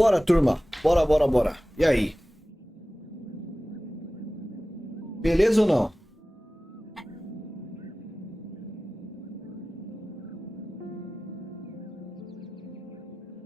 Bora, turma. Bora, bora, bora. E aí? Beleza ou não?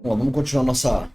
Bom, vamos continuar nossa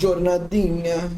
jornadinha.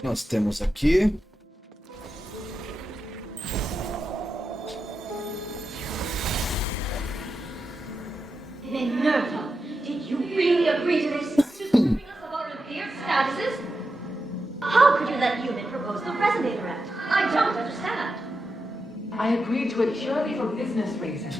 Nós temos aqui. Minerva, did you really agree to this? To stripping us of our revered statuses? How could you let human propose the Resonator Act? I don't understand. I agreed to it purely for business reasons.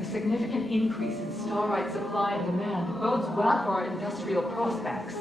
A significant increase in starite supply and demand bodes well for our industrial prospects.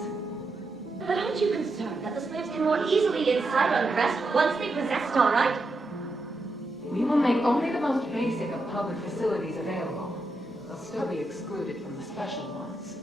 But aren't you concerned that the slaves can more easily incite unrest once they possess starite? We will make only the most basic of public facilities available. They'll still be excluded from the special ones.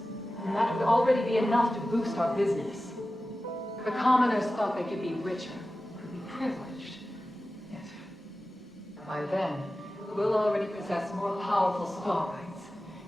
And that would already be enough to boost our business. The commoners thought they could be richer, could be privileged. Yet, by then, we'll already possess more powerful starites,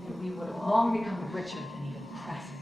and we would have long become richer than even presses.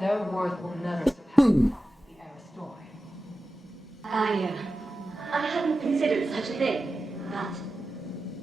Their worth will never surpass the Aristoi. I hadn't considered such a thing, but...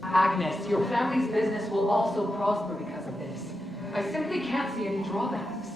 Agnes, your family's business will also prosper because of this. I simply can't see any drawbacks.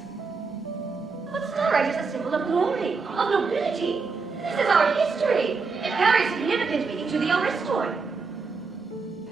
But starite is a symbol of glory, of nobility. This is our history. It carries significant meaning to the Aristoi.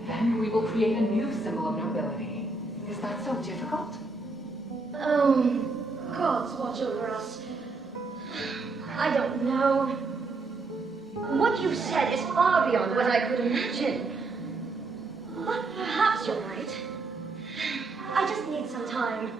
Then we will create a new symbol of nobility. Is that so difficult? Gods watch over us. I don't know. What you said is far beyond what I could imagine. But perhaps you're right. I just need some time.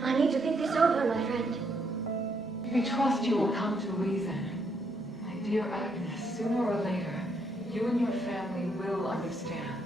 I need to think this over, my friend. We trust you will come to reason. My dear Agnes, sooner or later, you and your family will understand.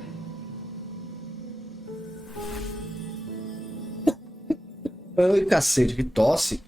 Ai, cacete, que tosse.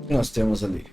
O que nós temos ali?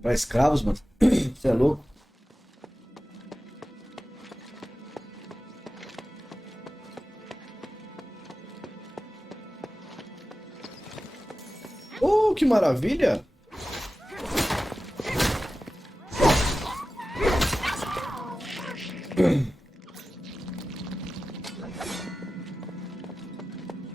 Para escravos, mano. Você é louco? Oh, que maravilha!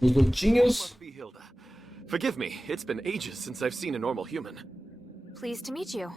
Os lutinhos. Forgive me, it's been ages since I've seen a normal human. Pleased to meet you.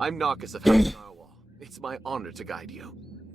I'm Narcus of House Narwhal. It's my honor to guide you.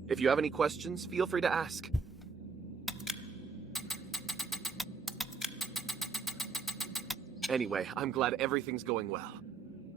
If you have any questions, feel free to ask. Anyway, I'm glad everything's going well.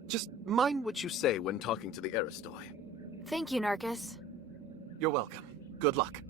Just mind what you say when talking to the Aristoi. Thank you, Narcus. You're welcome. Good luck.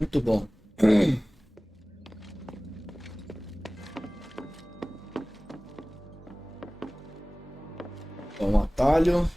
Muito bom. Um atalho.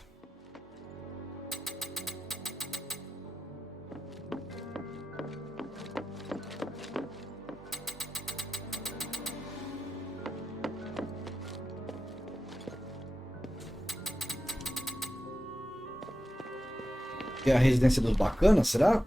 Que é a residência dos bacanas, será?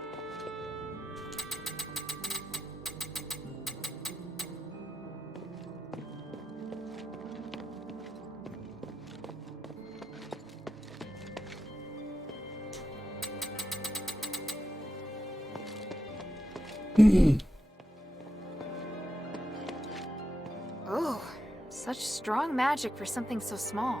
Oh, such strong magic for something so small.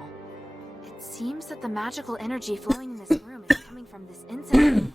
It seems that the magical energy flowing in this room is coming from this incense.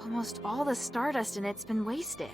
Almost all the stardust in it's been wasted.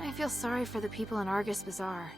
I feel sorry for the people in Argus Bazaar.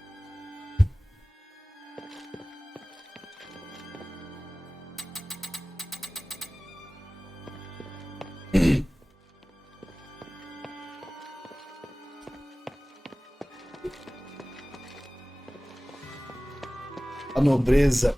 A nobreza.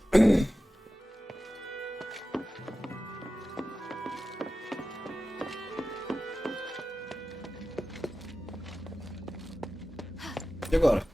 E agora?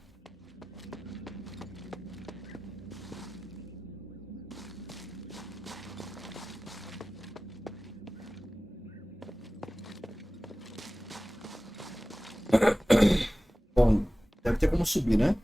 Bom, deve ter como subir, né?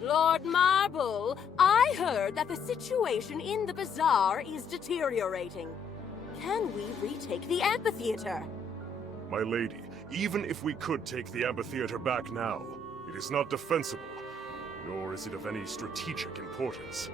Lord Marble, I heard that the situation in the bazaar is deteriorating. Can we retake the amphitheater? My lady, even if we could take the amphitheater back now, it is not defensible, nor is it of any strategic importance.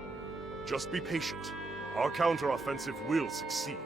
Just be patient. Our counteroffensive will succeed.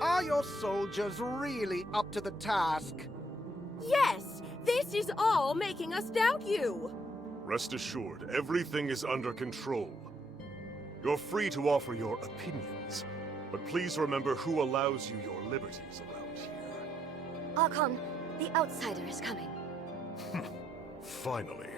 Are your soldiers really up to the task? Yes, this is all making us doubt you. Rest assured, everything is under control. You're free to offer your opinions, but please remember who allows you your liberties around here. Archon, the outsider is coming. Finally.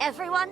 Everyone,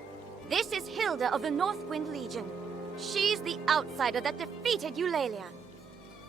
this is Hilda of the Northwind Legion. She's the outsider that defeated Eulalia.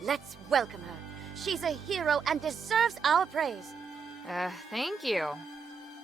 Let's welcome her. She's a hero and deserves our praise. Thank you.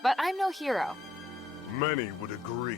But I'm no hero. Many would agree.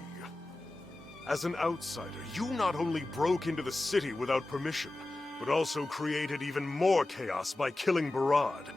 As an outsider, you not only broke into the city without permission, but also created even more chaos by killing Barad.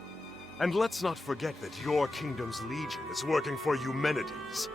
And let's not forget that your kingdom's legion is working for Eumenides.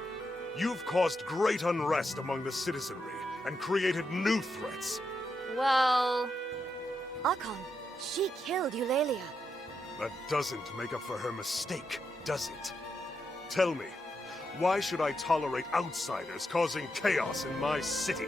You've caused great unrest among the citizenry and created new threats. Well... Archon, she killed Eulalia. That doesn't make up for her mistake, does it? Tell me, why should I tolerate outsiders causing chaos in my city?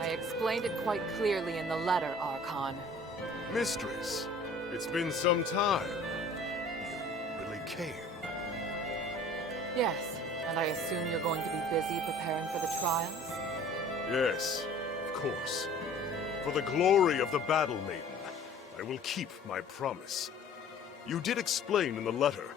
I explained it quite clearly in the letter, Archon. Mistress, it's been some time. You really came. Yes, and I assume you're going to be busy preparing for the trials? Yes, of course. For the glory of the Battle Maiden, I will keep my promise. You did explain in the letter,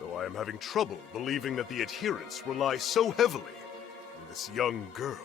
though I am having trouble believing that the adherents rely so heavily on this young girl.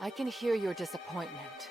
I can hear your disappointment,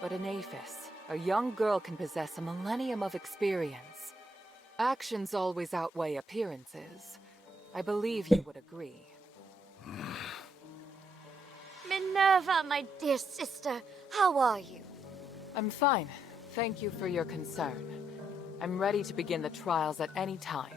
but in Aphis, a young girl can possess a millennium of experience. Actions always outweigh appearances. I believe you would agree. Minerva, my dear sister, how are you? I'm fine. Thank you for your concern. I'm ready to begin the trials at any time.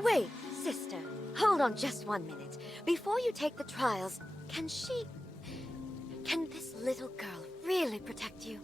Wait, sister. Hold on just 1 minute. Before you take the trials, can this little girl really protect you?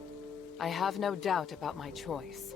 I have no doubt about my choice.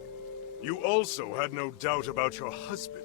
You also had no doubt about your husband.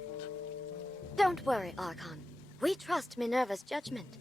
Don't worry, Archon. We trust Minerva's judgment.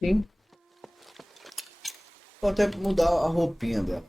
Sim. Vou até mudar a roupinha dela.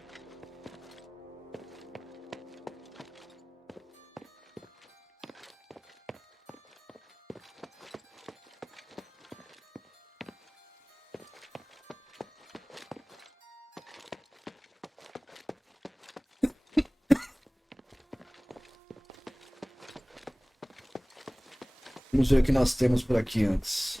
Vamos ver o que nós temos por aqui antes.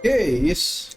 Que isso?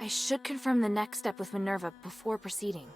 I should confirm the next step with Minerva before proceeding.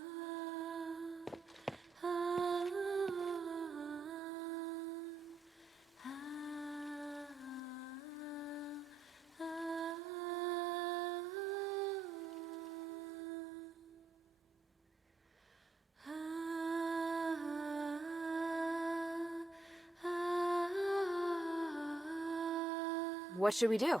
What should we do?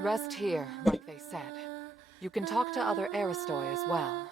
Rest here, like they said. You can talk to other Aristoi as well.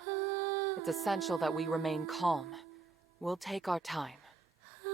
It's essential that we remain calm. We'll take our time.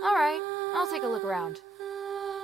Alright, I'll take a look around.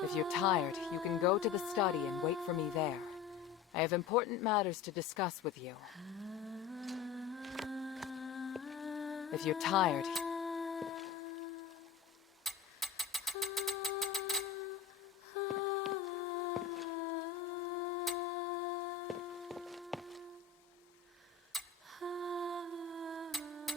If you're tired, you can go to the study and wait for me there. I have important matters to discuss with you. If you're tired...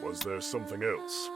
Was there something else?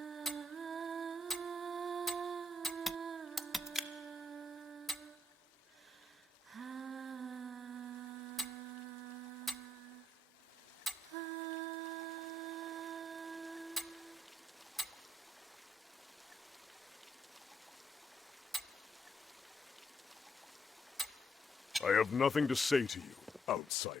I have nothing to say to you, outsider.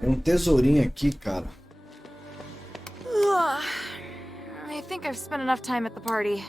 Tem um tesourinho aqui, cara. think I've spent enough time at the party.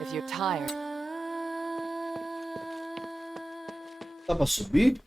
If you're tired. Dá pra subir?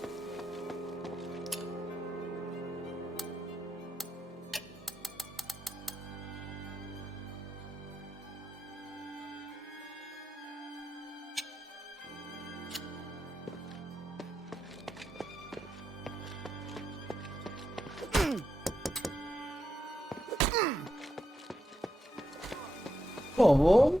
Bom,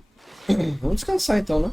vamos descansar então, né?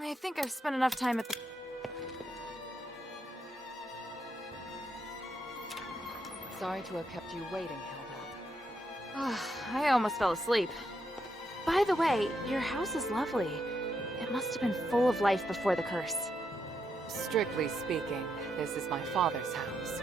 I think I've spent enough time at the... Sorry to have kept you waiting, Hilda. I almost fell asleep. By the way, your house is lovely. It must have been full of life before the curse. Strictly speaking, this is my father's house.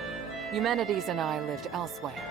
Eumenides and I lived elsewhere.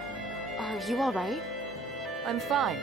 Are you alright? I'm fine.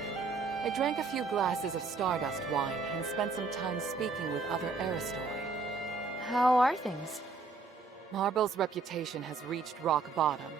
I drank a few glasses of Stardust wine and spent some time speaking with other Aristoi. How are things? Marble's reputation has reached rock bottom.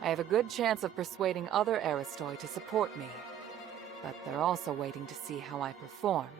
I have a good chance of persuading other Aristoi to support me. But they're also waiting to see how I perform.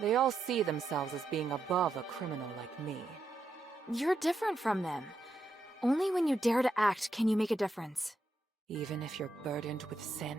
They all see themselves as being above a criminal like me. You're different from them. Only when you dare to act can you make a difference. Even if you're burdened with sin?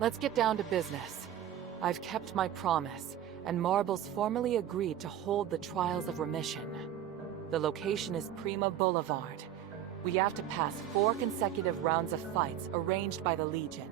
Let's get down to business. I've kept my promise, and Marble's formally agreed to hold the Trials of Remission. The location is Prima Boulevard. We have to pass 4 consecutive rounds of fights arranged by the Legion.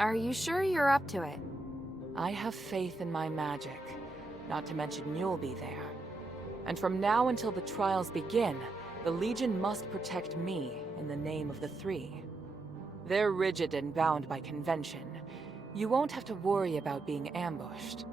Are you sure you're up to it? I have faith in my magic, not to mention you'll be there. And from now until the trials begin, the Legion must protect me in the name of the 3. They're rigid and bound by convention. You won't have to worry about being ambushed.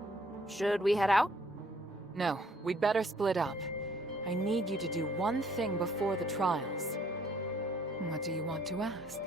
Should we head out? No, we'd better split up. I need you to do one thing before the trials. What do you want to ask?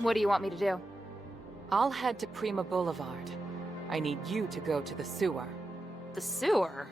What do you want me to do? I'll head to Prima Boulevard. I need you to go to the sewer. The sewer?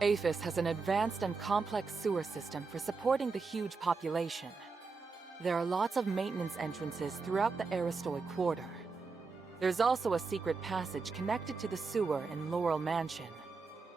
Aphis has an advanced and complex sewer system for supporting the huge population. There are lots of maintenance entrances throughout the Aristoi Quarter. There's also a secret passage connected to the sewer in Laurel Mansion.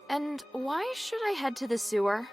And why should I head to the sewer?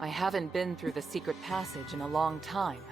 I haven't been through the secret passage in a long time.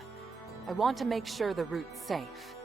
I want to make sure the route's safe.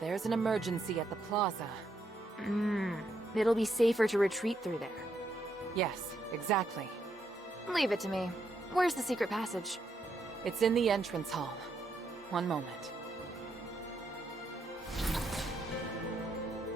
There's an emergency at the plaza. It'll be safer to retreat through there. Yes, exactly. Leave it to me. Where's the secret passage? It's in the entrance hall. One moment.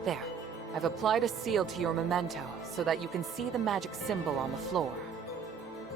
There. I've applied a seal to your memento so that you can see the magic symbol on the floor.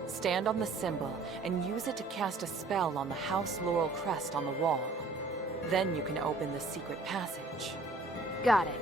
Stand on the symbol and use it to cast a spell on the House Laurel crest on the wall. Then you can open the secret passage. Got it.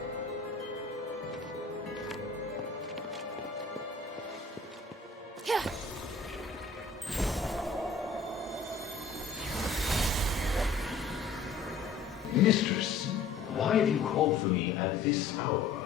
Mistress, why have you called for me at this hour?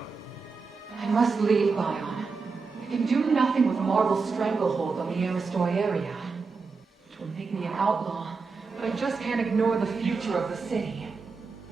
I must leave, Bion. I can do nothing with Marble's stranglehold on the Aristoi area. It will make me an outlaw, but I just can't ignore the future of the city.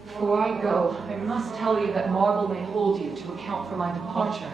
Before I go, I must tell you that Marble may hold you to account for my departure.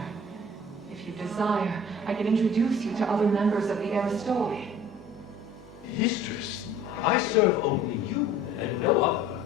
If you desire, I can introduce you to other members of the Aristoi. Mistress, I serve only you and no other.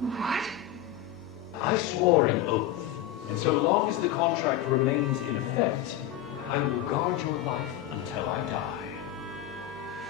What? I swore an oath, and so long as the contract remains in effect, I will guard your life until I die.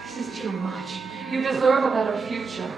This is too much. You deserve a better future.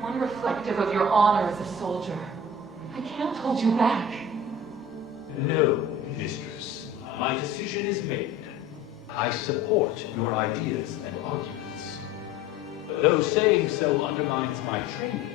One reflective of your honor as a soldier. I can't hold you back. No, mistress. My decision is made. I support your ideas and arguments. Though saying so undermines my training,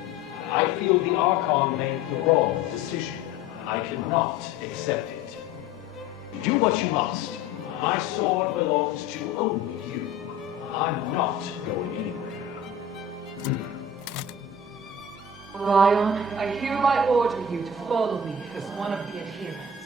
I feel the Archon made the wrong decision. I cannot accept it. Do what you must. My sword belongs to only you. I'm not going anywhere. Lion, I hereby order you to follow me as one of the adherents.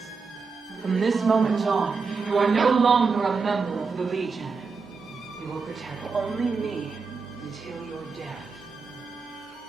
From this moment on, you are no longer a member of the Legion. You will protect only me until your death.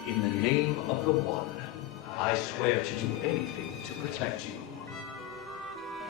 In the name of the One, I swear to do anything to protect you.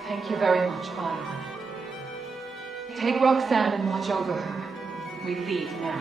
Thank you very much, Lion. Take Roxanne and watch over her. We leave now.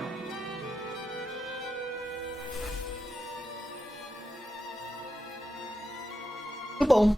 Muito bom.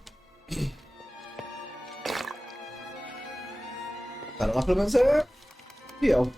O cara lá pelo menos é fiel.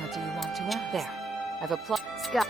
What do you want to ask? There. I've applied. Scott.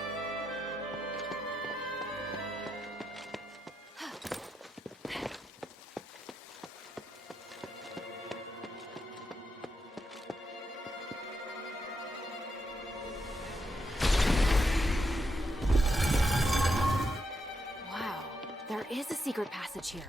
Wow, there is a secret passage here.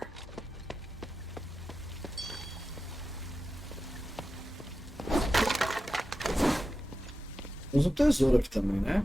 Temos um tesouro aqui também, né?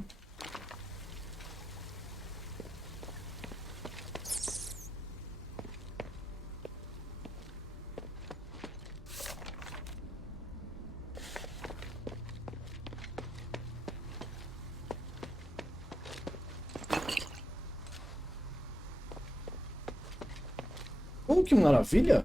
Oh, que maravilha!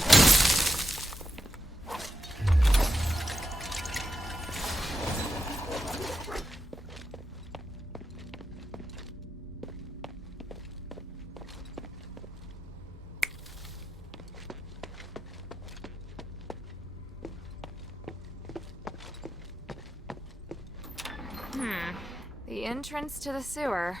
The entrance to the sewer.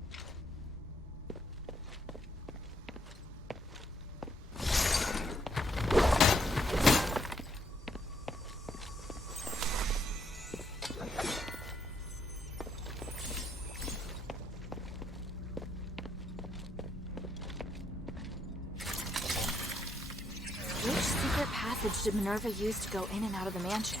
Which secret passage did Minerva use to go in and out of the mansion?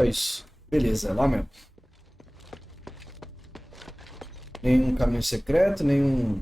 É isso. Beleza, é lá mesmo. Nenhum caminho secreto, nenhum...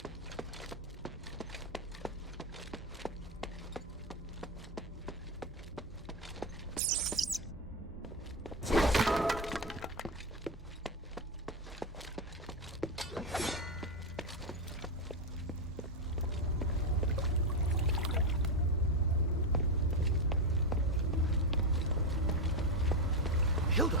Hilda,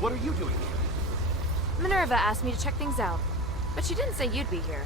what are you doing here? Minerva asked me to check things out, but she didn't say you'd be here.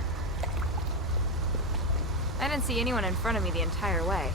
I didn't see anyone in front of me the entire way.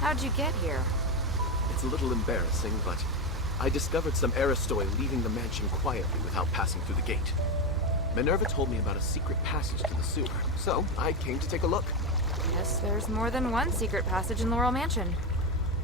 How'd you get here? It's a little embarrassing, but I discovered some Aristoi leaving the mansion quietly without passing through the gate. Minerva told me about a secret passage to the sewer, so I came to take a look. Guess there's more than one secret passage in Laurel Mansion.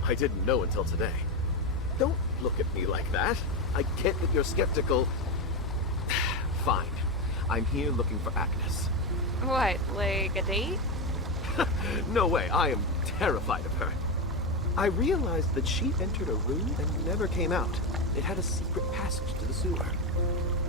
I didn't know until today. Don't look at me like that. I get that you're skeptical. Fine. I'm here looking for Agnes. What, like a date? No way, I am terrified of her. I realized that she entered a room and never came out. It had a secret passage to the sewer.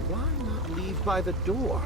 Why not leave by the door?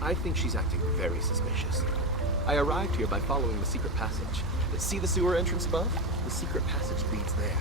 I think she's acting very suspicious. I arrived here by following the secret passage. See the sewer entrance above? The secret passage leads there.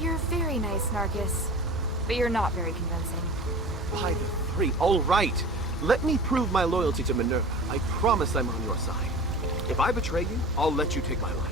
You're very nice, Narcus. But you're not very convincing. By the 3. All right. Let me prove my loyalty to Minerva. I promise I'm on your side. If I betray you, I'll let you take my life.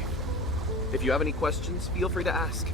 If you have any questions, feel free to ask.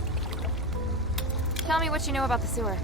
Tell me what you know about the sewer.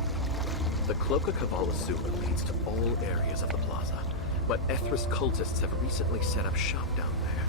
The Cloaca Cavala sewer leads to all areas of the plaza, but Ethris cultists have recently set up shop down there.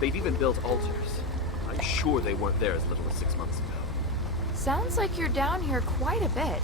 They've even built altars. I'm sure they weren't there as little as 6 months ago. Sounds like you're down here quite a bit.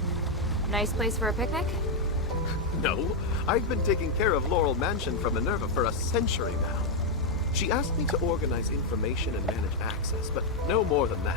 Nice place for a picnic? No, I've been taking care of Laurel Mansion for Minerva for a century now. She asked me to organize information and manage access, but no more than that.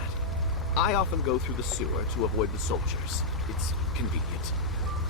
I often go through the sewer to avoid the soldiers. It's convenient.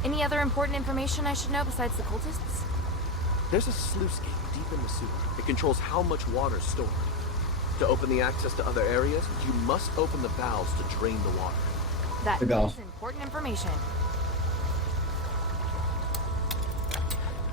Any other important information I should know besides the cultists? There's a sluice gate deep in the sewer. It controls how much water is stored. To open the access to other areas, you must open the valves to drain the water. That The valve. is important information.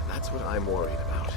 That's what I'm worried about.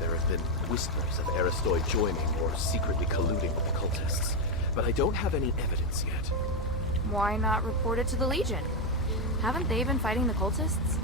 There have been whispers of Aristoi joining or secretly colluding with the cultists, but I don't have any evidence yet. Why not report it to the Legion? Haven't they been fighting the cultists?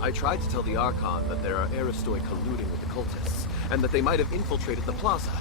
I tried to tell the Archon that there are Aristoi colluding with the cultists, and that they might have infiltrated the plaza.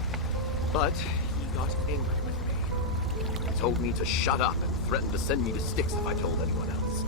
But he got angry with me. He told me to shut up and threatened to send me to Styx if I told anyone else.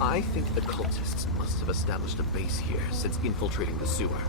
I think the cultists must have established a base here since infiltrating the sewer.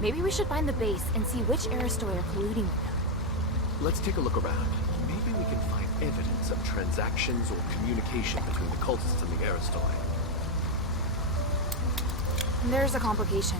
Maybe we should find the base and see which Aristoi are colluding with them. Let's take a look around. Maybe we can find evidence of transactions or communication between the cultists and the Aristoi. There's a complication.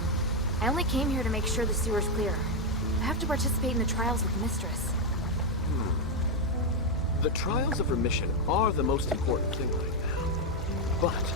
I only came here to make sure the sewer's clear. I have to participate in the trials with Mistress. The trials of remission are the most important thing right now. But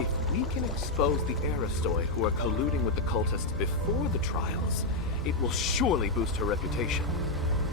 if we can expose the Aristoi who are colluding with the cultists before the trials, it will surely boost her reputation.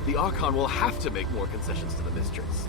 The Archon will have to make more concessions to the Mistress.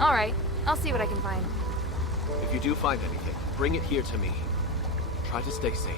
All right, I'll see what I can find. If you do find anything, bring it here to me. Try to stay safe.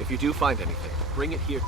If you do find anything, bring it here.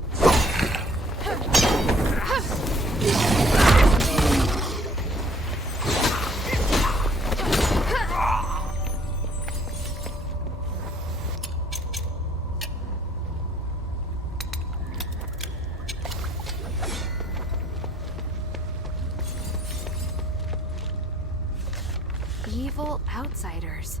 Evil outsiders.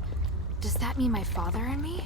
Does that mean my father and me?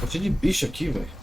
Tá cheio de bicho aqui, velho.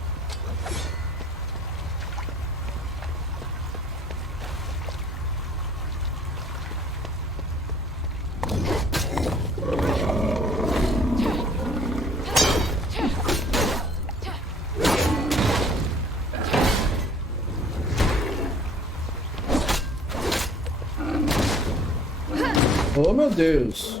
Oh, meu Deus.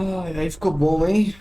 Ai, aí ficou bom, hein?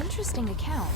Interesting account.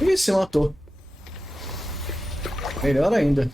Ih, se matou. Melhor ainda.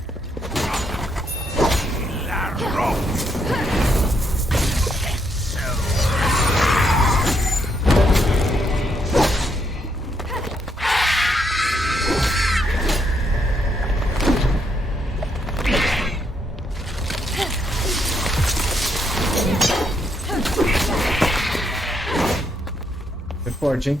É forte, hein?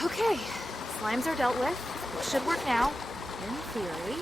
Okay, slimes are dealt with. It should work now, in theory.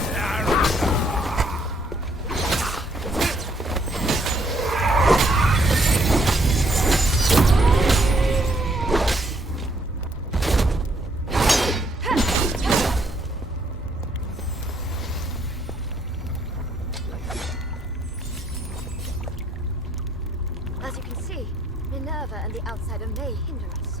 hinder us.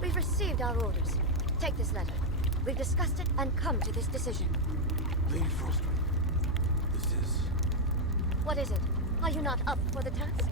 We've received our orders. Take this letter. We've discussed it and come to this decision. Lady Frost, this is... What is it? Are you not up for the task?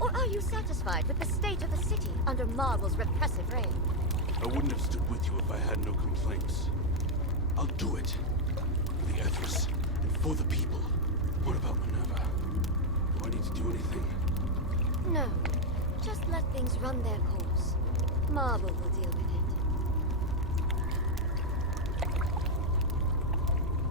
Or are you satisfied with the state of the city under Marvel's repressive reign? I wouldn't have stood with you if I had no complaints. I'll do it. For the Ethers, and for the people. What about Minerva? Do I need to do anything? No. Just let things run their course. Marvel will deal with it.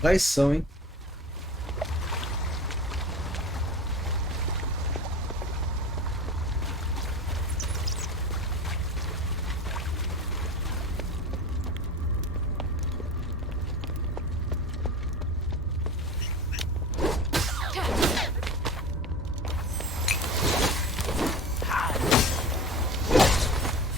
Traição, hein?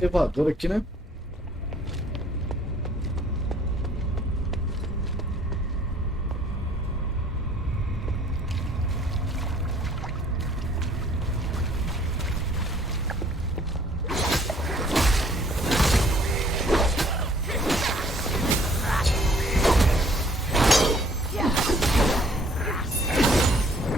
Elevador aqui, né?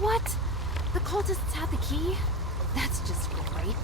What? The cultists had the key? That's just great.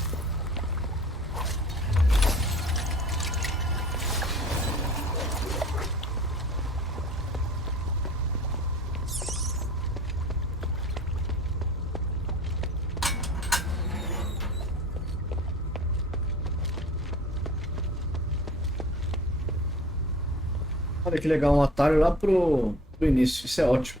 Olha que legal, um atalho lá pro início. Isso é ótimo.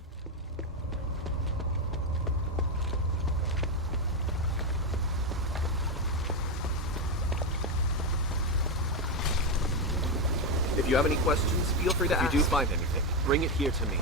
If you have any questions, feel free to ask. If you do find anything, bring it here to me.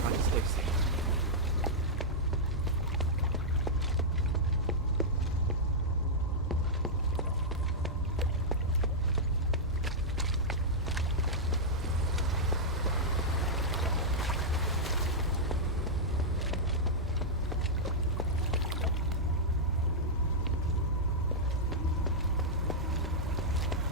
Try to stay safe.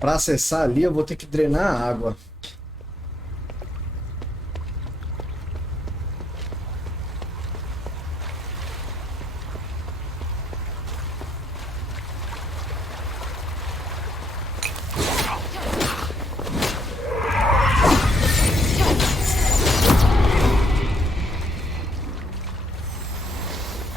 Para acessar ali, eu vou ter que drenar a água.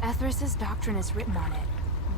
Ethris's doctrine is written on it.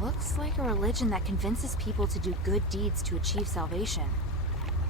Looks like a religion that convinces people to do good deeds to achieve salvation.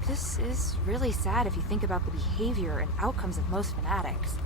This is really sad if you think about the behavior and outcomes of most fanatics.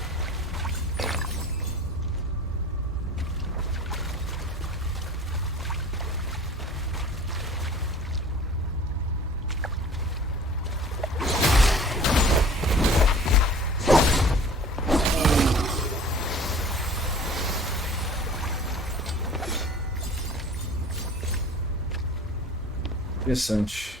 Interessante.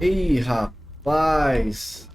Ih, rapaz.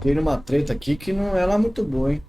Tem uma treta aqui que não é lá muito boa, hein?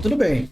Tudo bem.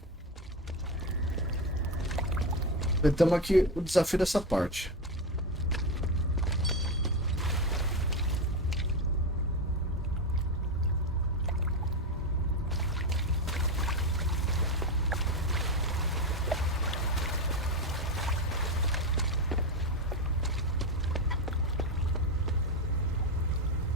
Completamos aqui o desafio dessa parte.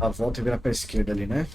A volta e virar pra esquerda ali, né?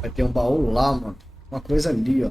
Vai ter um baú lá, mano. Uma coisa ali, ó.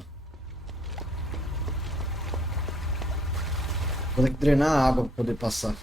Vou ter que drenar a água pra poder passar.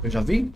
Eu já vi?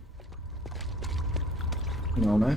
Não, né?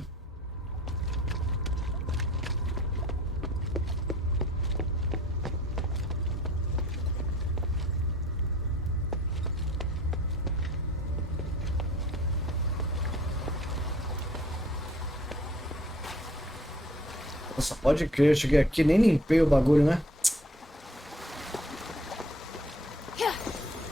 Nossa, pode crer, eu cheguei aqui nem limpei o bagulho, né?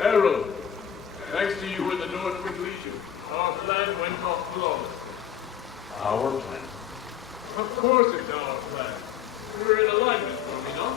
Harold, thanks to you and the Northwind Legion, our plan went off flawless. Our plan. Of course it's our plan. We're in alignment, are we not?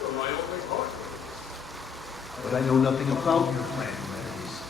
So I only part with it. But I know nothing about your plan, Mendes.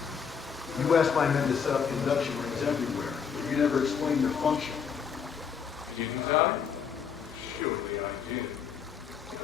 You asked my men to set up conduction rings everywhere, but you never explained their function. Didn't I? Surely I did.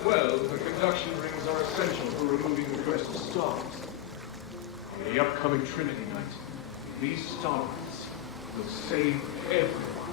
Well, the conduction rings are essential for removing the crystal stars. On the upcoming Trinity Night, these stars will save everyone.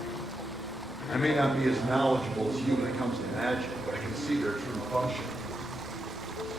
I may not be as knowledgeable as you when it comes to magic, but I can see their true function.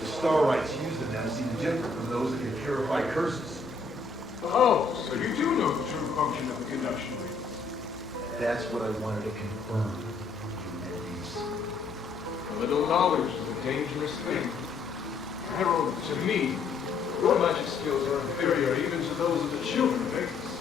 The Starlights used in them seem different from those that can purify curses. Oh, so you do know the true function of the conduction ring. That's what I wanted to confirm, Mendes. A little knowledge is a dangerous thing. Harold, to me, your magic skills are inferior even to those of the children of Aegis.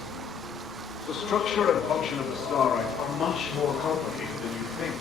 The structure and function of the Starlights are much more complicated than you think.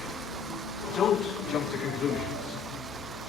Don't jump to conclusions.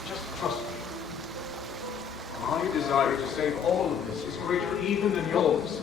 Just trust me. My desire to save all of this is greater even than yours.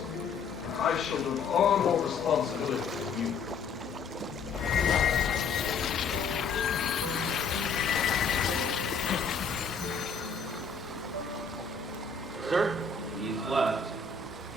I shoulder far more responsibility than you. Sir, he's left.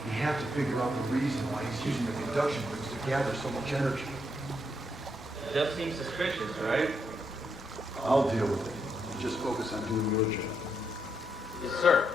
We have to figure out the reason why he's using the conduction rings to gather so much energy. It does seem suspicious, right? I'll deal with it. You just focus on doing your job. Yes, sir.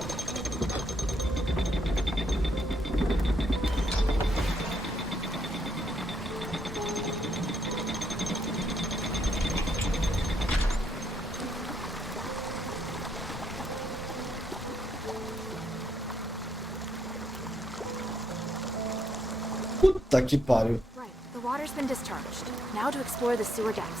Puta que pariu. Right, the water's been discharged. Now to explore the sewer depths.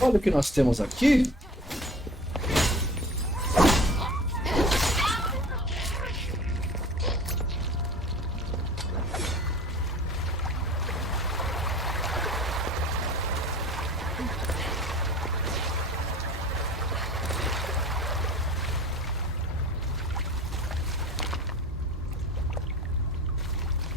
Olha o que nós temos aqui.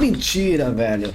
Mentira, velho.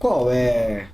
qual? É...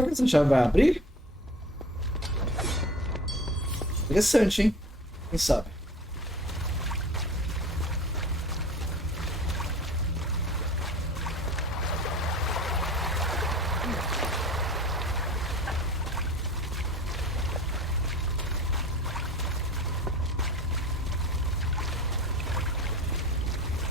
Será que essa chave vai abrir? Interessante, hein? Quem sabe?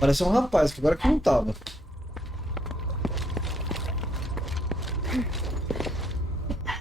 Parece um rapaz, que agora que não tava.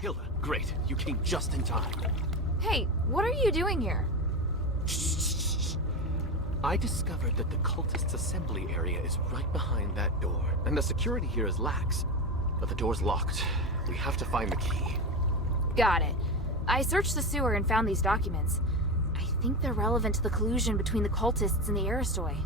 Hilda, great. You came just in time. Hey, what are you doing here? I discovered that the cultists' assembly area is right behind that door, and the security here is lax. But the door's locked. We have to find the key. Got it. I searched the sewer and found these documents. I think they're relevant to the collusion between the cultists and the Aristoi.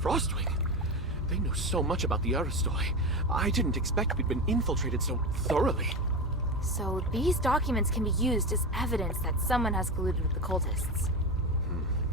Frostwing? They know so much about the Aristoi. I didn't expect we'd been infiltrated so thoroughly. So these documents can be used as evidence that someone has colluded with the cultists.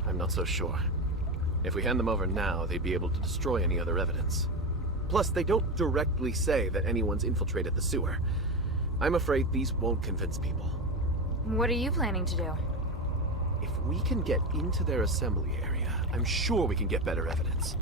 I'm not so sure. If we hand them over now, they'd be able to destroy any other evidence. Plus, they don't directly say that anyone's infiltrated the sewer. I'm afraid these won't convince people. What are you planning to do? If we can get into their assembly area, I'm sure we can get better evidence.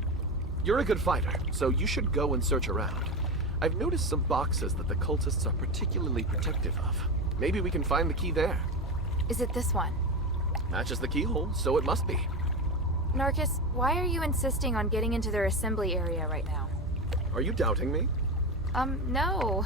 You're a good fighter, so you should go and search around. I've noticed some boxes that the cultists are particularly protective of. Maybe we can find the key there. Is it this one? Matches the keyhole, so it must be. Narcus, why are you insisting on getting into their assembly area right now? Are you doubting me? No.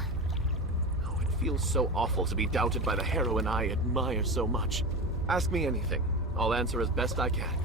Oh, it feels so awful to be doubted by the heroine I admire so much. Ask me anything. I'll answer as best I can.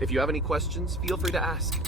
If you have any questions, feel free to ask.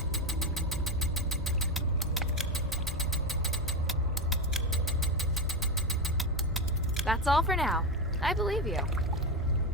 That's all for now. I believe you.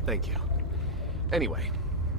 Thank you. Anyway,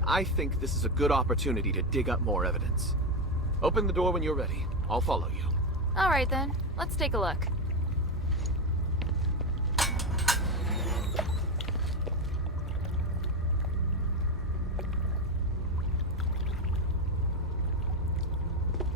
I think this is a good opportunity to dig up more evidence. Open the door when you're ready. I'll follow you. All right then. Let's take a look.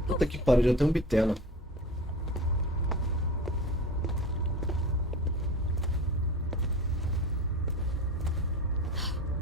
Puta que pariu, já tem um bitelo.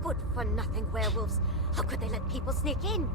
good-for-nothing werewolves. How could they let people sneak in?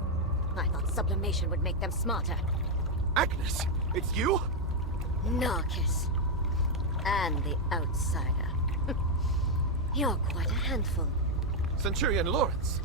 I thought sublimation would make them smarter. Agnes, it's you? Narcus. And the outsider. You're quite a handful. Centurion Lawrence.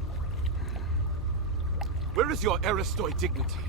Where is your Aristoi dignity?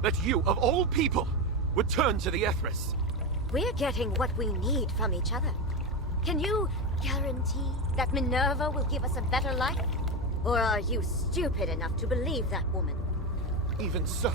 That you, of all people, would turn to the Ethris? We're getting what we need from each other. Can you guarantee that Minerva will give us a better life? Or are you stupid enough to believe that woman? Even so,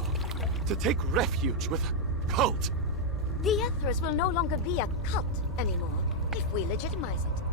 to take refuge with a cult. The Ethris will no longer be a cult anymore if we legitimize it.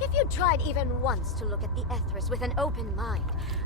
If you tried even once to look at the Ethris with an open mind,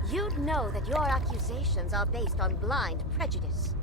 you'd know that your accusations are based on blind prejudice.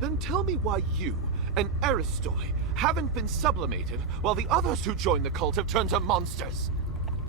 Then tell me why you, an Aristoi, haven't been sublimated while the others who joined the cult have turned to monsters.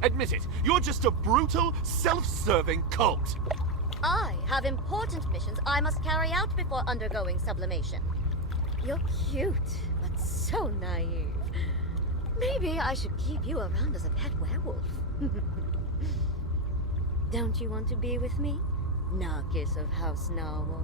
Admit it, you're just a brutal, self-serving cult. I have important missions I must carry out before undergoing sublimation. You're cute, but so naive. Maybe I should keep you around as a pet werewolf. Don't you want to be with me, Narcus of House Narwhal?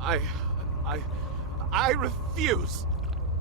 I refuse!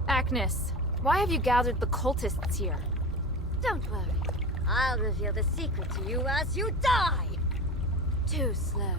Agnes, why have you gathered the cultists here? Don't worry. I'll reveal the secret to you as you die! Too slow.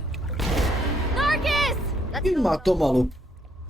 Narcus! Ih, matou o maluco.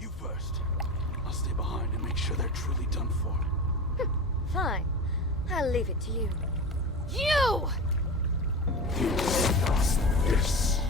You first. I'll stay behind and make sure they're truly done for. Fine. I'll leave it to you. You! This.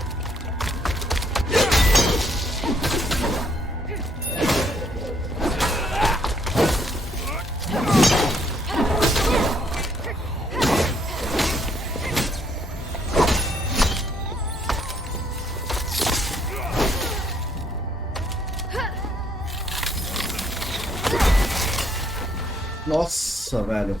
Nossa, velho.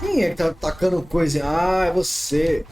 Quem é que tá tacando coisa? Ah, é você.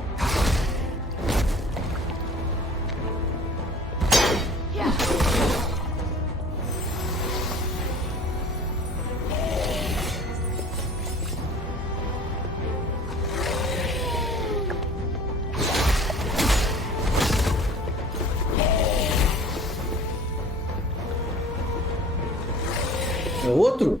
É outro?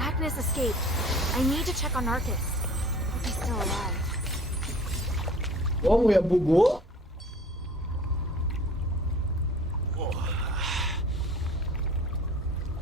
Agnes escaped. I need to check on Narcus. Hope he's still alive. Ó, a mulher bugou.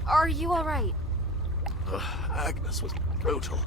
Are you alright? Agnes was brutal,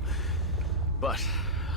but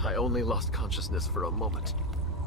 I only lost consciousness for a moment.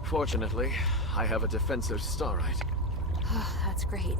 Fortunately, I have a defensive starite. That's great.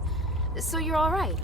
So you're alright?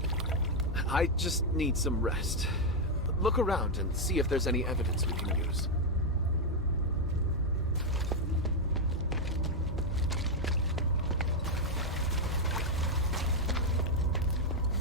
I just need some rest. Look around and see if there's any evidence we can use.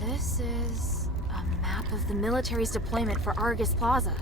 This is a map of the military's deployment for Argus Plaza.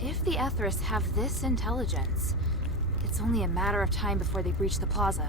If the Ethris have this intelligence, it's only a matter of time before they breach the plaza.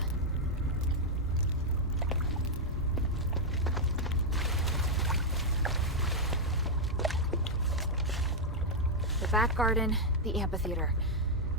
back garden, the amphitheater.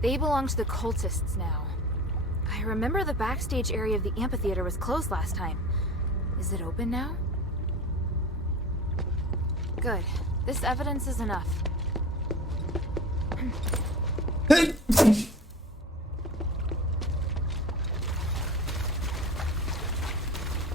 They belong to the cultists now. I remember the backstage area of the amphitheater was closed last time. Is it open now? Good. This evidence is enough.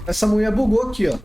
Essa mulher bugou aqui, ó.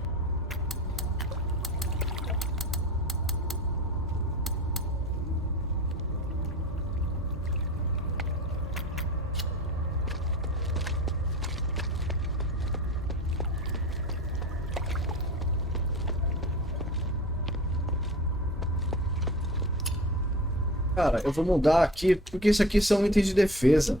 Cara, eu vou mudar aqui, porque isso aqui são itens de defesa.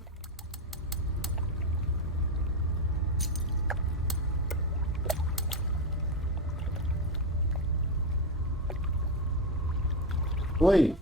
Oi?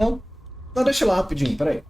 Não, não, deixa lá rapidinho, peraí.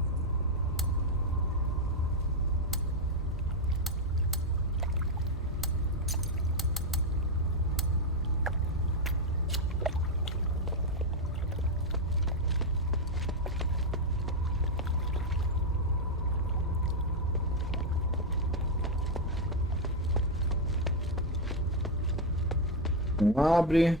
Não abre.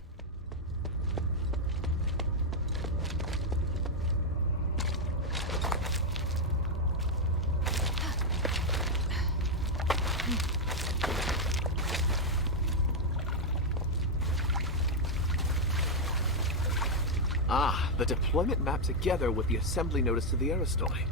Ah, the deployment map together with the assembly notice to the Aristoi.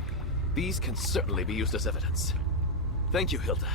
These can certainly be used as evidence. Thank you, Hilda.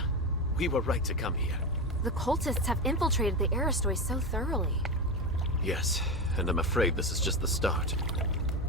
We were right to come here. The cultists have infiltrated the Aristoi so thoroughly. Yes, and I'm afraid this is just the start.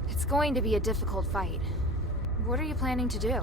It's going to be a difficult fight. What are you planning to do?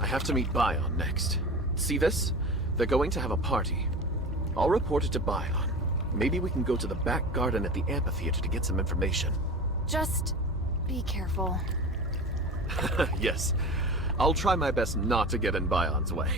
I have to meet Bion next. See this? They're going to have a party. I'll report it to Bion. Maybe we can go to the back garden at the amphitheater to get some information. Just be careful. Yes. I'll try my best not to get in Bion's way.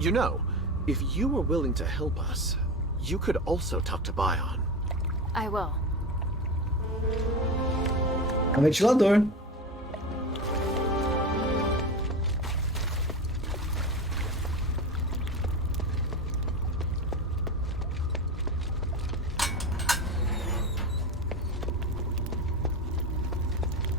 You know, if you were willing to help us, you could also talk to Bion. I will. Um ventilador.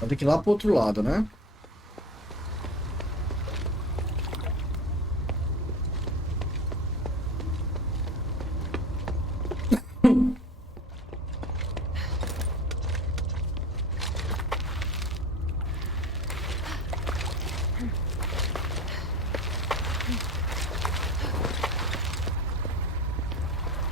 Vai ter que ir lá pro outro lado, né?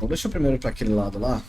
Bom, deixa eu primeiro para aquele lado lá.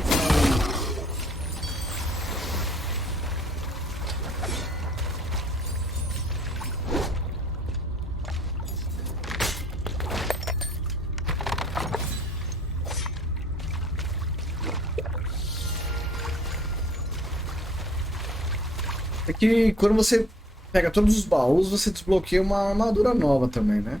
É que quando você pega todos os baús, você desbloqueia uma armadura nova também, né?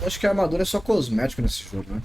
Eu acho que a armadura é só cosmético nesse jogo, né?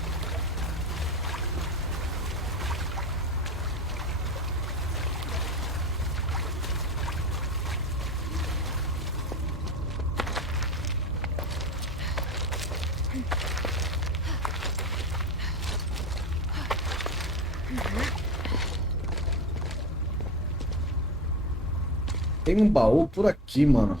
Tem um baú por aqui, mano.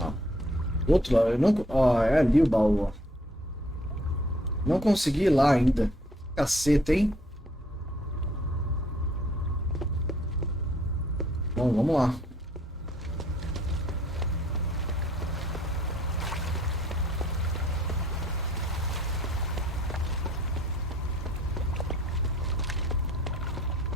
Ah, outro lado, eu não... Ó, é ali o baú, ó. Não consegui ir lá ainda. Caceta, hein? Bom, vamos lá.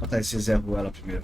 Matar esse Zé Ruela primeiro.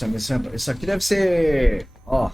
Essa missão, isso aqui deve ser... Ó.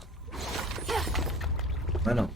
Mas não.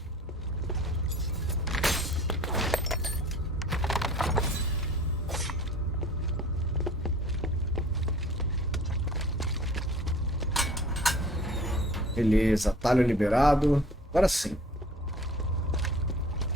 Beleza, atalho liberado. Agora sim.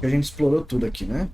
A gente explorou tudo aqui, né?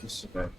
Isso, velho.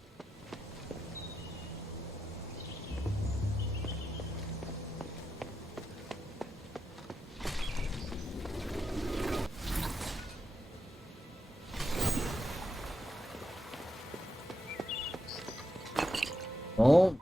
Bom,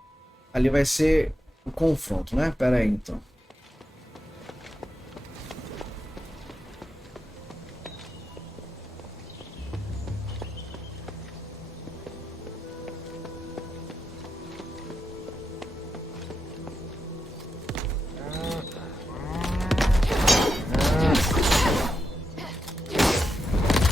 ali vai ser o confronto, né? Pera aí, então.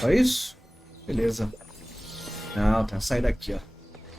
Só isso? Beleza. Não, tem uma saída aqui, ó.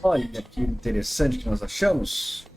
Olha que interessante que nós achamos.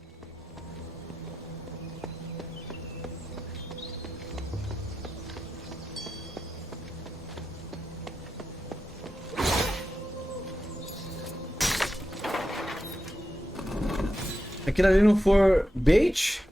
Se aquilo ali não for bait...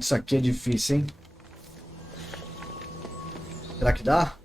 Isso aqui é difícil, hein? Será que dá?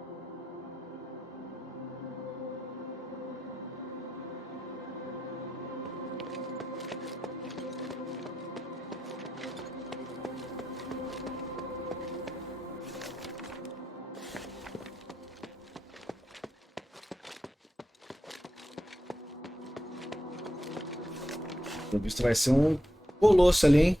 Pelo visto vai ser um colosso ali, hein?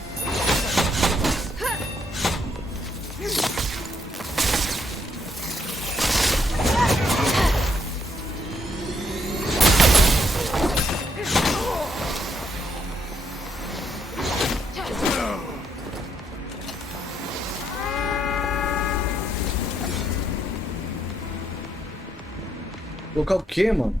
Colocar o quê, mano?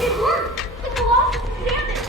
It worked! The Colossus is damaged!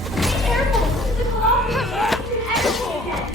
Be careful! The Colossus is energy again!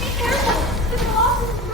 Be careful! The Colossus is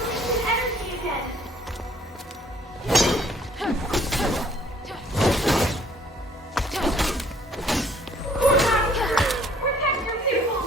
releasing energy again! Be careful! The Colossus is releasing energy again! Protect your people!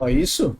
Ó isso?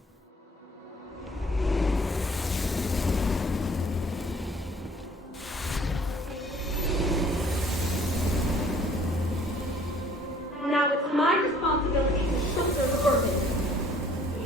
Now it's my responsibility to shoulder the burden.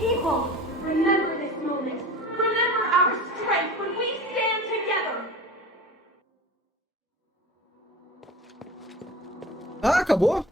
People, remember this moment. Remember our strength when we stand together. Ah, acabou?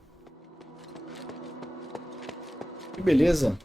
Que beleza.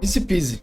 Easy peasy.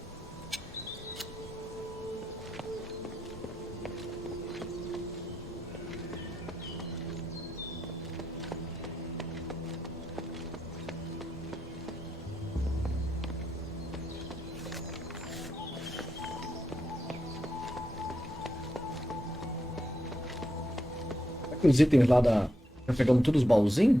Os itens lá da... Já pegamos todos os baúzinhos?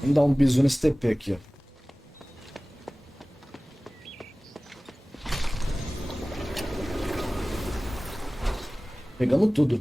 Vamos dar um bisu nesse TP aqui, ó. Pegamos tudo.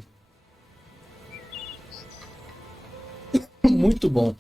Muito bom.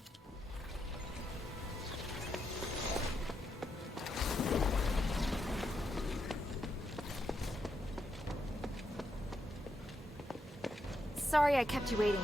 Sorry I kept you waiting.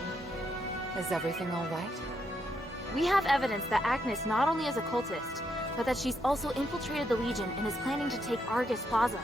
Is everything all right? We have evidence that Agnes not only is a cultist, but that she's also infiltrated the Legion and is planning to take Argus Plaza.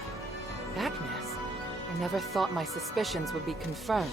Agnes? I never thought my suspicions would be confirmed.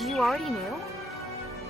You already knew?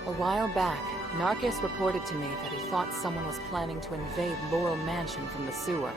A while back, Narcus reported to me that he thought someone was planning to invade Laurel Mansion from the sewer.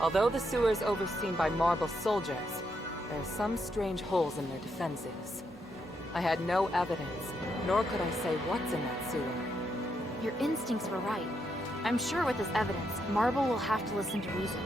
Although the sewer is overseen by Marble soldiers, there are some strange holes in their defenses. I had no evidence, nor could I say what's in that sewer. Your instincts were right. I'm sure with this evidence, Marble will have to listen to reason.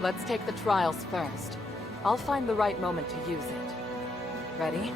Let's take the trials first. I'll find the right moment to use it. Ready?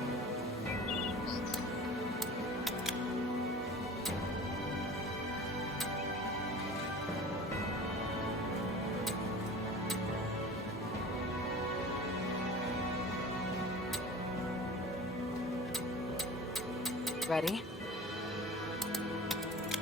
Ready?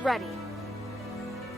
Ready.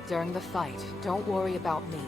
During the fight, don't worry about me.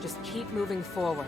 Just keep moving forward.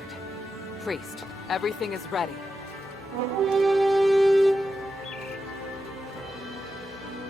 Priest, everything is ready.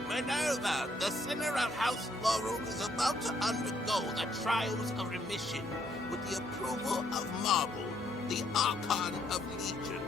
Minerva, the sinner of House Laurel is about to undergo the trials of remission with the approval of Marble, the Archon of Legion.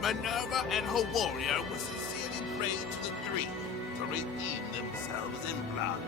Minerva and her warrior will sincerely pray to the three to redeem themselves in blood.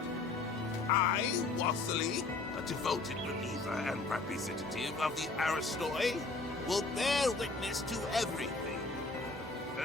I, Wassily, a devoted believer and representative of the Aristoi, will bear witness to everything.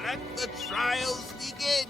Let the trials begin!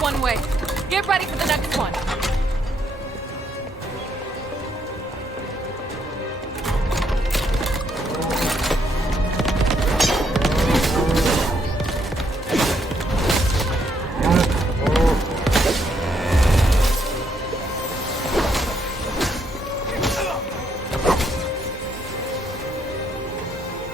One way. Get ready for the next one.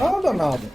Ah, danado.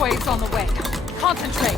Wave's on the way. Concentrate.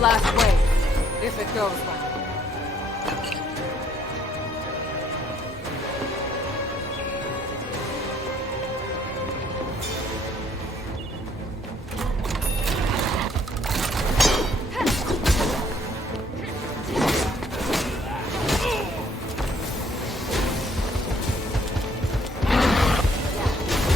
last wave, if it goes well.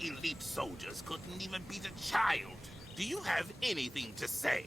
Elite soldiers couldn't even beat a child. Do you have anything to say?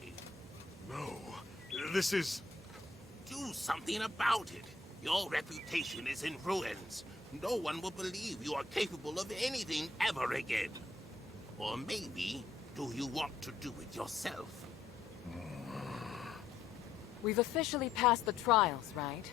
No. This is... Do something about it. Your reputation is in ruins. No one will believe you are capable of anything ever again. Or maybe, do you want to do it yourself? We've officially passed the trials, right?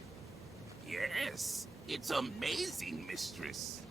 Yes. It's amazing, mistress.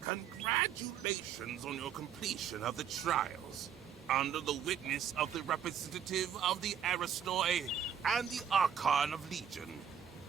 Congratulations on your completion of the trials. Under the witness of the representative of the Aristoi and the Archon of Legion,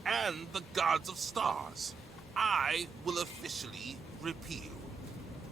and the Gods of Stars, I will officially repeal.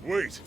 Wait.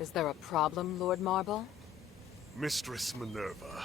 Is there a problem, Lord Marble? Mistress Minerva,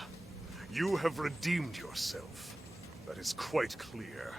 you have redeemed yourself. That is quite clear.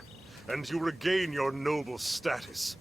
And you regain your noble status.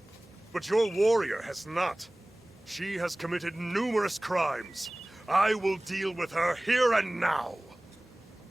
But your warrior has not. She has committed numerous crimes. I will deal with her here and now.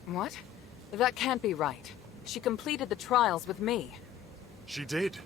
What? That can't be right. She completed the trials with me. She did.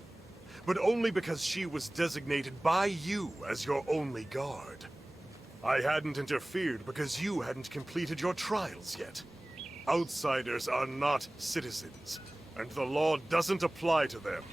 But only because she was designated by you as your only guard. I hadn't interfered because you hadn't completed your trials yet. Outsiders are not citizens, and the law doesn't apply to them.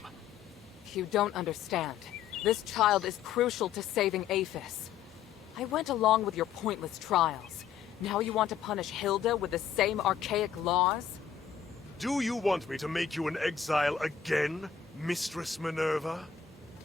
You don't understand. This child is crucial to saving Aphis. I went along with your pointless trials. Now you want to punish Hilda with the same archaic laws? Do you want me to make you an exile again, Mistress Minerva?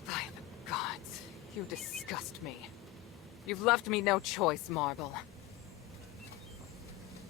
By the gods, you disgust me. You've left me no choice, Marble.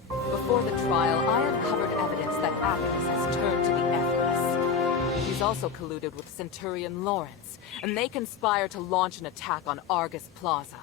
Before the trial, I uncovered evidence that Aphis has turned to the Ephorus. He's also colluded with Centurion Lawrence, and they conspire to launch an attack on Argus Plaza.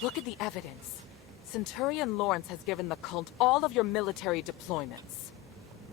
Look at the evidence. Centurion Lawrence has given the cult all of your military deployments.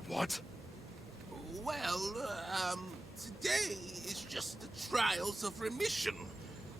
What? Well, today is just the trials of remission.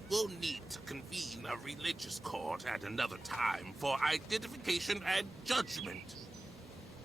We'll need to convene a religious court at another time for identification and judgment.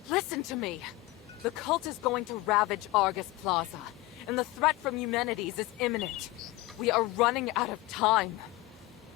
Listen to me. The cult is going to ravage Argus Plaza, and the threat from Eumenides is imminent. We are running out of time.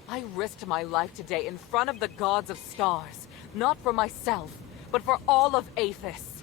I risked my life today in front of the Gods of Stars, not for myself, but for all of Aphis.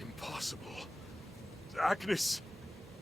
Impossible. Agnes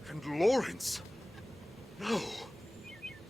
and Lawrence. No.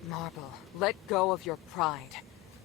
Marble, let go of your pride.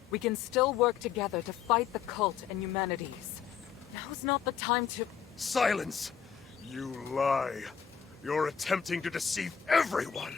We can still work together to fight the cult and Eumenides. Now's not the time to... Silence! You lie. You're attempting to deceive everyone.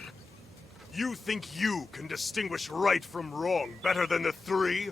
You think you can distinguish right from wrong better than the three?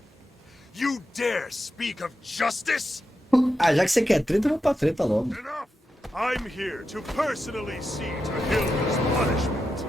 You dare speak of justice? Ah, já que você quer treta, vamos pra treta logo. Enough! I'm here to personally see to Hilda's punishment.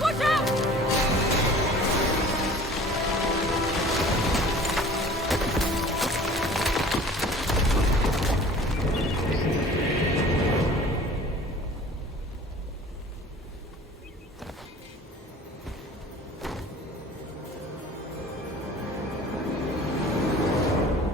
Watch out!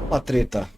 Uma treta.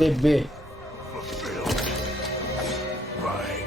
Bebê. Fulfilled by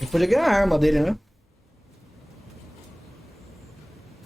Ele podia ganhar a arma dele, né?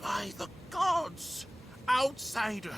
By the gods! Outsider,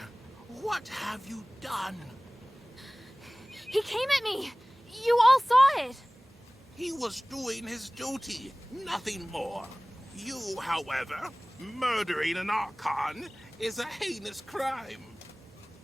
what have you done? He came at me! You all saw it! He was doing his duty, nothing more. You, however, murdering an Archon is a heinous crime.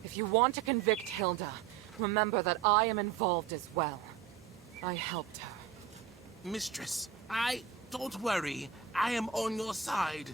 If you want to convict Hilda, remember that I am involved as well. I helped her. Mistress, don't worry. I am on your side.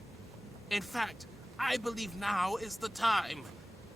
In fact, I believe now is the time.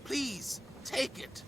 Please, take it.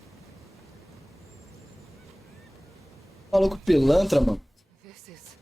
Maluco pilantra, mano. This is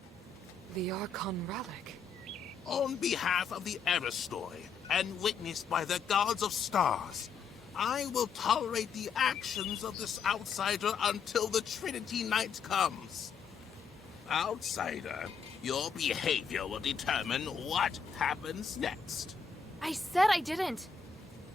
the Archon relic. On behalf of the Aristoi, and witnessed by the gods of stars, I will tolerate the actions of this outsider until the Trinity Night comes. Outsider, your behavior will determine what happens next. I said I didn't.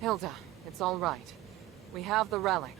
Hilda, it's all right. We have the relic.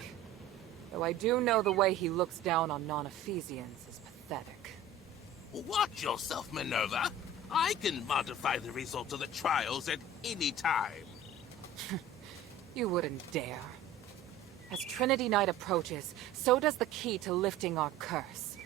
Though I do know the way he looks down on non-Ephesians is pathetic. Watch yourself, Minerva. I can modify the results of the trials at any time. You wouldn't dare. As Trinity Night approaches, so does the key to lifting our curse.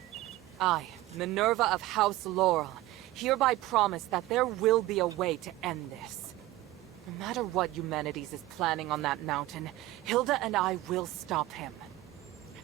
I, Minerva of House Laurel, hereby promise that there will be a way to end this. No matter what Eumenides is planning on that mountain, Hilda and I will stop him.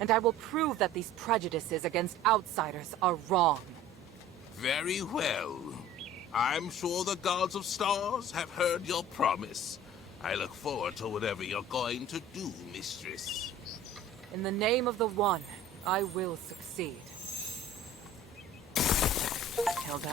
And I will prove that these prejudices against outsiders are wrong. Very well. I'm sure the gods of stars have heard your promise. I look forward to whatever you're going to do, mistress. In the name of the One, I will succeed. Hilda,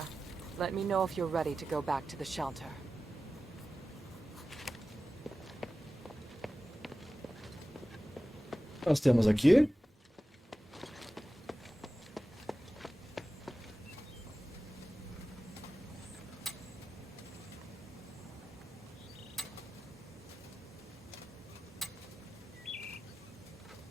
let me know if you're ready to go back to the shelter. Nós temos aqui.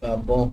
Tá bom.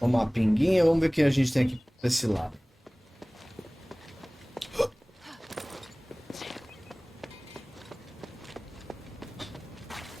Uma pinguinha, vamos ver o que a gente tem aqui desse lado.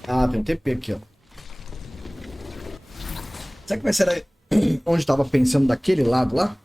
Ah, tem um TP aqui, ó. Será que vai ser aí onde estava pensando daquele lado lá?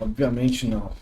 Obviamente não.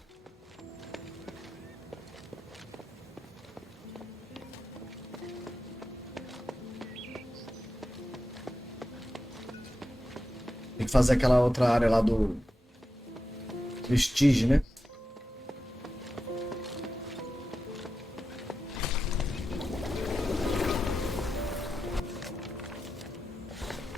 Tem que fazer aquela outra área lá do Estige, né?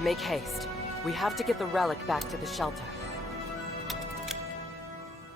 Make haste. We have to get the relic back to the shelter.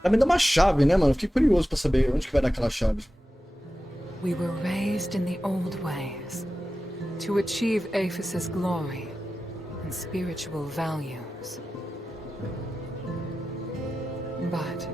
Tá me dando uma chave, né, mano? Fiquei curioso pra saber onde que vai dar aquela chave. We were raised in the old ways to achieve Aphis's glory and spiritual values. But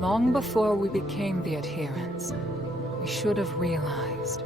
long before we became the adherents, we should have realized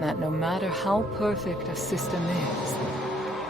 that no matter how perfect a system is,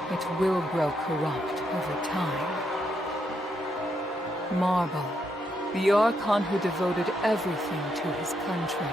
it will grow corrupt over time. Marble, The Archon who devoted everything to his country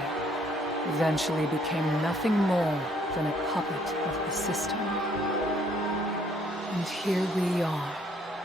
eventually became nothing more than a puppet of the system. And here we are,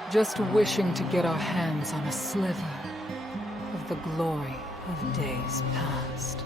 just wishing to get our hands on a sliver of the glory of days past.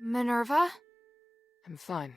Minerva? I'm fine.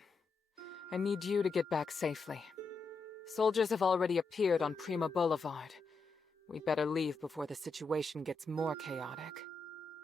I need you to get back safely. Soldiers have already appeared on Prima Boulevard. We'd better leave before the situation gets more chaotic.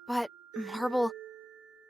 But Marble...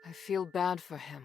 I feel bad for him.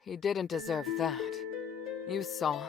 He didn't deserve that. You saw.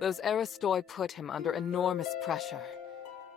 Those Aristoi put him under enormous pressure.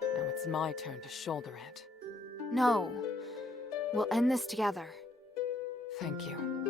Now it's my turn to shoulder it. No. We'll end this together. Thank you.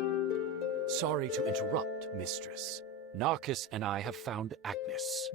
Sorry to interrupt, Mistress. Narcus and I have found Agnes.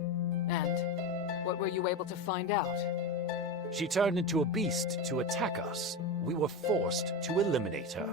And what were you able to find out? She turned into a beast to attack us. We were forced to eliminate her.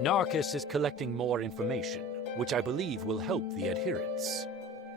Narcus is collecting more information, which I believe will help the adherents.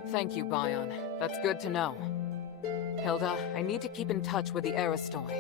Thank you, Bion. That's good to know. Hilda, I need to keep in touch with the Aristoi.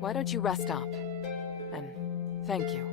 Why don't you rest up? And thank you.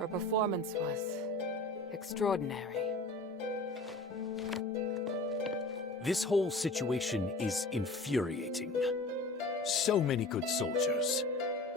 Her performance was extraordinary. This whole situation is infuriating. So many good soldiers.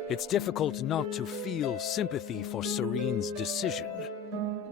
It's difficult not to feel sympathy for Serene's decision.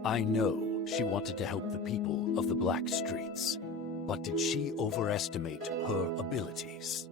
I know she wanted to help the people of the Black Streets, but did she overestimate her abilities?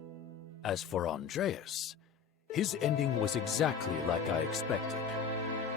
As for Andreas, his ending was exactly like I expected.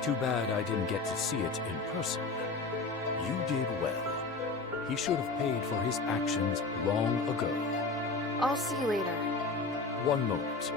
Too bad I didn't get to see it in person. You did well. He should have paid for his actions long ago. I'll see you later. One moment.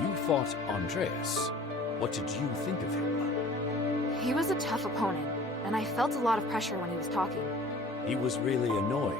You fought Andreas. What did you think of him? He was a tough opponent, and I felt a lot of pressure when he was talking. He was really annoying,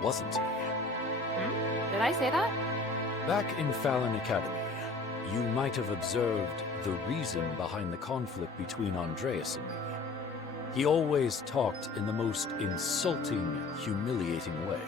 wasn't he? Did I say that? Back in Fallon Academy, you might have observed the reason behind the conflict between Andreas and me. He always talked in the most insulting, humiliating way.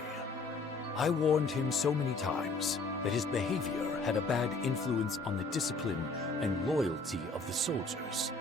I warned him so many times that his behavior had a bad influence on the discipline and loyalty of the soldiers.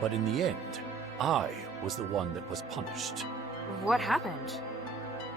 But in the end, I was the one that was punished. What happened?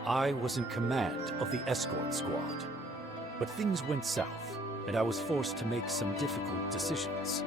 I was in command of the escort squad. But things went south, and I was forced to make some difficult decisions.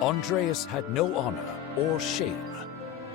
Andreas had no honor or shame.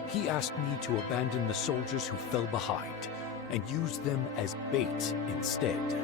He asked me to abandon the soldiers who fell behind and use them as bait instead.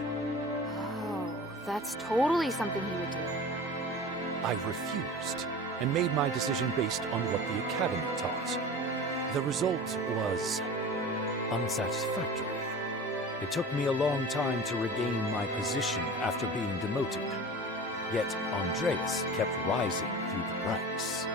Oh, that's totally something he would do. I refused and made my decision based on what the Academy taught. The result was unsatisfactory. It took me a long time to regain my position after being demoted. Yet Andreas kept rising through the ranks.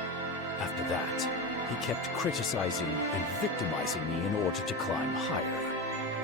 After that, he kept criticizing and victimizing me in order to climb higher,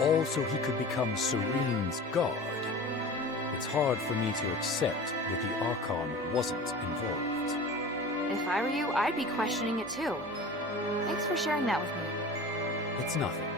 all so he could become Serene's guard. It's hard for me to accept that the Archon wasn't involved. If I were you, I'd be questioning it too. Thanks for sharing that with me. It's nothing.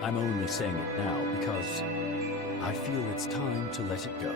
I'm only saying it now because I feel it's time to let it go.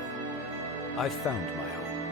I've found my home,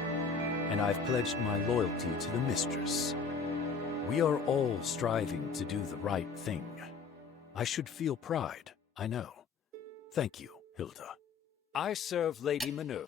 and I've pledged my loyalty to the Mistress. We are all striving to do the right thing. I should feel pride, I know. Thank you, Hilda. I serve Lady Minerva.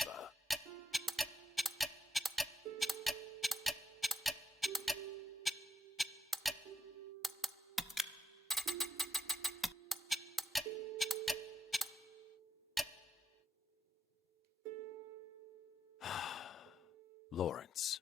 Lawrence.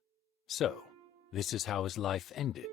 So, this is how his life ended.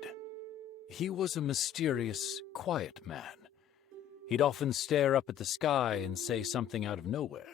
He was a mysterious, quiet man. He'd often stare up at the sky and say something out of nowhere.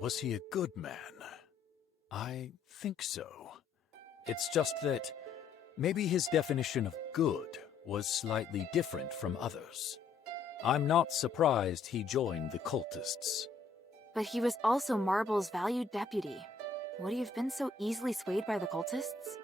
Was he a good man? I think so. It's just that maybe his definition of good was slightly different from others. I'm not surprised he joined the cultists. But he was also Marble's valued deputy. Would he have been so easily swayed by the cultists?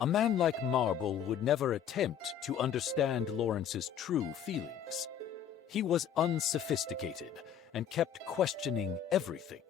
A man like Marble would never attempt to understand Lawrence's true feelings. He was unsophisticated and kept questioning everything.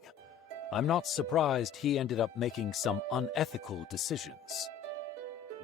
I'm not surprised he ended up making some unethical decisions.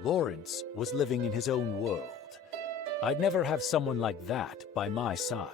Lawrence was living in his own world. I'd never have someone like that by my side.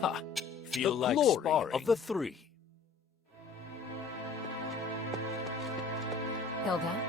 Ha! Feel the like glory sparring of the three. Hilda?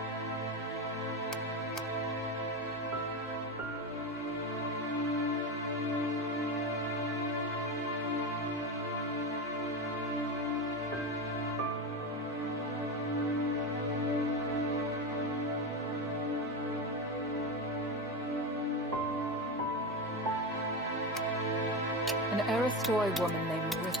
An Aristoi woman named Marissa.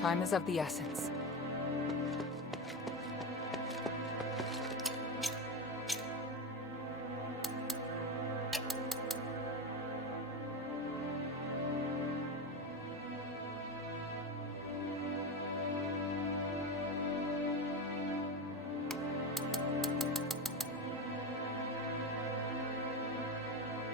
Time is of the essence.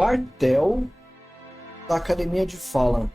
Quartel da Academia de Fallen.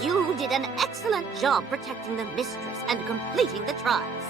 You did an excellent job protecting the mistress and completing the trials.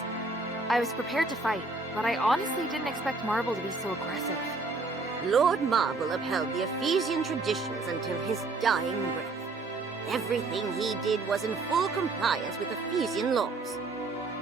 I was prepared to fight, but I honestly didn't expect Marble to be so aggressive. Lord Marble upheld the Ephesian traditions until his dying breath. Everything he did was in full compliance with Ephesian laws.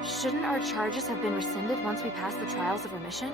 Shouldn't our charges have been rescinded once we passed the trials of remission?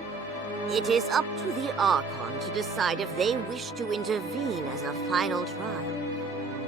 It is up to the Archon to decide if they wish to intervene as a final trial.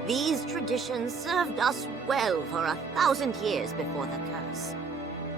These traditions served us well for 1,000 years before the curse.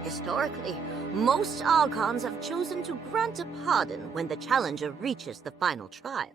Historically, most Archons have chosen to grant a pardon when the challenger reaches the final trial.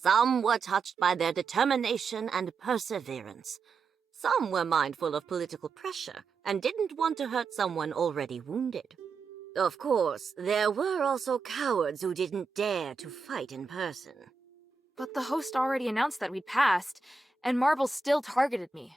Some were touched by their determination and perseverance. Some were mindful of political pressure and didn't want to hurt someone already wounded. Of course, there were also cowards who didn't dare to fight in person. But the host already announced that we'd passed, and Marble still targeted me.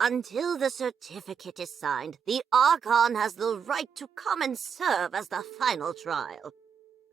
Until the certificate is signed, the Archon has the right to come and serve as the final trial.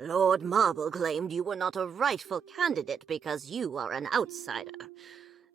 Lord Marble claimed you were not a rightful candidate because you are an outsider.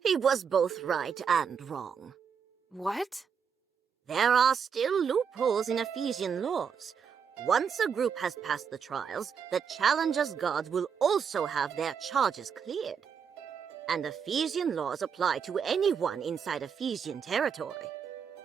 He was both right and wrong. What? There are still loopholes in Ephesian laws. Once a group has passed the trials, the challenger's guards will also have their charges cleared. And Ephesian laws apply to anyone inside Ephesian territory.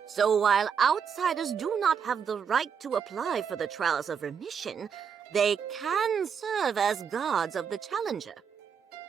So while outsiders do not have the right to apply for the trials of remission, they can serve as guards of the challenger.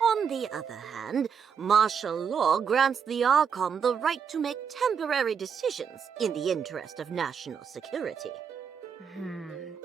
On the other hand, martial law grants the Archon the right to make temporary decisions in the interest of national security.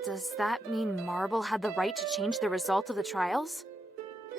Does that mean Marble had the right to change the result of the trials?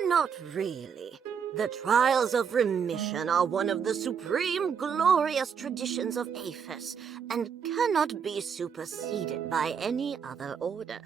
Not really. The trials of remission are one of the supreme glorious traditions of Aphis and cannot be superseded by any other order.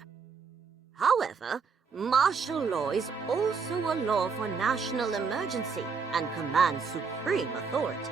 However, martial law is also a law for national emergency and commands supreme authority.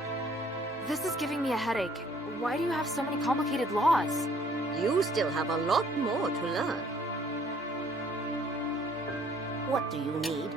This is giving me a headache. Why do you have so many complicated laws? You still have a lot more to learn. What do you need?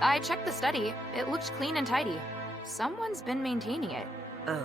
I checked the study. It looked clean and tidy. Someone's been maintaining it. Oh?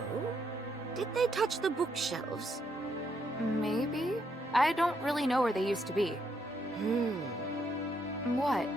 Did they touch the bookshelves? Maybe? I don't really know where they used to be. What?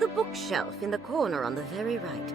The bookshelf in the corner on the very right.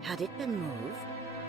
Had it been moved?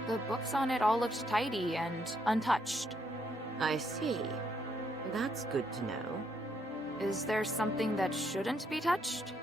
The books on it all looked tidy and untouched. I see. That's good to know. Is there something that shouldn't be touched?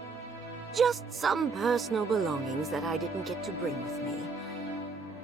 Just some personal belongings that I didn't get to bring with me.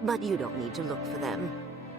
But you don't need to look for them.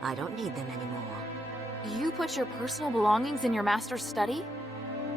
I don't need them anymore. You put your personal belongings in your master's study?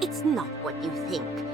It's not what you think.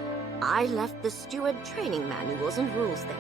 I left the steward training manuals and rules there.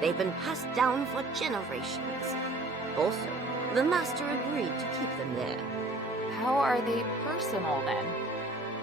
They've been passed down for generations. Also, the master agreed to keep them there. How are they personal, then?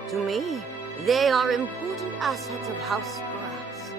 To me, they are important assets of House Grass.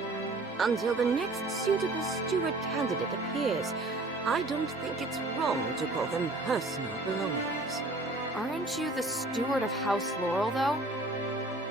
Until the next suitable steward candidate appears, I don't think it's wrong to call them personal belongings. Aren't you the steward of House Laurel, though?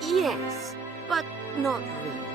Yes, but not really.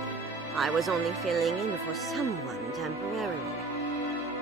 I was only filling in for someone temporarily.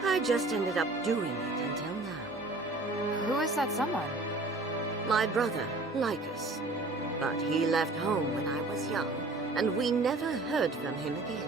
I just ended up doing it until now. Who is that someone? My brother, Lycus. But he left home when I was young, and we never heard from him again.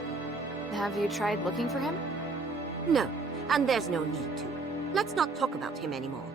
Have you tried looking for him? No, and there's no need to. Let's not talk about him anymore.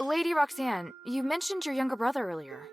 Lady Roxanne, you mentioned your younger brother earlier.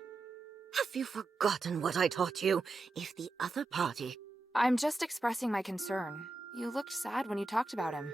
Have you forgotten what I taught you? If the other party... I'm just expressing my concern. You looked sad when you talked about him.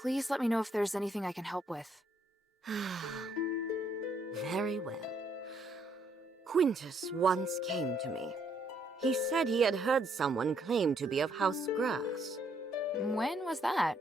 Please let me know if there's anything I can help with. Very well. Quintus once came to me. He said he had heard someone claim to be of House Grass. When was that?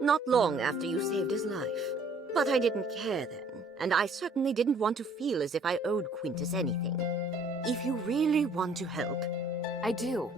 Not long after you saved his life. But I didn't care then, and I certainly didn't want to feel as if I owed Quintus anything. If you really want to help... I do.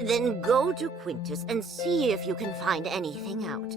Then go to Quintus and see if you can find anything out.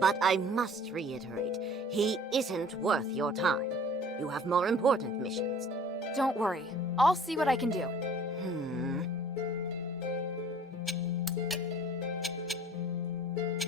But I must reiterate, he isn't worth your time. You have more important missions. Don't worry. I'll see what I can do.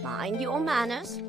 Mind your manners.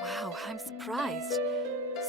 Wow, I'm surprised.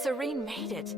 Serene made it.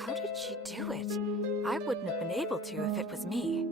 How did she do it? I wouldn't have been able to if it was me.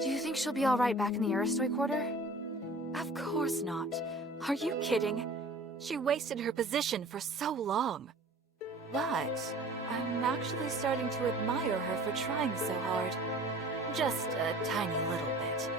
Do you think she'll be alright back in the Aristoi Quarter? Of course not. Are you kidding? She wasted her position for so long. But I'm actually starting to admire her for trying so hard. Just a tiny little bit.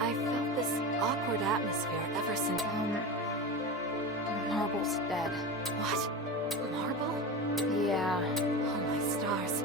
I felt this awkward atmosphere ever since... Marble's dead. What? Marble? Yeah. Oh my stars.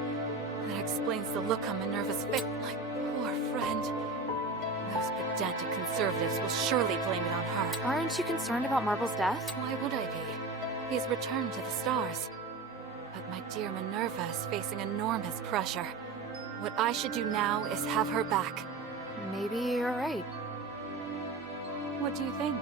That explains the look on Minerva's face. My poor friend. Those pedantic conservatives will surely blame it on her. Aren't you concerned about Marble's death? Why would I be? He's returned to the stars. But my dear Minerva is facing enormous pressure. What I should do now is have her back. Maybe you're right. What do you think?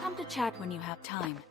Come to chat when you have time.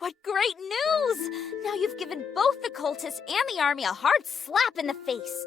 What great news! Now you've given both the cultists and the army a hard slap in the face.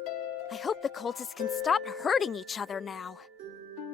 I hope the cultists can stop hurting each other now.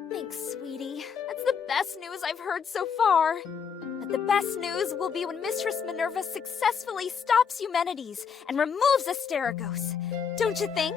Thanks, sweetie. That's the best news I've heard so far. But the best news will be when Mistress Minerva successfully stops Eumenides and removes Asterigos. Don't you think?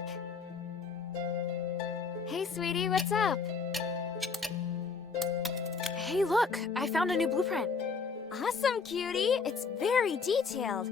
Hey, sweetie, what's up? Hey, look! I found a new blueprint. Awesome, cutie. It's very detailed.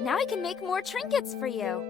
Now I can make more trinkets for you.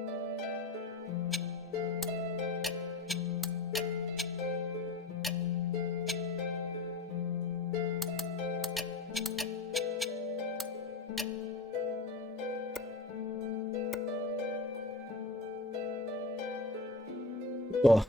Ó.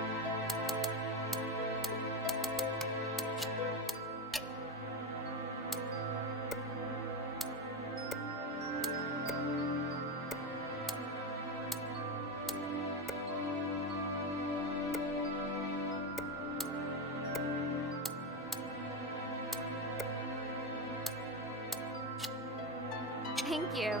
Thank you.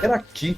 Era aqui.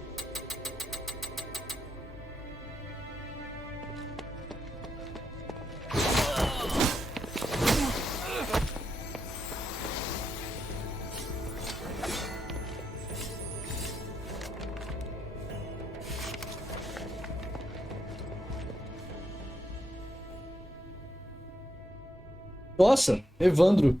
Nossa, Evandro.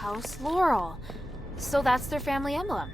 House Laurel. So that's their family emblem.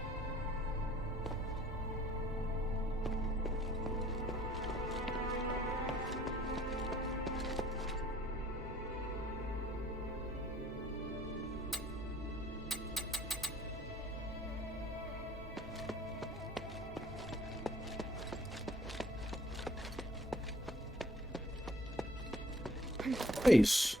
É isso.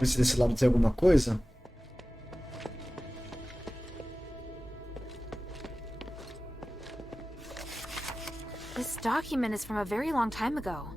Ver se desse lado tem alguma coisa. This document is from a very long time ago.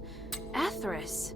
Atheris.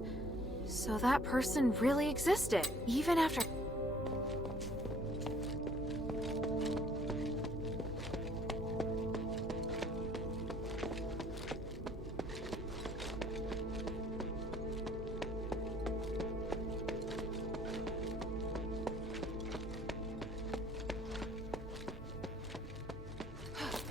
So that person really existed, even after...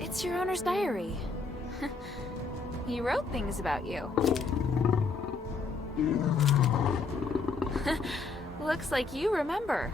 It's your owner's diary. He wrote things about you. Looks like you remember.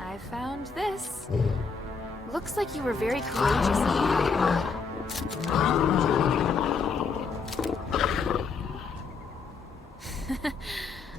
I found this. Looks like you were very courageous.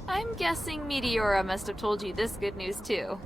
I'm guessing Meteora must have told you this good news too.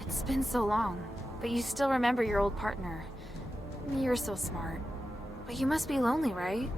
It's been so long, but you still remember your old partner. You're so smart. But you must be lonely, right?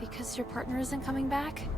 Because your partner isn't coming back?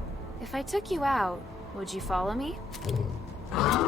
If I took you out, would you follow me? I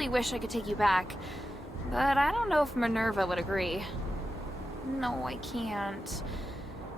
really wish I could take you back, but I don't know if Minerva would agree. No, I can't.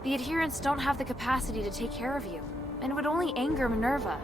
The adherents don't have the capacity to take care of you, and it would only anger Minerva.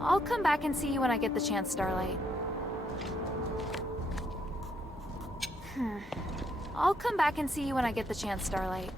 I'll come back and see you when I get the chance, Starlight. I'll come back and see you when I get the chance, Starlight.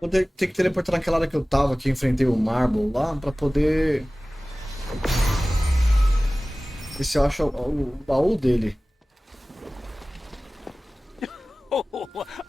Vou ter que teleportar naquela hora que eu tava, que enfrentei o Marble lá, pra poder... ver se eu acho o baú dele. Oh,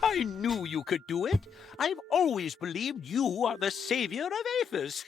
I knew you could do it. I've always believed you are the savior of Aphis.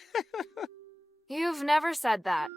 You've never said that.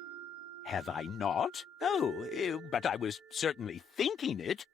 Have I not? Oh, but I was certainly thinking it.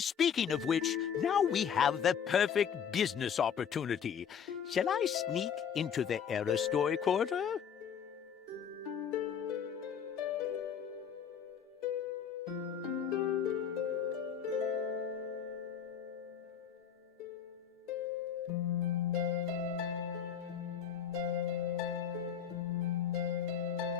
Speaking of which, now we have the perfect business opportunity. Shall I sneak into the Aristoy quarter?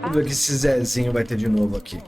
Vamos ver o que esse Zezinho vai ter de novo aqui.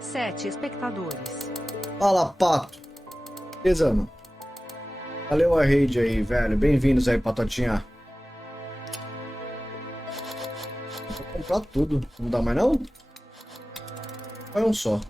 7 espectadores. Fala, Pato. Beleza, mano? Valeu a raid aí, velho. Bem-vindos aí, Patotinha. Vou comprar tudo. Não dá mais, não? Vai um só.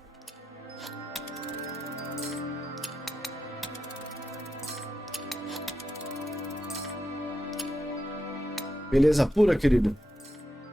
Beleza pura, querido?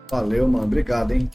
Valeu, mano. Obrigado, hein?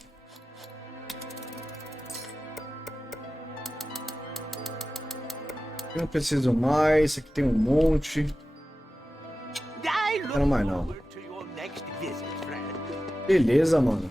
Eu não preciso mais. Aqui tem um monte. Não quero mais, não. Beleza, mano.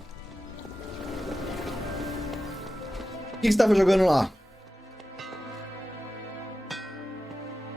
O que você estava jogando lá?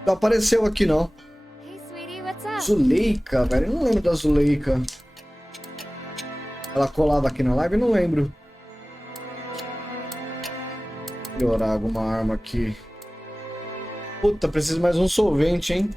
Não apareceu aqui, não. Zuleika, velho. Eu não lembro da Zuleika. Ela colava aqui na live? Eu não lembro. Melhorar alguma arma aqui. Puta, preciso mais um solvente, hein?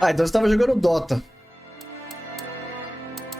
Ah, então você tava jogando Dota.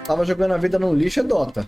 Tava jogando a vida no lixo, é Dota.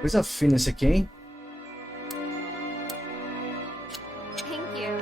Coisa fina esse aqui, hein? Thank you.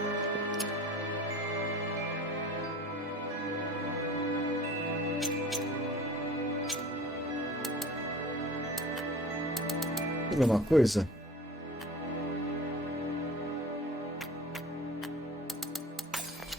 Deixa eu ver uma coisa.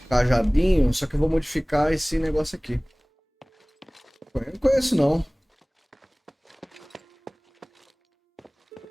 Cajadinho, só que eu vou modificar esse negócio aqui. Eu não conheço, não.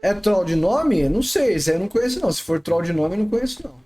É troll de nome? Não sei, esse aí eu não conheço, não. Se for troll de nome, eu não conheço, não.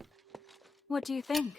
What do you think?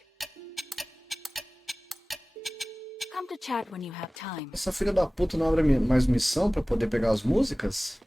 come to chat when you have time. Essa filha da puta não abre mais missão pra poder pegar as músicas?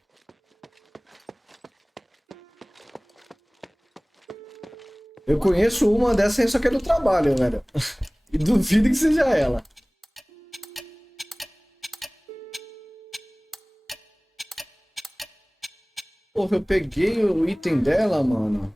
Eu conheço uma dessa, só que é do trabalho, velho. E duvido que seja ela. Porra, eu peguei o item dela, mano.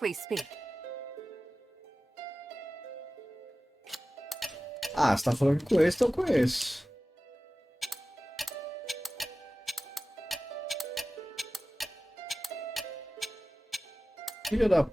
Please speak. Ah, você tá falando que conheço, então eu conheço. Filha da...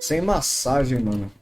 Sem massagem, mano.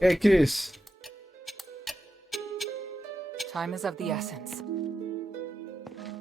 E aí, Chris? Time is of the essence.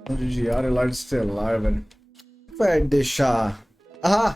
De diário, lar estelar, velho. Vai deixar... Ah!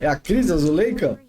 É a Cris, a Zuleika?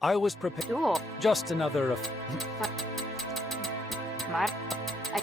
I was prepared. Just another.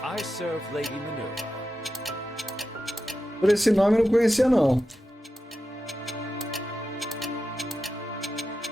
I serve Lady Minerva. Por esse nome eu não conhecia, não.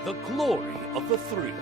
The glory of the three.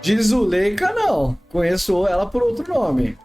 De Zuleika, não. Conheço ela por outro nome.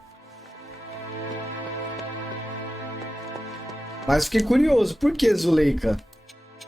Mas fiquei curioso. Por que Zuleika?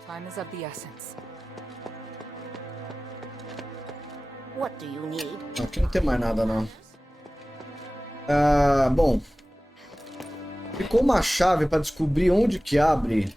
Time is of the essence. What do you need? Aqui não tem mais nada, não. Ah, bom. Ficou uma chave para descobrir onde que abre.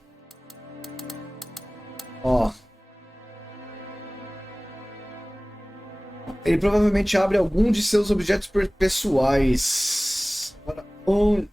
Ó. Ele provavelmente abre algum de seus objetos pessoais. No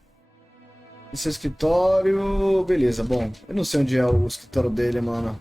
seu escritório... Beleza, bom. Eu não sei onde é o escritório dele, mano.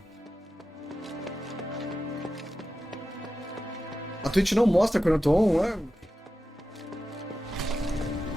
A Twitch não mostra quando eu tô on, é?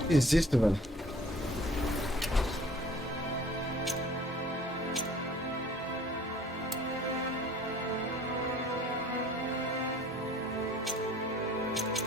Existe, velho.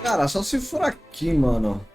Cara, só se for aqui, mano.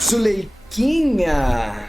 Zuleiquinha.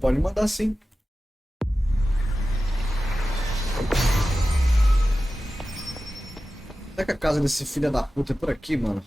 Pode mandar sim. Será que a casa desse filho da puta é por aqui, mano?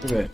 Deixa eu ver.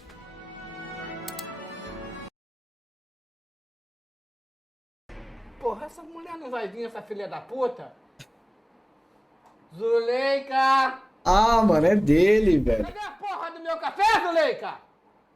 Porra, essa mulher não vai vir, essa filha da puta? Zuleika! Ah, mano, é dele, velho. Cadê a porra do meu café, Zuleika?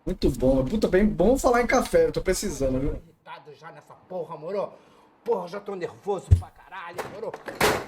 Muito bom. Puta, bem bom falar em café. Eu tô precisando, viu? Irritado já nessa porra, moro? Porra, já tô nervoso pra caralho, moro?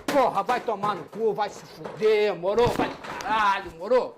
Porra, vai tomar no cu, vai se fuder, moro? Vai do caralho, moro?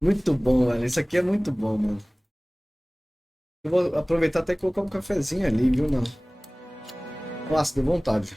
Muito bom, velho. Isso aqui é muito bom, mano. Eu vou aproveitar até e colocar um cafezinho ali, viu, mano? Nossa, deu vontade.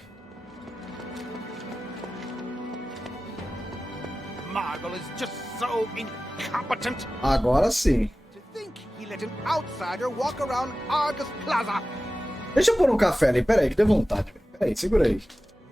Marble is just so incompetent. Agora sim. To think he let an outsider walk around Argus Plaza. Deixa eu pôr um café ali. Pera aí, que deu vontade. Pera aí, segura aí.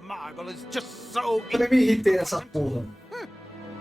Marble is just so Eu também me irritei nessa porra.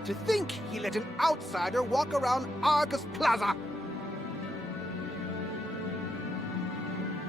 To think he let an outsider walk around Argus Plaza.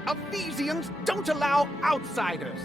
Ephesians don't allow outsiders.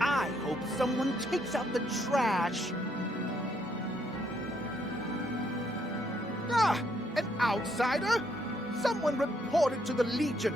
I hope someone takes out the trash. Ah, an outsider? Someone reported to the Legion.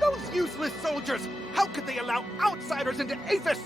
Those useless soldiers! How could they allow outsiders into Athos?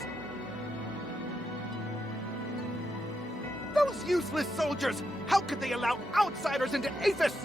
Those useless soldiers! How could they allow outsiders into Athos?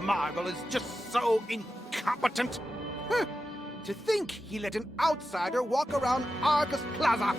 Marble is just so incompetent. To think he let an outsider walk around Argus Plaza!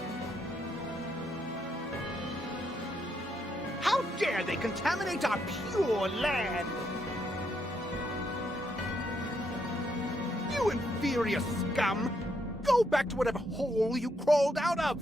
How dare they contaminate our pure land! You inferior scum! Go back to whatever hole you crawled out of!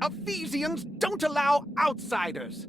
Ephesians don't allow outsiders!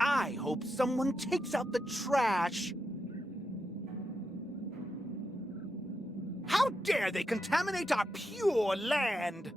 I hope someone takes out the trash! How dare they contaminate our pure land!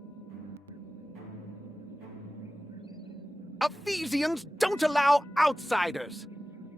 Ephesians don't allow outsiders!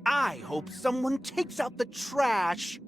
I hope someone takes out the trash!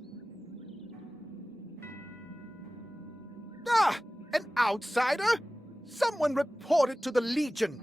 Ah! An outsider? Someone report it to the Legion!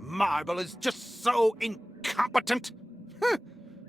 Marble is just so incompetent! Huh.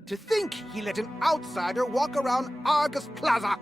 To think he let an outsider walk around Argus Plaza!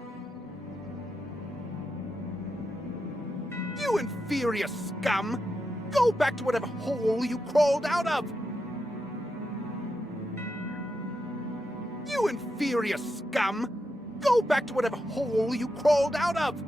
You inferior scum! Go back to whatever hole you crawled out of! You inferior scum! Go back to whatever hole you crawled out of!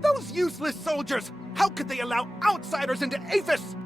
Those useless soldiers! How could they allow outsiders into Aphis?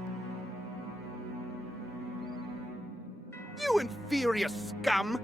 You inferior scum!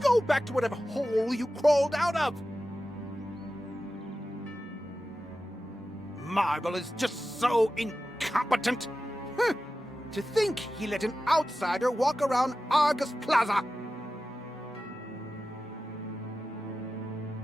Go back to whatever hole you crawled out of! Marble is just so incompetent! Huh. To think he let an outsider walk around Argus Plaza!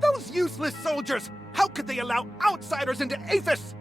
Those useless soldiers! How could they allow outsiders into Aphis?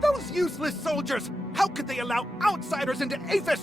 Those useless soldiers! How could they allow outsiders into Aphis?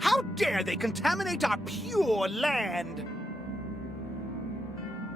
How dare they contaminate our pure land?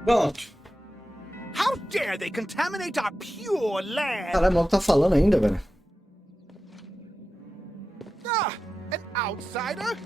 Pronto. How dare they contaminate our pure land? Caralho, o maluco tá falando ainda, velho. Ah, an outsider?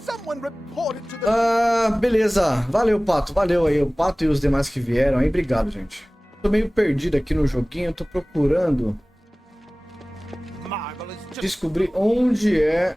Someone reported to the... Beleza. Valeu, Pato. Valeu aí. O Pato e os demais que vieram aí. Obrigado, gente. Tô meio perdido aqui no joguinho. Tô procurando descobrir onde é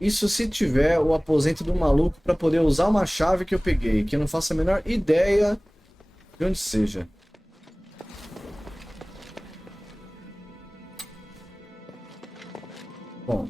isso, se tiver o aposento do maluco, pra poder usar uma chave que eu peguei, que eu não faço a menor ideia de onde seja. Bom.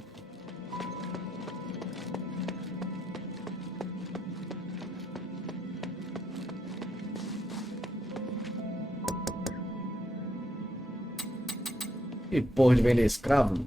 Que porra de vender escravo?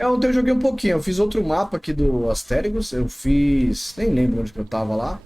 Ontem eu joguei um pouquinho. Eu fiz outro mapa aqui do Asterigos. Eu fiz... nem lembro onde que eu tava lá.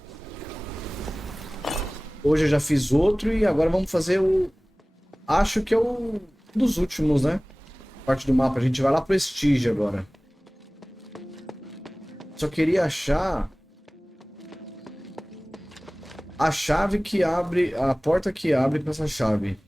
Hoje eu já fiz outro e agora vamos fazer o... acho que é o dos últimos, né? Parte do mapa. A gente vai lá pro Estige agora. Só queria achar... a chave que abre... a porta que abre com essa chave.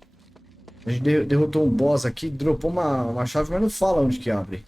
A gente derrotou um boss aqui, dropou uma chave, mas não fala onde que abre.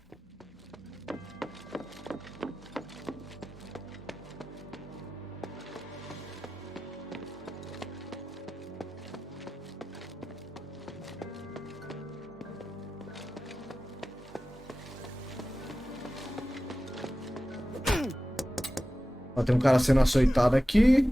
Ó, tem um cara sendo açoitado aqui.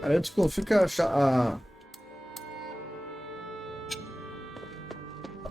Cara, eu desconfio que a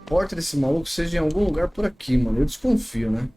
porta desse maluco seja em algum lugar por aqui, mano. Eu desconfio, né?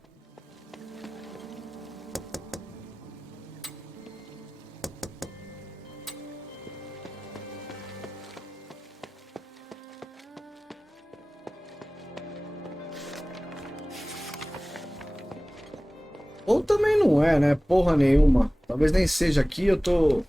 Ou também não é, né? Porra nenhuma. Talvez nem seja aqui, eu tô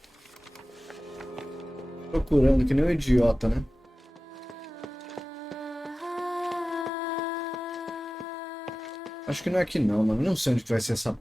procurando que nem um idiota, né? Acho que não é aqui não, mano. Não sei onde que vai ser essa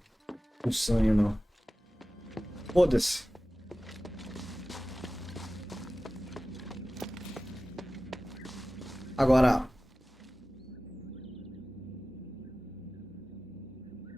pulsanha, não. Foda-se. Agora...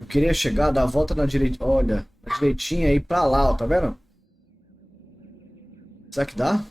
Eu queria chegar, dar a volta na direita. Olha, na direitinha e ir pra lá, ó, tá vendo? Será que dá?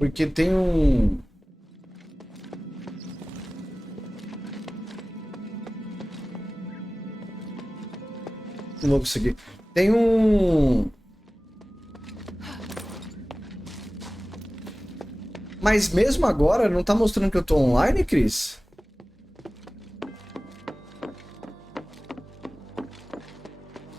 Porque tem um... Não vou conseguir. Tem um... Mas mesmo agora, não tá mostrando que eu tô online, Cris?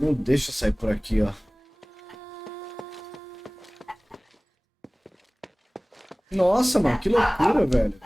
Não deixa eu sair por aqui, ó. Nossa, mano, que loucura, velho.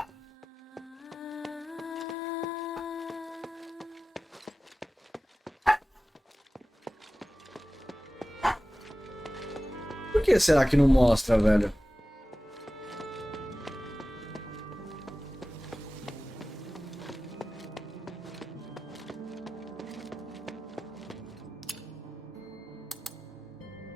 Por que será que não mostra, velho?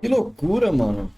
Que loucura, mano.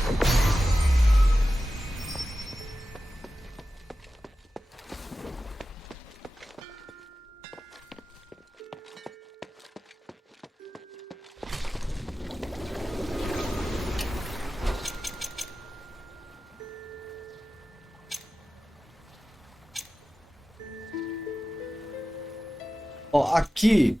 Ó, aqui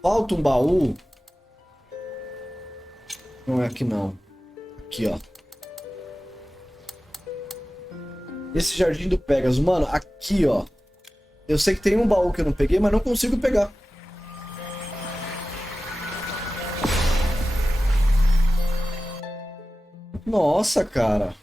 falta um baú. Não é aqui não. Aqui, ó. Esse jardim do Pegasus, mano, aqui, ó. Eu sei que tem um baú que eu não peguei, mas não consigo pegar. Nossa, cara.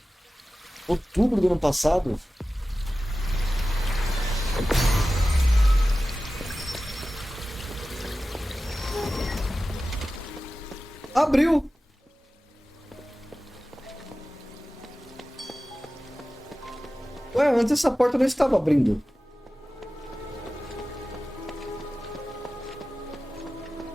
Outubro do ano passado. Abriu! Ué, antes essa porta não estava abrindo.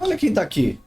Olha quem tá aqui.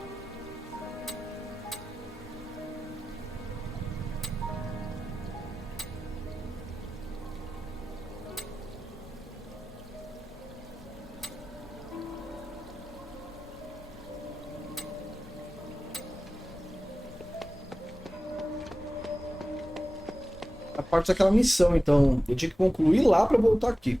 A parte daquela missão, então eu tinha que concluir lá pra voltar aqui.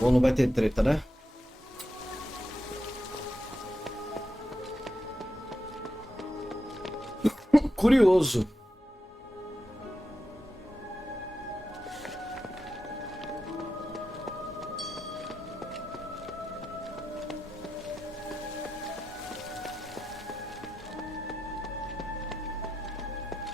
Ou não vai ter treta, né? Curioso.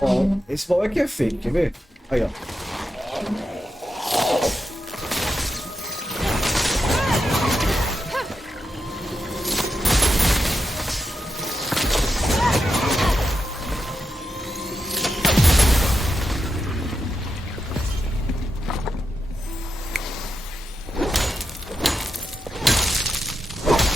Ó, esse baú aqui é fake, quer ver? Aí, ó.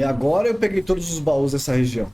Aí agora eu peguei todos os baús dessa região.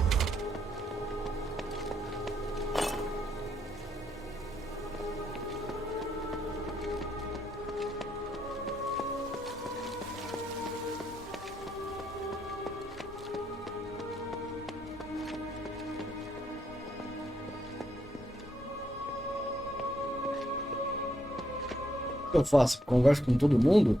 O que eu faço? Converso com todo mundo?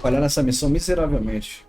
Falhar nessa missão miseravelmente.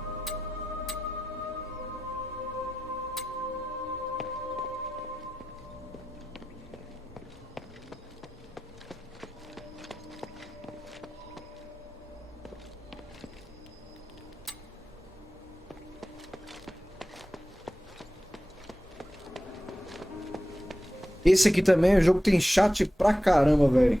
Esse aqui também, o jogo tem chat pra caramba, velho.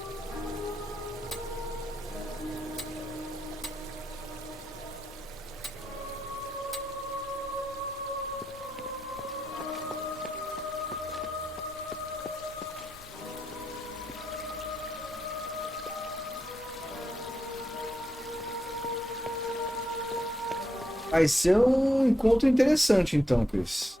Vai ser um encontro interessante então, Chris.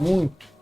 Muito.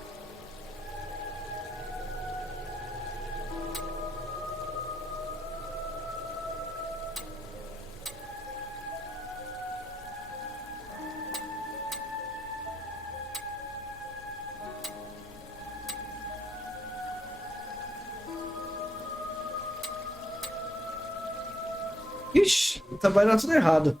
Ixi, tá vai dar tudo errado.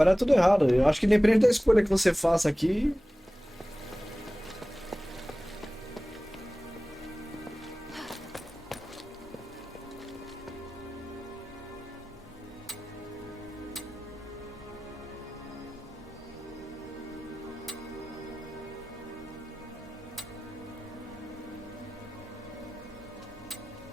Vai dar tudo errado. Eu acho que independente da escolha que você faça aqui...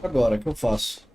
Agora, o que eu faço?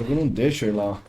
Eu não deixo ir lá.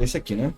Esse aqui, né?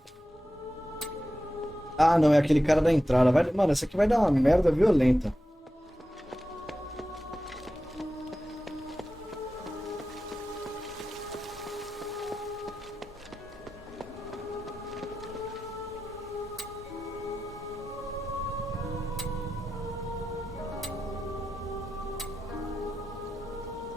Ah, não, é aquele cara da entrada. Mano, esse aqui vai dar uma merda violenta.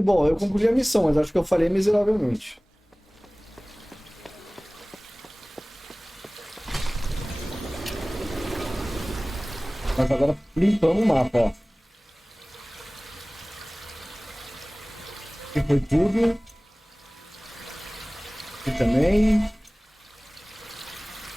Bom, eu concluí a missão, mas acho que eu falhei miseravelmente. Mas agora limpamos o mapa, ó. Aqui foi tudo. Aqui também.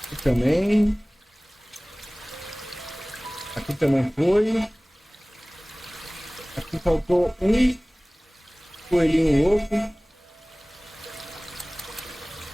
Aqui também. Aqui também foi. Aqui faltou um coelhinho louco.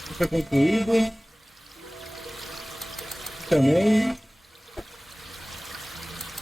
Aqui foi concluído. Aqui também.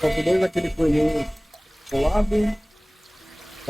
Faltam dois daquele coelhinho colado. E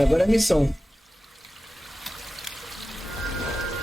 agora é missão.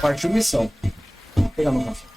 Partiu missão. Vou pegar meu café.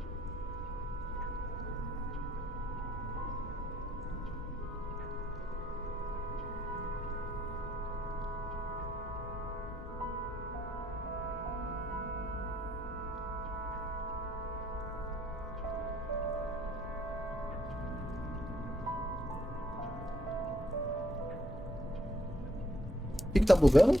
que tá bugando?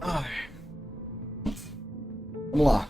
Ai. Vamos lá.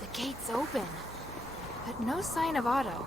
The gate's open, but no sign of Otto.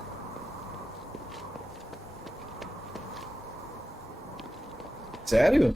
Sério?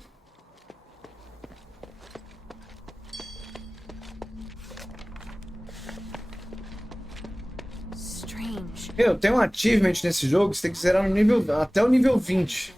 Strange. Meu, tem um achievement nesse jogo, você tem que zerar no nível, até o nível 20.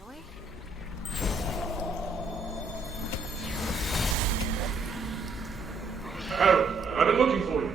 Harold, I've been looking for you.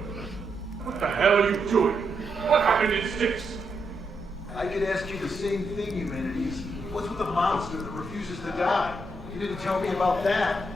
What the hell are you doing? What happened in Styx? I could ask you the same thing, Humanities. What's with the monster that refuses to die? You didn't tell me about that.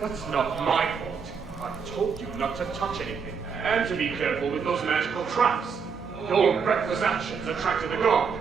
That's not my fault. I told you not to touch anything, and to be careful with those magical traps. Your reckless actions attracted the guard.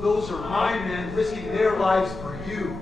Those are my men risking their lives for you.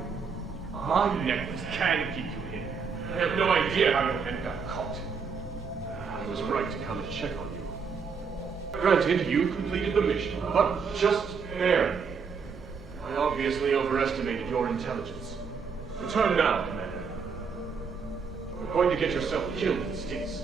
My necklace can keep you hidden. I have no idea how your men got caught. I was right to come and check on you. Granted, you completed the mission, but just barely. I obviously overestimated your intelligence. Return now, Commander. You're going to get yourself killed in Styx.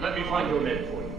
Let me find your men for you.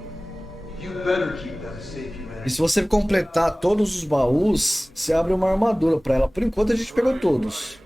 You better keep them safe, Humanities. E se você completar todos os baús, você abre uma armadura pra ela. Por enquanto a gente pegou todos.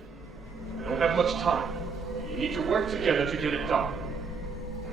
Don't have much time. You need to work together to get it done.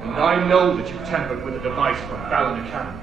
And I know that you tampered with a device from Fallon Academy.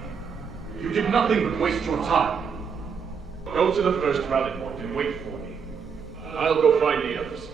You did nothing but waste your time. Go to the first rally point and wait for me. I'll go find the others.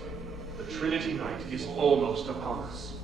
The Trinity Night is almost upon us.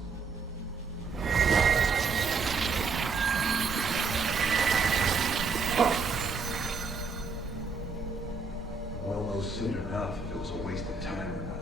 We'll know soon enough if it was a waste of time or not.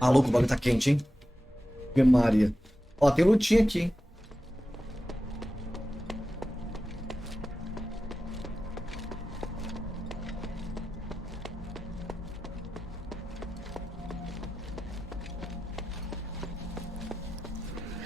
Ah, louco, o bagulho tá quente, hein? Ave Maria. Ó, tem lutinha aqui, hein?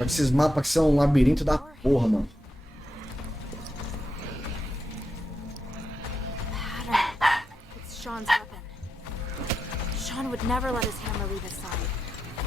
Esses mapas que são um labirinto da porra, mano. It's Sean's weapon. Sean would never let his hammer leave his side,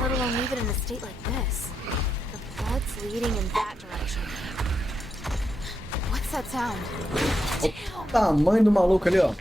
let alone leave it in a state like this. The blood's leading in that direction. What's that sound? O tamanho do maluco ali, ó.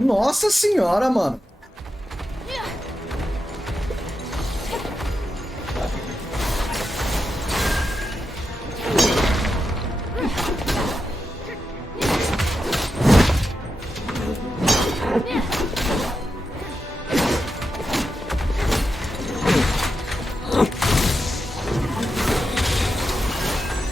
Nossa senhora, mano.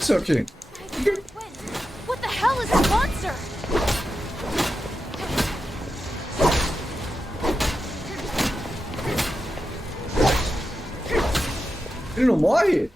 Isso aqui. What the hell is this monster? Ele não morre?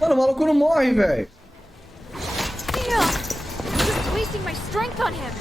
Mano, o maluco não morre, velho. Damn! I'm just wasting my strength on him.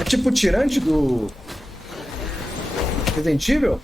É tipo o tirante do Resident Evil?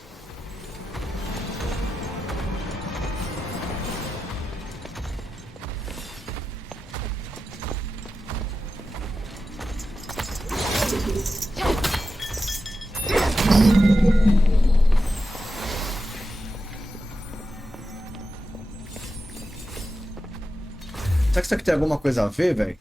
Será que isso aqui tem alguma coisa a ver, velho?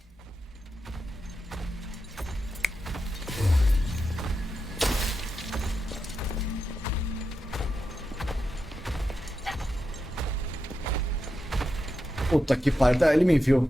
Puta que pariu, tá, ele me viu.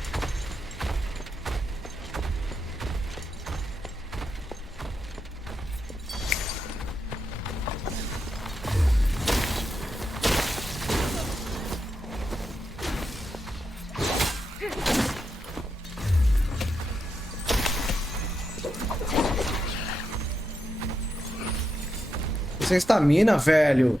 Sem estamina, velho.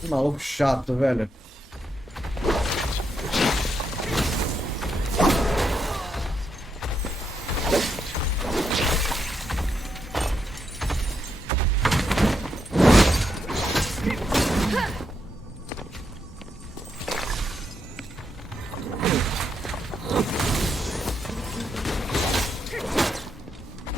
Que maluco chato, velho.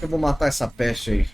Eu vou matar essa peste aí.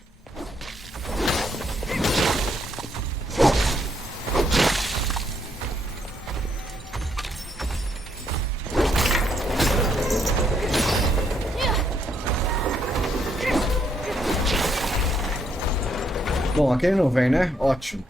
Bom, aquele não vem, né? Ótimo.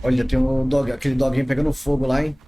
Olha, tem um dog, aquele doguinho pegando fogo lá, hein?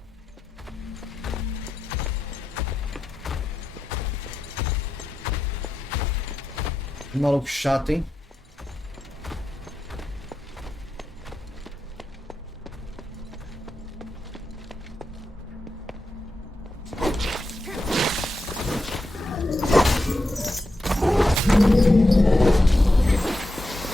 Que maluco chato, hein?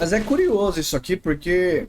Mas é curioso isso aqui, porque...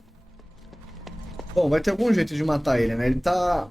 Bom, vai ter algum jeito de matar ele, né? Ele tá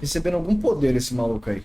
recebendo algum poder, esse maluco aí.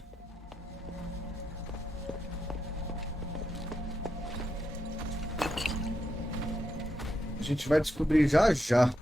A gente vai descobrir já já.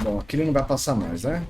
Bom, aqui ele não vai passar mais, né?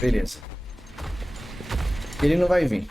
Beleza. Ele não vai vir.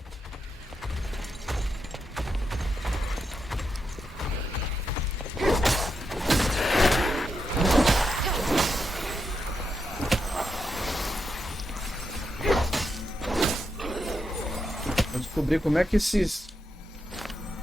Vou descobrir como é que esses...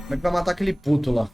Como é que vai matar aquele puto lá.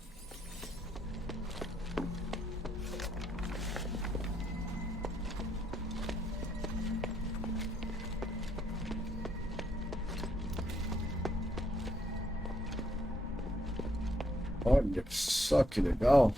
Olha só que legal.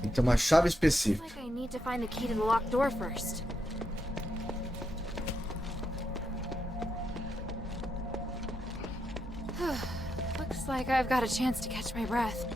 Tem que ter uma chave específica. Looks like I've got a chance to catch my breath.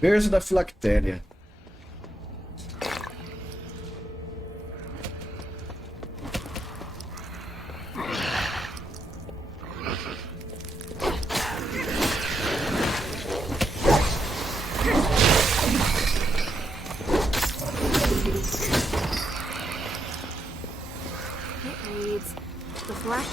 Berço da filactéria.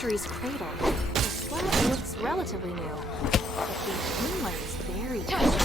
centuries cradle. The slab looks relatively new, but the inlay is very old.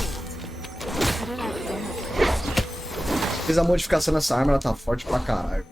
Could it have been replaced? Fiz a modificação nessa arma, ela tá forte pra caralho.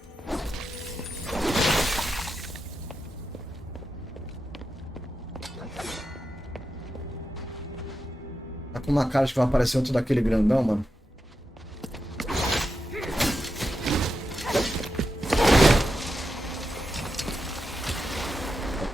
Tá com uma cara de que vai aparecer outro daquele grandão, mano.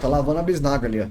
Tá lavando a bisnaga ali, ó.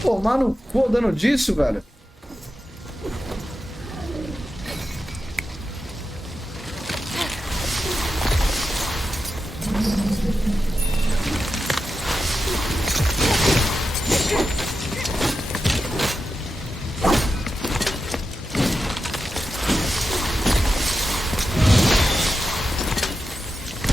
Tomar no cu dano disso, velho.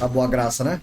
A boa graça, né?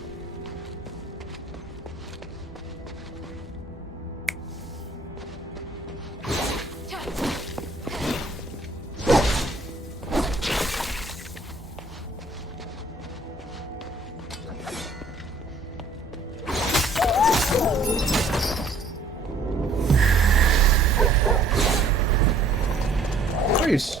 Isso.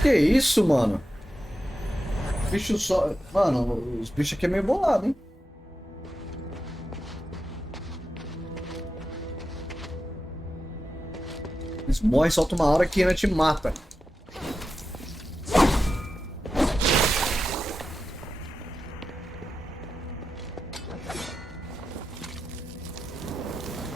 Que isso, mano? Bicho só... Mano, os bichos aqui é meio bolado, hein? Eles morrem, soltam uma hora que ainda te mata.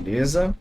Beleza.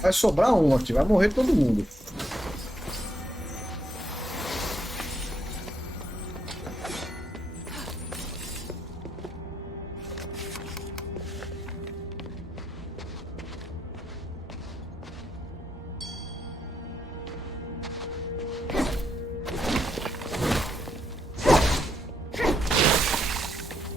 Vai sobrar um aqui, vai morrer todo mundo.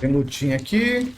Tem lutinha aqui.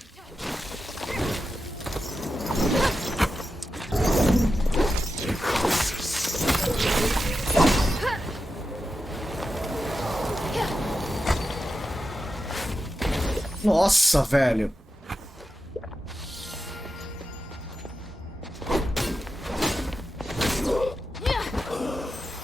Nossa, velho.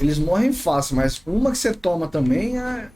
Eles morrem fácil, mas uma que você toma também é...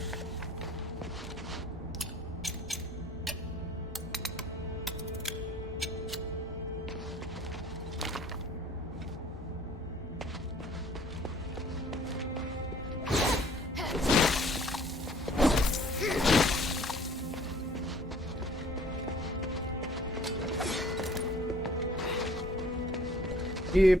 E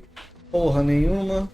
porra nenhuma.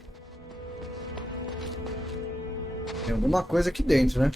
Tem alguma coisa aqui dentro, né?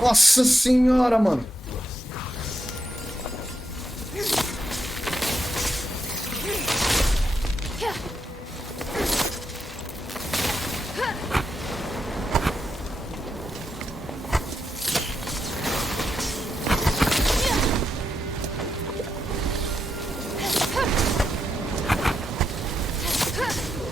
Nossa senhora, mano.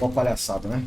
Uma palhaçada, né?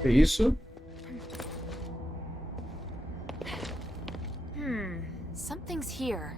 Que isso? Something's here.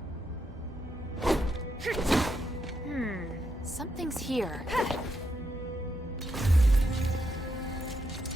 Something's here.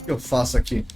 O que eu faço aqui?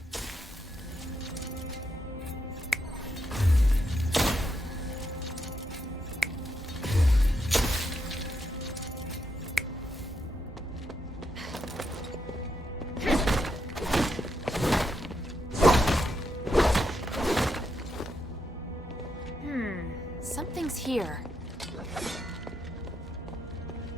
Something's here.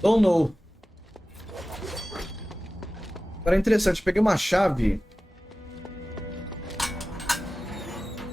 Don't know. Agora é interessante, eu peguei uma chave.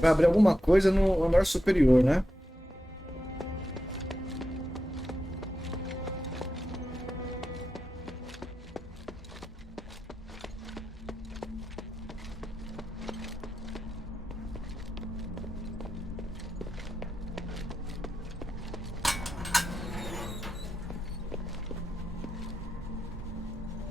Vai abrir alguma coisa no andar superior, né?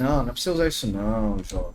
Não, não é pra você usar isso não, Jó.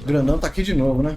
O grandão tá aqui de novo, né?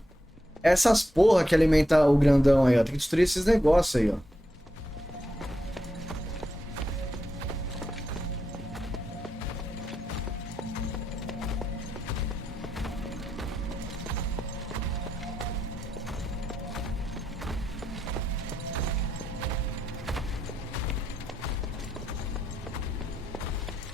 Essas porra que alimenta o grandão aí, ó. Tem que destruir esses negócios aí, ó.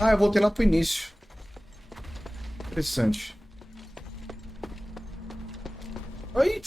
Ah, eu voltei lá pro início. Interessante. Ai!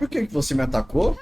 Por que você me atacou?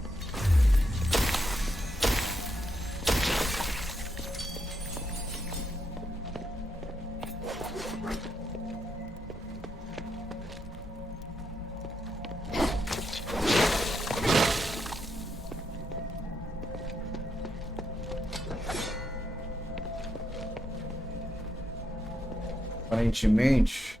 Aparentemente.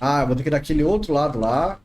Ah, eu vou ter que ir daquele outro lado lá.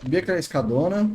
Subir aquela escadona.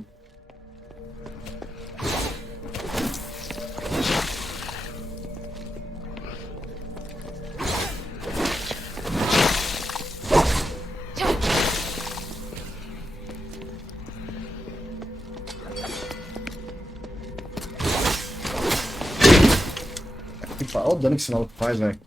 Olha o dano que esse maluco faz, velho.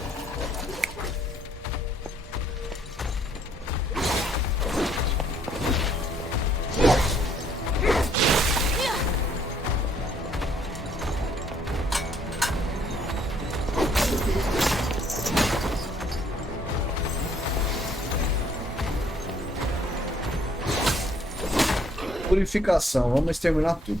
purificação. Vamos exterminar tudo.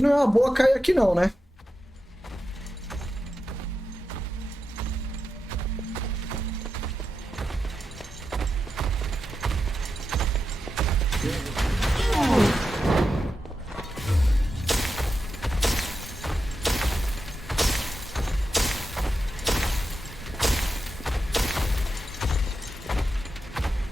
Não é uma boa cair aqui não, né?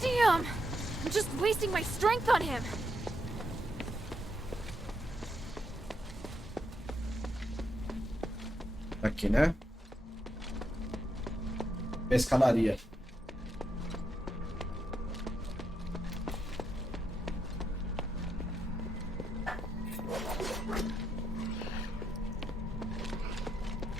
Damn! I'm just wasting my strength on him. Aqui, né? Escalaria.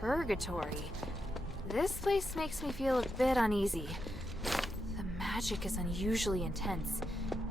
Purgatory. This place makes me feel a bit uneasy. The magic is unusually intense,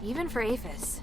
even for Aphis.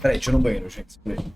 Peraí, deixa eu ir no banheiro, gente. Peraí.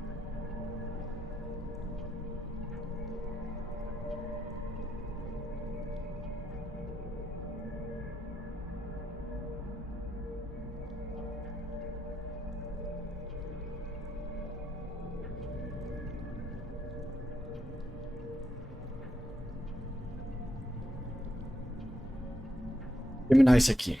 terminar isso aqui.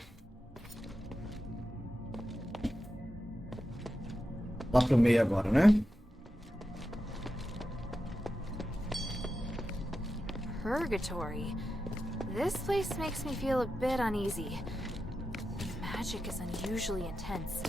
Lá pro meio agora, né? Purgatory. This place makes me feel a bit uneasy. Magic is unusually intense,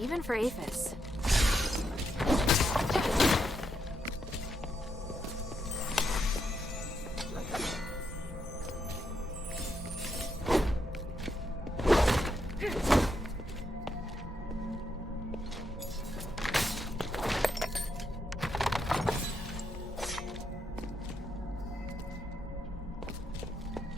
even for Aphis.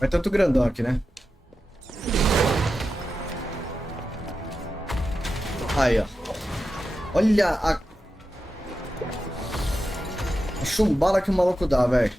Vai tanto grandão aqui, né? Aí, ó. Olha a chumbada que o maluco dá, velho.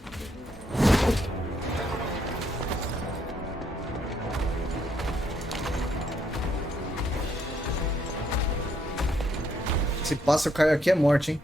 Se passa, eu caio aqui, é morte, hein?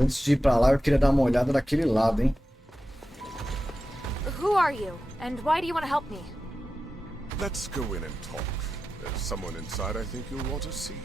Antes de ir pra lá, eu queria dar uma olhada daquele lado, hein? Who are you? And why do you want to help me? Let's go in and talk. There's someone inside I think you'll want to see.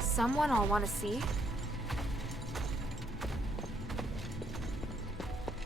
Someone I'll want to see?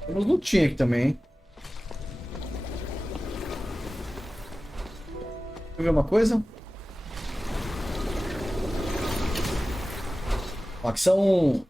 Temos lutinha aqui também, hein? Deixa eu ver uma coisa. Ó, aqui são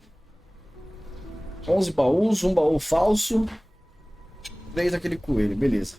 11 baús, um baú falso, 3 daquele coelho, beleza.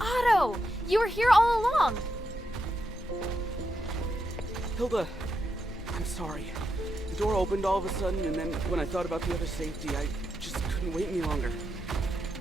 Otto! You were here all along! Hilda, I'm sorry. The door opened all of a sudden, and then when I thought about the other safety, I just couldn't wait any longer.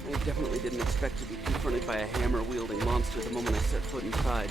I definitely didn't expect to be confronted by a hammer-wielding monster the moment I set foot inside.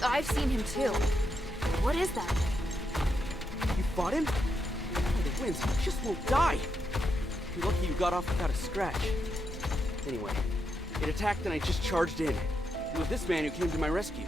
I've seen him too. What is that thing? You fought him? Oh, the winds, he just won't die. You're lucky you got off without a scratch. Anyway, it attacked and I just charged in. It was this man who came to my rescue.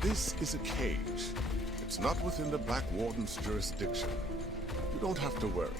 This is a cage. It's not within the Black Warden's jurisdiction. You don't have to worry.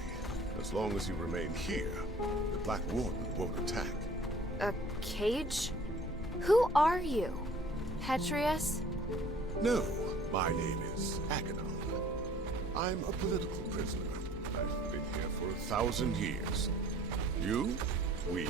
As long as you remain here, the Black Warden won't attack. A cage? Who are you? Petrius? No, my name is Aganon. I'm a political prisoner. I've been here for 1,000 years. We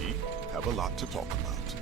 have a lot to talk about.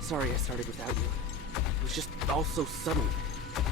Sorry I started without you. It was just all so sudden.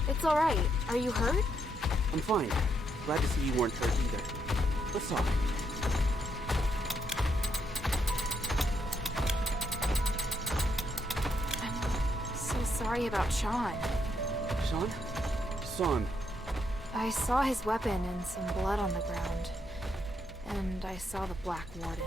It's alright. Are you hurt? I'm fine. Glad to see you weren't hurt either. Let's talk. I'm so sorry about Sean. Sean? Saw him. I saw his weapon and some blood on the ground. And I saw the Black Warden.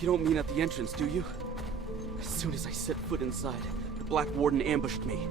You don't mean at the entrance, do you? As soon as I set foot inside, the Black Warden ambushed me.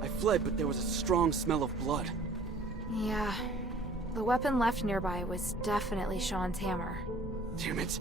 I fled, but there was a strong smell of blood. Yeah. The weapon left nearby was definitely Sean's hammer. Damn it.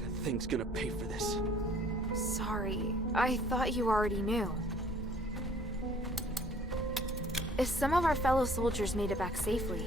That thing's gonna pay for this. Sorry. I thought you already knew. If some of our fellow soldiers made it back safely,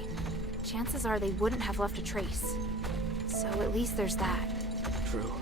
chances are they wouldn't have left a trace. So at least there's that. True.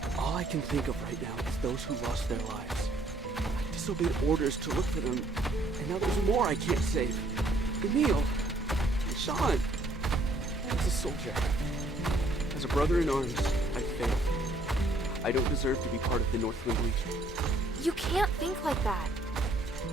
But all I can think of right now is those who lost their lives. I disobeyed orders to look for them, and now there's more I can't save. Emil, and Sean. As a soldier, as a brother in arms, I failed. I don't deserve to be part of the Northwind Legion. You can't think like that.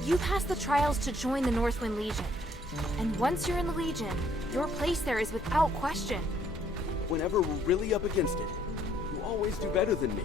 You passed the trials to join the Northwind Legion. And once you're in the Legion, your place there is without question. whenever we're really up against it, you always do better than me.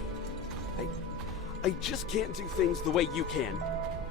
I just can't do things the way you can.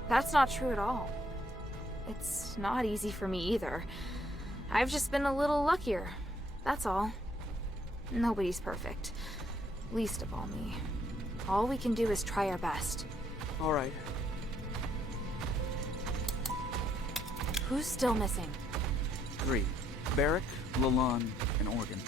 That's not true at all. It's not easy for me either. I've just been a little luckier. That's all. Nobody's perfect. Least of all me. All we can do is try our best. All right. Who's still missing? 3. Barrack, Lalonde, and Organ.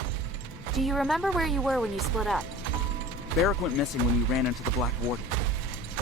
Do you remember where you were when you split up? Barrack went missing when we ran into the Black Warden.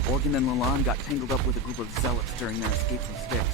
Organ and Lalonde got tangled up with a group of zealots during their escape from Styx.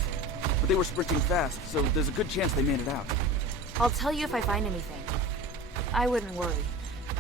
But they were sprinting fast, so there's a good chance they made it out. I'll tell you if I find anything. I wouldn't worry.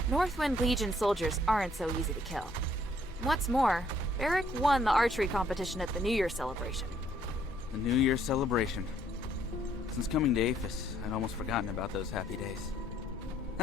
Northwind Legion soldiers aren't so easy to kill. What's more, Barrack won the archery competition at the New Year celebration. The New Year celebration. Since coming to Aphis, I'd almost forgotten about those happy days.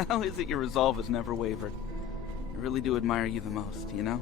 How is it your resolve has never wavered? I really do admire you the most, you know?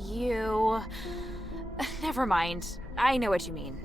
You... Never mind. I know what you mean.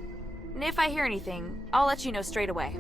If I hear anything, I'll let you know straight away.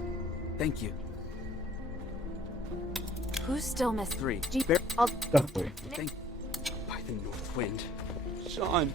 Thank you. Who's still missing? 3. I'll... Thank... By the North Wind. Sean.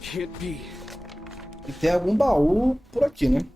Can't be. E tem algum baú por aqui, né?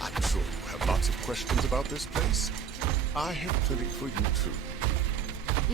I'm sure you have lots of questions about this place. I have plenty for you too.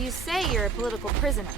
You say you're a political prisoner.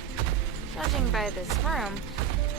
Judging by this room,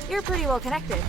you're pretty well connected.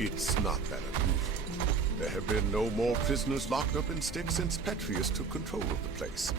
It's not that unusual. There have been no more prisoners locked up in Styx since Petrius took control of the place.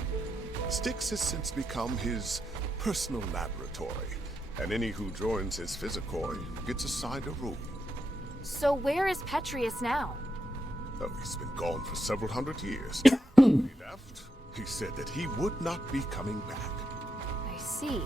Styx has since become his personal laboratory, and any who joins his Physicoi gets assigned a room. So where is Petrius now? Oh, he's been gone for several hundred years. When he left, he said that he would not be coming back. I see.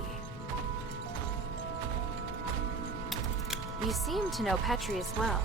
You seem to know Petrius well.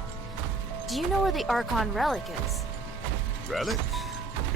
Do you know where the Archon relic is? Relic?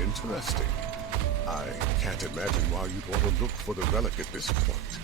Interesting. I can't imagine why you'd want to look for the relic at this point.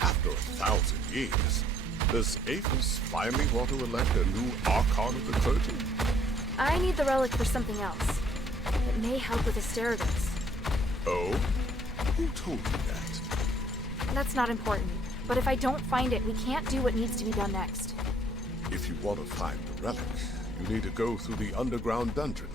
After 1,000 years, does Aphis finally want to elect a new Archon of the clergy? I need the relic for something else. It may help with Asterigos. Oh? Who told you that? That's not important. But if I don't find it, we can't do what needs to be done next. If you want to find the relic, you need to go through the underground dungeon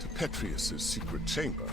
to Petrius's secret chamber.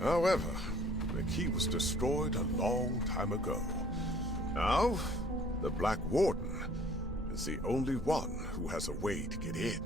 However, the key was destroyed a long time ago. Now, the Black Warden is the only one who has a way to get in.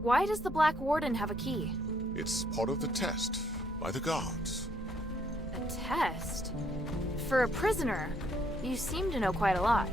Why does the Black Warden have a key? It's part of the test by the guards. A test? For a prisoner? You seem to know quite a lot.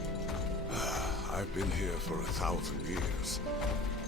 I've been here for 1,000 years.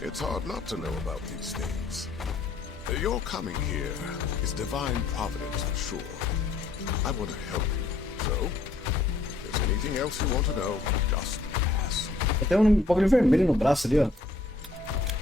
It's hard not to know about these things. Your coming here is divine providence for sure. I want to help you, so if there's anything else you want to know, just ask. Tem bagulho vermelho no braço ali, ó.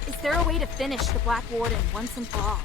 Is there a way to finish the Black Warden once and for all?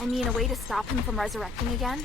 I mean, a way to stop him from resurrecting again?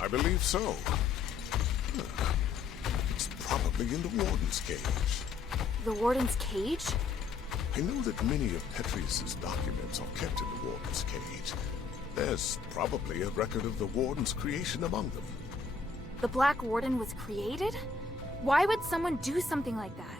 I believe so. It's probably in the Warden's cage. The Warden's cage? I know that many of Petrius's documents are kept in the Warden's cage. There's probably a record of the Warden's creation among them. The Black Warden was created? Why would someone do something like that?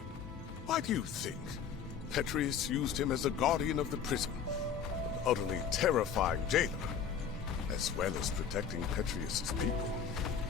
Why do you think? Petrius used him as a guardian of the prison, an utterly terrifying jailer. As well as protecting Petrius's people,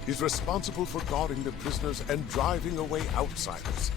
he's responsible for guarding the prisoners and driving away outsiders.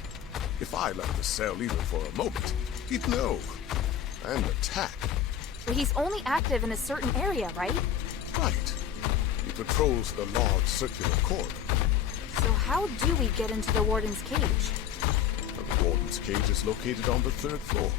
If I left the cell even for a moment, he'd know and attack. But he's only active in a certain area, right? Right. He patrols the large circular corridor. So how do we get into the Warden's cage? The Warden's cage is located on the 3rd floor.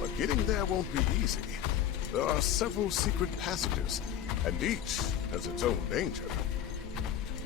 But getting there won't be easy. There are several secret passages, and each has its own danger.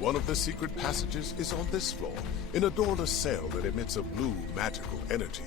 One of the secret passages is on this floor, in a doorless cell that emits a blue magical energy.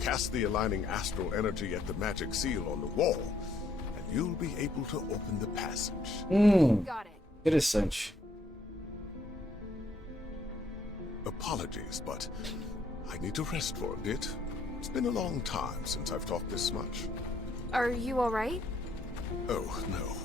Cast the aligning astral energy at the magic seal on the wall, and you'll be able to open the passage. Interessante. Apologies, but I need to rest for a bit. It's been a long time since I've talked this much. Are you alright? Oh, no,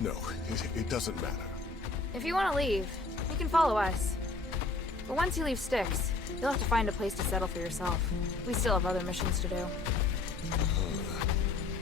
no, it doesn't matter. If you want to leave, you can follow us. But once you leave Styx, you'll have to find a place to settle for yourself. We still have other missions to do.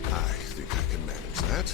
I think I can manage that.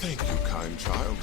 Thank you, kind child.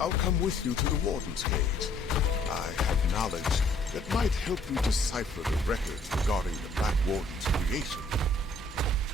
I'll come with you to the Warden's Cage. I have knowledge that might help you decipher the records regarding the Black Warden's creation.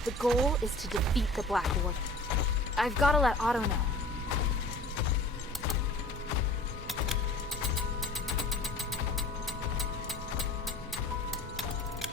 The goal is to defeat the Black Warden. I've got to let Otto know.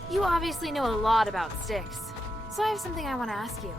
You obviously know a lot about Styx, so I have something I want to ask you.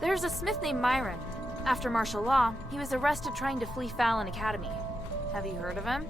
There's a smith named Myron. After martial law, he was arrested trying to flee Fallon Academy. Have you heard of him?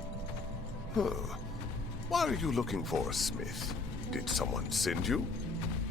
Why are you looking for a smith? Did someone send you?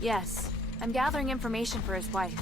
Yes. I'm gathering information for his wife.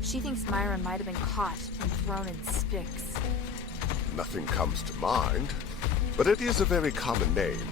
She thinks Myron might have been caught and thrown in Styx. Nothing comes to mind, but it is a very common name.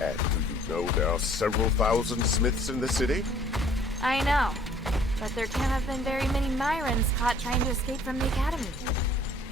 And do you know there are several thousand smiths in the city? I know, but there can't have been very many Myrons caught trying to escape from the academy.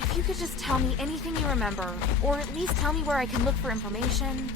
If you could just tell me anything you remember, or at least tell me where I can look for information.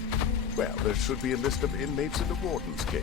Well, there should be a list of inmates in the Warden's Cage.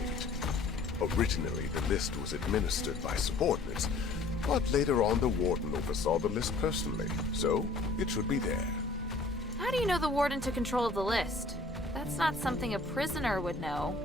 Originally, the list was administered by subordinates, but later on the Warden oversaw the list personally, so it should be there. How do you know the Warden took control of the list? That's not something a prisoner would know.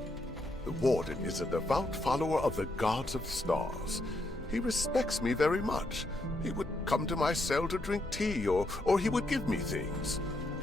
The Warden is a devout follower of the Gods of Stars. He respects me very much. He would come to my cell to drink tea, or he would give me things,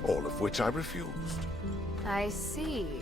all of which I refused. I see.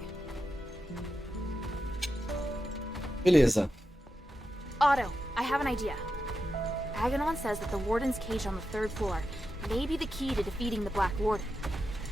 Beleza. Otto, I have an idea. Aganon says that the Warden's cage on the 3rd floor may be the key to defeating the Black Warden.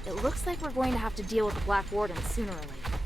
It looks like we're going to have to deal with the Black Warden sooner or later.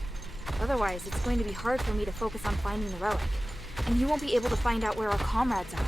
Otherwise, it's going to be hard for me to focus on finding the relic. And you won't be able to find out where our comrades are.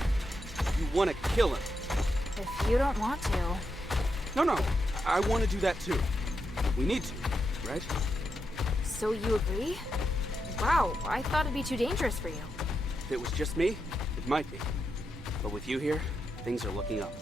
You want to kill him? If you don't want to. No, I want to do that too. We need to, right? So you agree? Wow, I thought it'd be too dangerous for you. If it was just me, it might be. But with you here, things are looking up.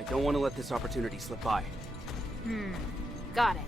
I don't want to let this opportunity slip by. Got it.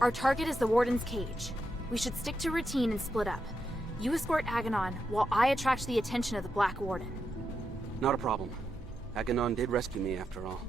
Our target is the Warden's cage. We should stick to routine and split up. You escort Aganon, while I attract the attention of the Black Warden. Not a problem. Aganon did rescue me after all.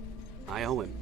I owe him.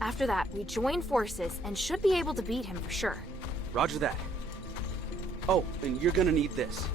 After that, we join forces and should be able to beat him for sure. Roger that. Oh, and you're gonna need this.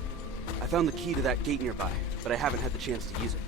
I found the key to that gate nearby, but I haven't had the chance to use it.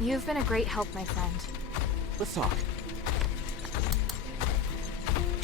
You've been a great help, my friend. Let's talk.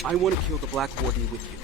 I want to kill the Black Warden with you.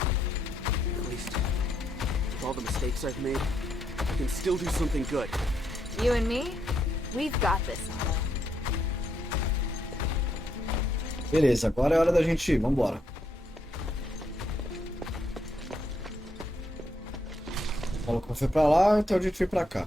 At least, with all the mistakes I've made, I can still do something good. You and me? We've got this, Otto. Beleza, agora é hora da gente ir. Vambora. Falou que foi pra lá, então a gente foi pra cá.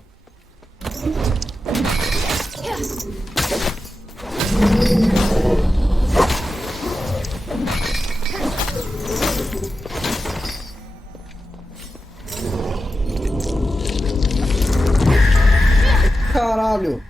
Caralho!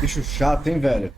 Bicho chato, hein, velho?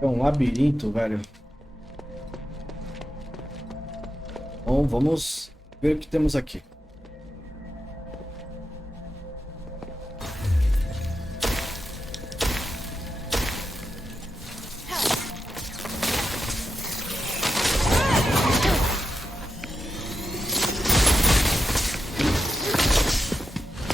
É um labirinto, velho. Bom, vamos ver o que temos aqui.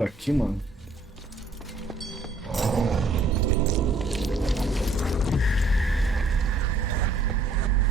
Aqui, mano.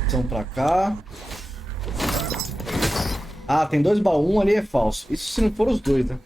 São pra cá. Ah, tem dois baús, um ali é falso. Isso se não for os dois, né?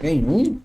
Nenhum?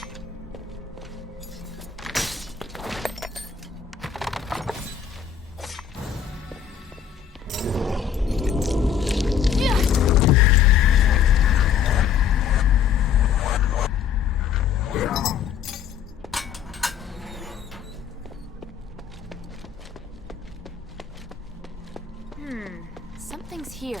Something's here.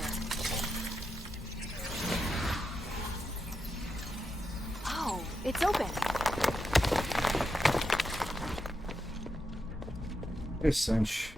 Oh, it's open. Interessante.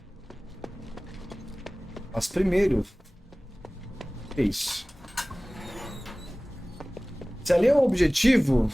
Mas primeiro... Que isso? Se ali é o objetivo,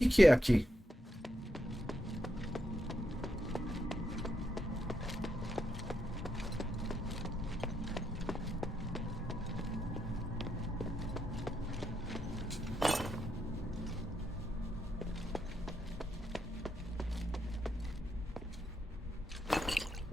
o que é aqui?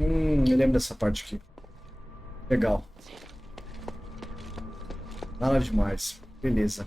Eu lembro dessa parte aqui. Legal. Nada demais. Beleza.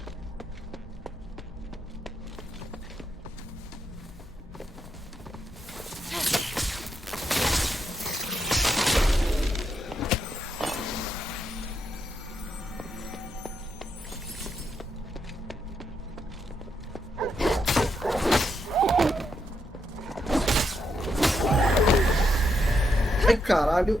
Ai, caralho.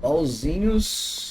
Pauzinhos.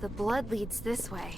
The blood leads this way.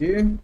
E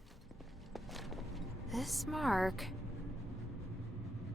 This mark...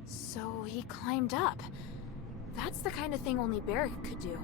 So he climbed up. That's the kind of thing only Barrick could do.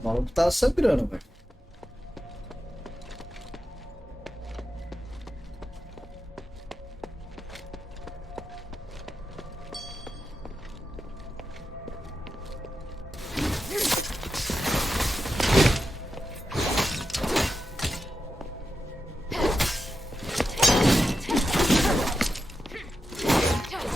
O maluco tá sangrando, velho.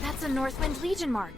That's a Northwind Legion mark.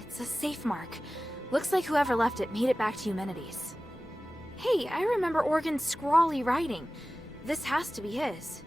It's a safe mark. Looks like whoever left it made it back to Eumenides. Hey, I remember Organ's scrawly writing. This has to be his.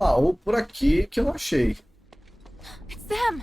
Ah, ou por aqui que eu não achei. It's them!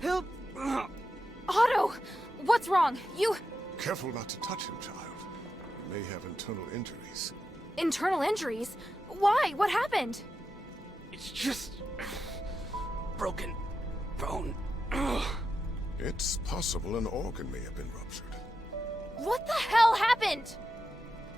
Help! Otto! What's wrong? You... Careful not to touch him, child. He may have internal injuries. Internal injuries? Why? What happened? It's just... broken bone. It's possible an organ may have been ruptured. What the hell happened?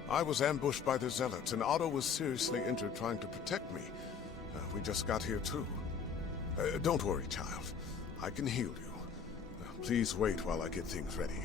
I was ambushed by the Zealots, and Otto was seriously injured trying to protect me. We just got here too. Don't worry, child. I can heal you. Please wait while I get things ready.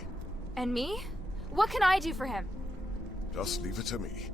And me? What can I do for him? Just leave it to me.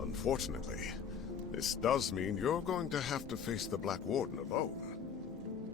Unfortunately, this does mean you're going to have to face the Black Warden alone.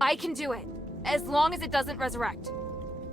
I can do it. As long as it doesn't resurrect.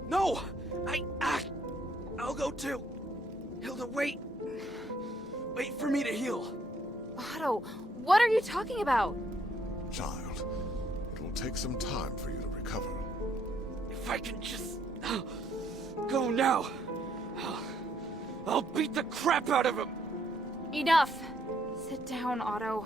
No! I'll go too. Hilda, wait. Wait for me to heal. Otto, what are you talking about? Child, it will take some time for you to recover. If I can just... go now. I'll beat the crap out of him. Enough. Sit down, Otto.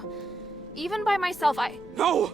Even by myself, No!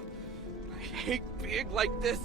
I hate being like this.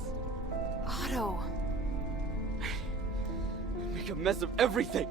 Otto. I make a mess of everything.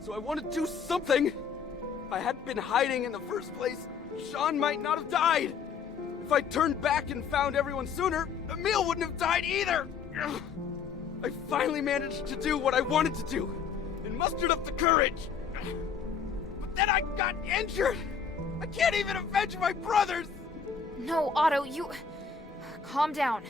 So I want to do something. If I hadn't been hiding in the first place, Sean might not have died. If I turned back and found everyone sooner, Emil wouldn't have died either. I finally managed to do what I wanted to do, and mustered up the courage. But then I got injured. I can't even avenge my brothers. No, Otto, you... Calm down.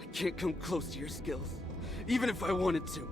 I can't come close to your skills, even if I wanted to.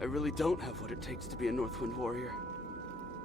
I really don't have what it takes to be a Northwind warrior.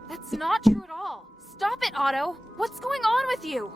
That's not true at all. Stop it, Otto. What's going on with you?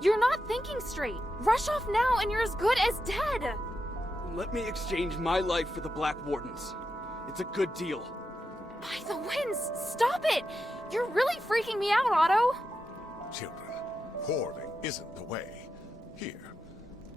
You're not thinking straight. Rush off now and you're as good as dead. Let me exchange my life for the Black Warden's. It's a good deal. By the winds, stop it! You're really freaking me out, Otto. Children, hoarding isn't the way. Here,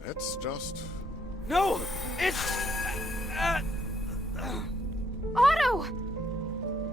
let's just... No! It's... Otto!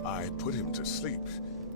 I put him to sleep.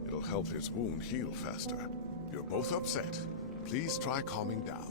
It'll help his wound heal faster. You're both upset. Please try calming down.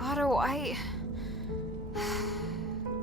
Otto, I...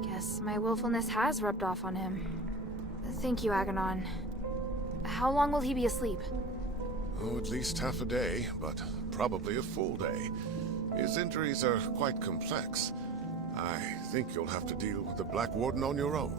Guess my willfulness has rubbed off on him. Thank you, Aganon. How long will he be asleep? Oh, at least half a day, but probably a full day. His injuries are quite complex. I think you'll have to deal with the Black Warden on your own.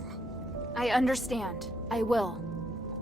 I understand. I will.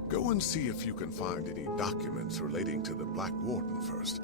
Go and see if you can find any documents relating to the Black Warden first.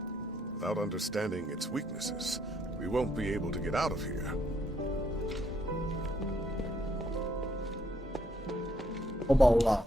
Without understanding its weaknesses, we won't be able to get out of here. O baú lá.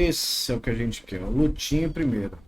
Esse é o que a gente quer. O lutinho primeiro.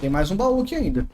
Tem mais um baú aqui ainda.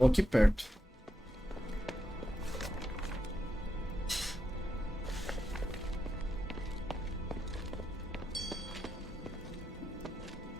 Ou aqui perto.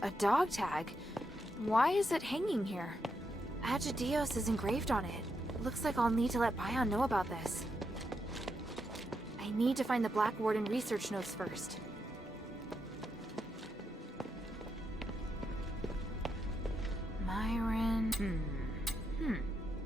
A dog tag? Why is it hanging here? Agidios is engraved on it. Looks like I'll need to let Bion know about this. I need to find the Black Warden research notes first. Myron...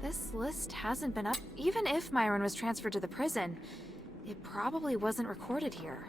This list hasn't been up. Even if Myron was transferred to the prison, it probably wasn't recorded here.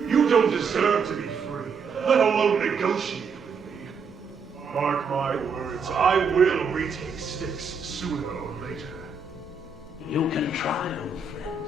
You don't deserve to be free, let alone negotiate with me. Mark my words, I will retake Styx sooner or later. You can try, old friend.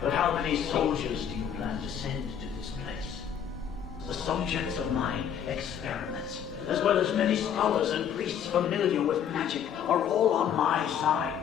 But how many soldiers do you plan to send to this place? The subjects of my experiments, as well as many scholars and priests familiar with magic, are all on my side.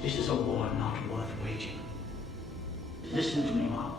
This is a war not worth waging. Listen to me, Marvel.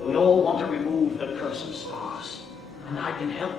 We all want to remove the curse of stars, and I can help.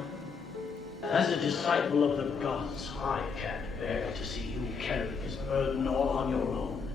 As a disciple of the gods, I can't bear to see you carry this burden all on your own.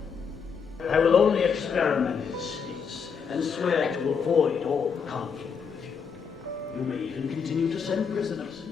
I will only experiment in Styx, and swear to avoid all conflict with you. You may even continue to send prisoners.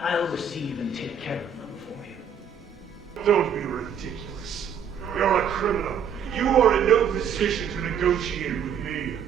I'll receive and take care of them for you. Don't be ridiculous. You're a criminal. You are in no position to negotiate with me.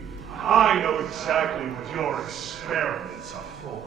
I know exactly what your experiments are for.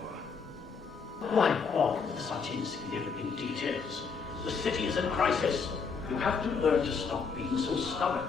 Why bother with such insignificant details? The city is in crisis. You have to learn to stop being so stubborn.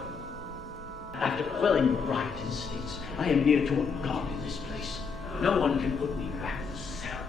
After quelling the riot instincts, I am near to a god in this place. No one can put me back in the cell.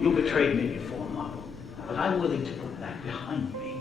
You betrayed me before, Marvel, but I'm willing to put that behind me.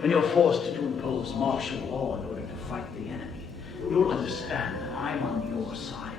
When you're forced to impose martial law in order to fight the enemy, you'll understand that I'm on your side.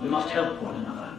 We must help one another.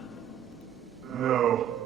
No.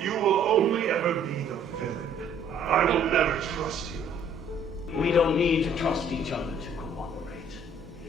You will only ever be the villain. I will never trust you. We don't need to trust each other to cooperate.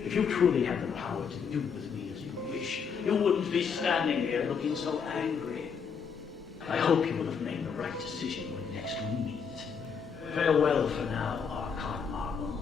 If you truly had the power to do with me as you wish, you wouldn't be standing here looking so angry. I hope you will have made the right decision when next we meet. Farewell for now, Archon Marvel.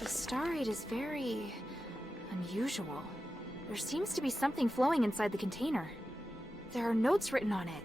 The starite is very unusual. There seems to be something flowing inside the container. There are notes written on it.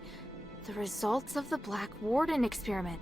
The results of the Black Warden experiment.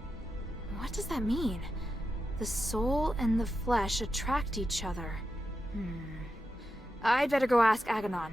What does that mean? The soul and the flesh attract each other. I'd better go ask Aganon.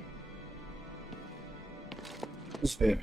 Who's there?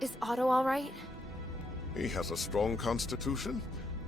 Is Otto all right? He has a strong constitution.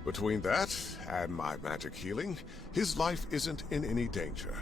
Between that and my magic healing, his life isn't in any danger.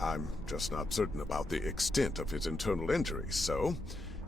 I'm just not certain about the extent of his internal injuries, so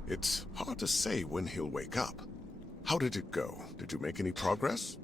it's hard to say when he'll wake up. How did it go? Did you make any progress?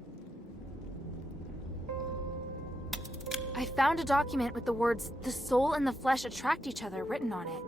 I found a document with the words, "The soul and the flesh attract each other," written on it.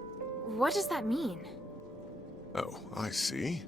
What does that mean? Oh, I see.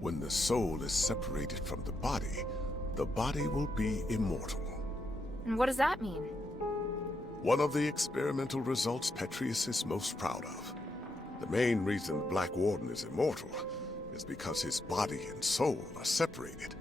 When the soul is separated from the body will be immortal. And what does that mean? One of the experimental results Petrius is most proud of. The main reason the Black Warden is immortal is because his body and soul are separated.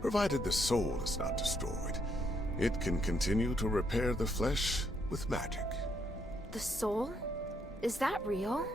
Provided the soul is not destroyed, it can continue to repair the flesh with magic. The soul? Is that real?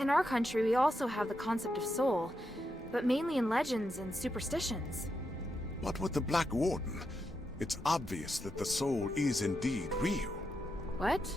In our country, we also have the concept of soul, but mainly in legends and superstitions. What with the Black Warden? It's obvious that the soul is indeed real. What?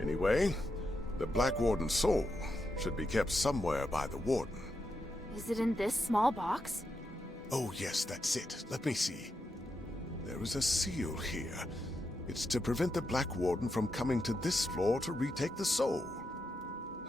Anyway, the Black Warden's soul should be kept somewhere by the Warden. Is it in this small box? Oh yes, that's it. Let me see. There is a seal here. It's to prevent the Black Warden from coming to this floor to retake the soul.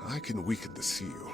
I can weaken the seal.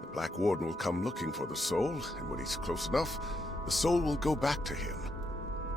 The Black Warden will come looking for the soul, and when he's close enough, the soul will go back to him.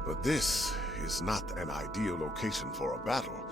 But this is not an ideal location for a battle.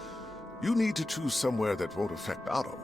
You need to choose somewhere that won't affect Otto.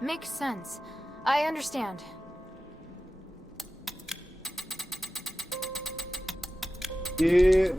Makes sense. I understand. E...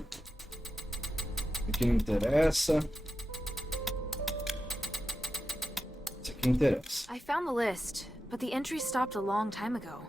o que interessa? Isso aqui interessa. I found the list, but the entry stopped a long time ago.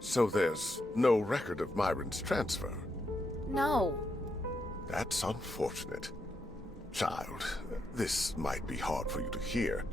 So there's no record of Myron's transfer? No. That's unfortunate. Child, this might be hard for you to hear,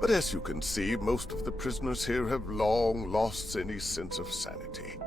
but as you can see, most of the prisoners here have long lost any sense of sanity.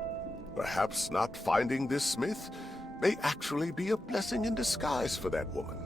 Perhaps not finding this smith may actually be a blessing in disguise for that woman.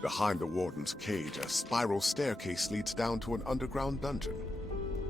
Behind the warden's cage, a spiral staircase leads down to an underground dungeon.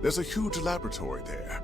There's a huge laboratory there.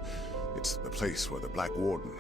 It's the place where the Black Warden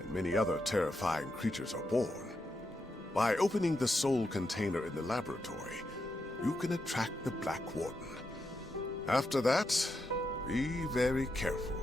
and many other terrifying creatures are born. By opening the soul container in the laboratory, you can attract the Black Warden. After that, be very careful.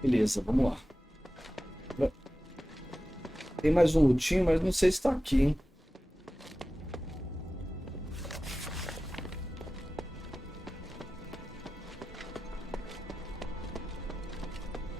Beleza, vamos lá. Tem mais um lutinho, mas não sei se tá aqui, hein?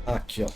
Aqui, ó.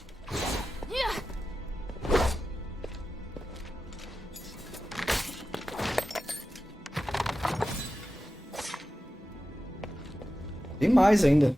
Tem mais ainda.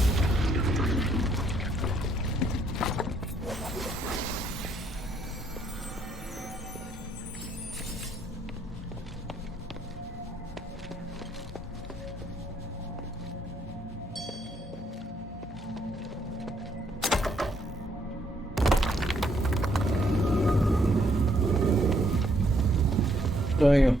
Estranho.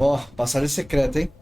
Ó, passagem secreta, hein?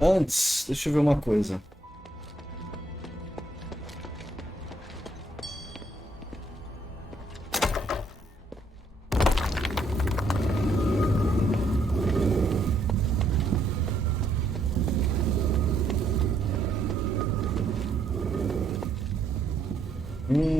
Antes, deixa eu ver uma coisa.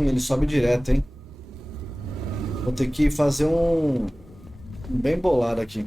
Ele sobe direto, hein? Vou ter que fazer um bem bolado aqui.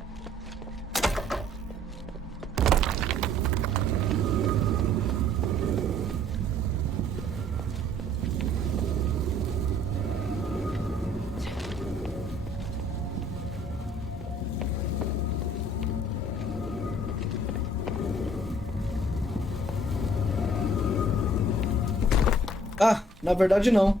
Ah, na verdade não.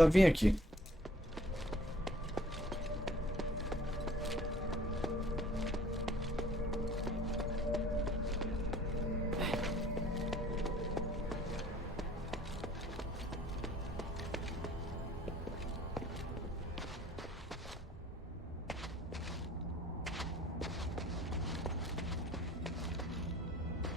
Já vim aqui.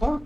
Ah.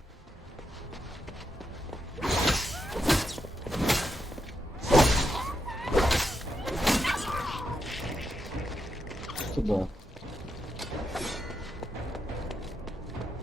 Muito bom.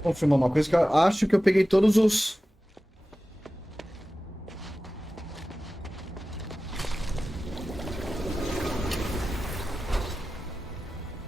Confirmar uma coisa que eu acho que eu peguei todos os...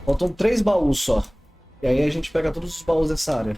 Faltam 3 baús só. E aí a gente pega todos os baús dessa área.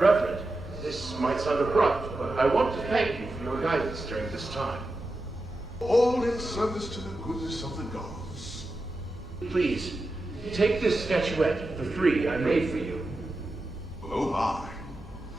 Reverend, this might sound abrupt, but I want to thank you for your guidance during this time. All in service to the goodness of the gods. Please, take this statuette, the 3 I made for you. Oh my,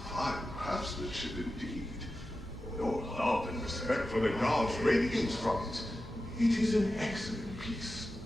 fine craftsmanship indeed. Your love and respect for the gods radiates from it. It is an excellent piece.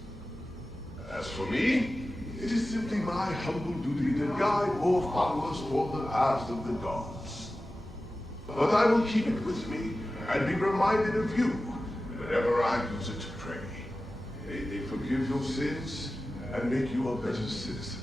As for me, it is simply my humble duty to guide more followers toward the paths of the gods. But I will keep it with me and be reminded of you whenever I use it to pray. May they forgive your sins and make you a better citizen.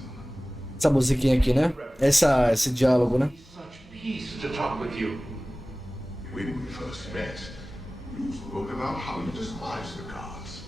Essa musiquinha aqui, né? Esse diálogo, né? Such peace to talk with you. When we first met, you spoke about how you despise the gods.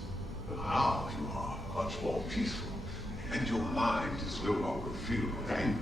But now you are much more peaceful. And your mind is no longer filled with anger.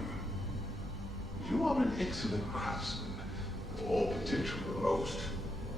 You are an excellent craftsman, all potential the most.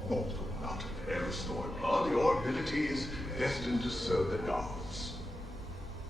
Although not of Eris nor blood, your ability is destined to serve the gods.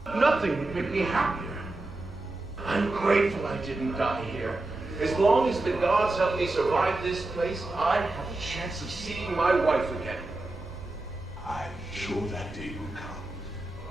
Nothing would make me happier. I'm grateful I didn't die here. As long as the gods help me survive this place, I have a chance of seeing my wife again. I'm sure that day will come.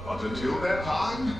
But until that time,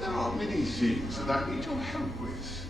there are many things that I need your help with.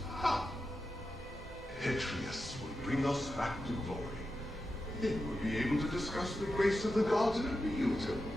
Atreus will bring us back to glory. Then we'll be able to discuss the grace of the gods in a real temple.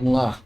Vamos lá.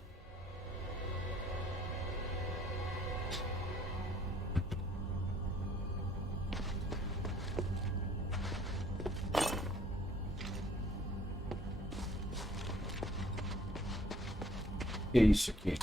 Que é isso aqui?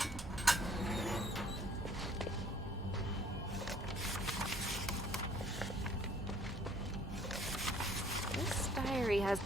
This diary has...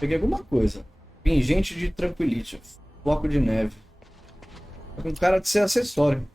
Peguei alguma coisa. Pingente de tranquilite. Bloco de neve. Tá com cara de ser acessório.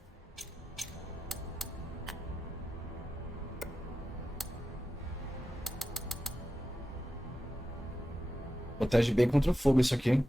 Protege bem contra o fogo isso aqui, hein?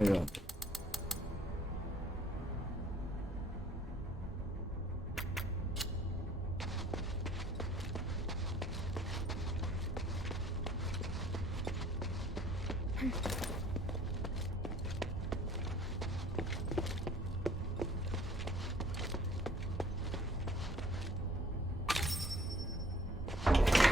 Aí, ó.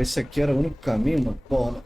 Esse aqui era o único caminho, mano. Bom,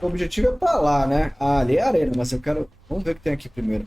o objetivo é pra lá, né? Ah, ali é a arena, mas eu quero... Vamos ver o que tem aqui primeiro.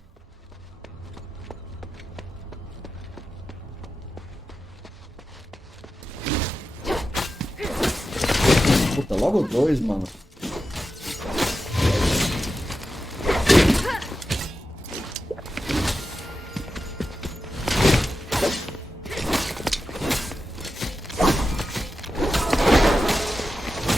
Puta, logo dois, mano.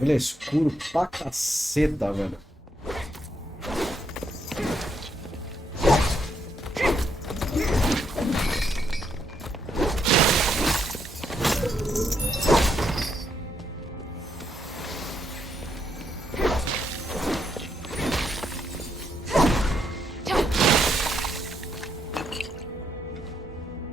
Ele é escuro pra caceta, velho.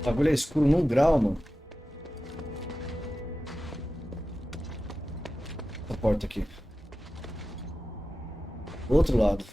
O bagulho é escuro num grau, mano. Porta aqui. Do outro lado.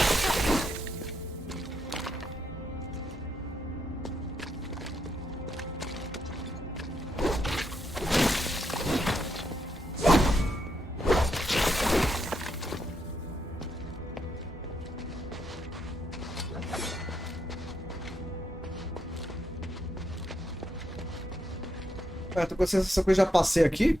Tô com a sensação que eu já passei aqui.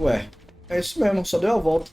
Ué, é isso mesmo, só deu a volta.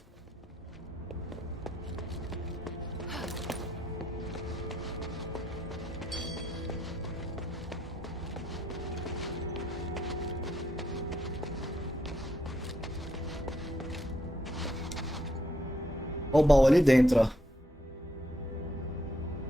Olha o baú ali dentro, ó.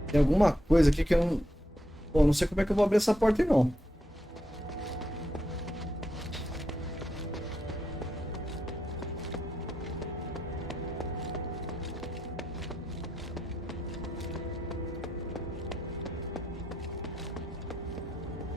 Tem alguma coisa aqui que eu não... Pô, não sei como é que eu vou abrir essa porta aí, não.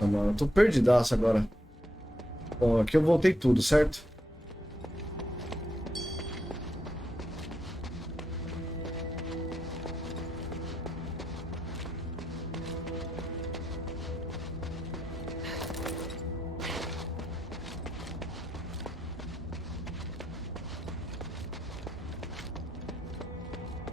Ah, mano, eu tô perdidaço agora. Bom, aqui eu voltei tudo, certo?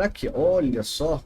Aqui, olha só.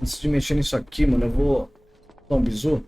Antes de mexer nisso aqui, mano, eu vou dar um bizu.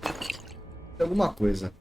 Tem alguma coisa.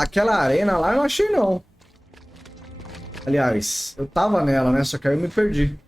Aquela arena lá eu não achei, não. Aliás, eu tava nela, né? Só que aí eu me perdi.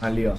Ali, ó.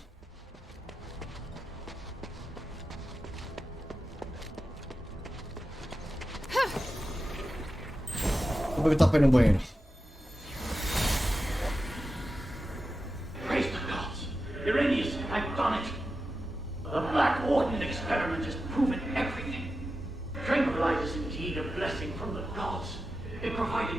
Vou aproveitar pra ir no banheiro.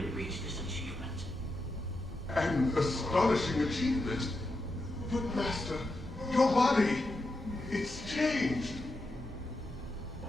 finally reach this achievement. An astonishing achievement. But Master, your body, it's changed.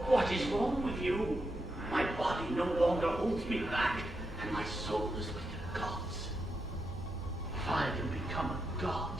What is wrong with you? My body no longer holds me back, and my soul is with the gods. If I can become a god,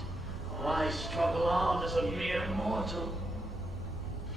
why struggle on as a mere mortal?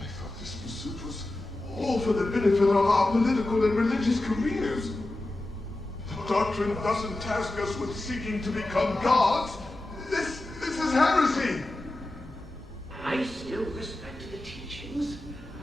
I thought this pursuit was all for the benefit of our political and religious careers. The doctrine doesn't task us with seeking to become gods. This is heresy. I still respect the teachings,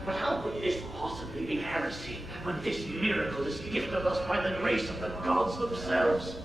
but how could this possibly be heresy when this miracle is gifted us by the grace of the gods themselves?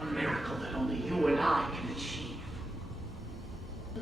A miracle that only you and I can achieve.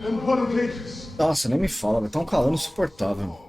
And what of Avis? Nossa, nem me fala, vai tá um calor insuportável.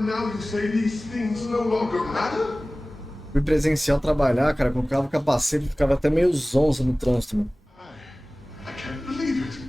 Now you say these things no longer matter? Fui presencial trabalhar, cara, colocava o capacete e ficava até meio zonza no trânsito, mano. I can't believe it.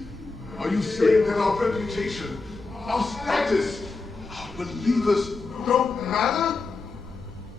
Are you saying that our reputation, our status, our believers don't matter?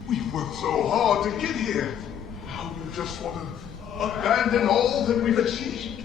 We worked so hard to get here. Now you just want to abandon all that we've achieved?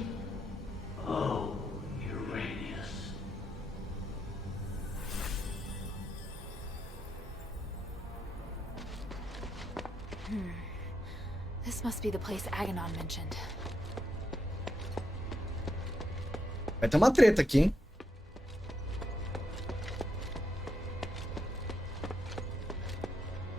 Oh, Uranus. This must be the place Aganon mentioned. Vai ter uma treta aqui, hein?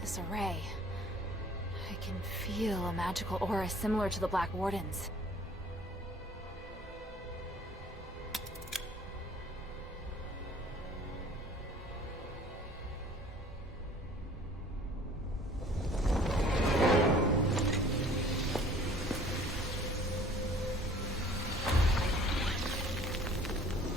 This array. I can feel a magical aura similar to the Black Warden's.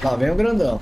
Lá vem o grandão.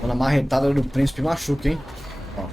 Quando a marretada do príncipe machuca, hein? Ó.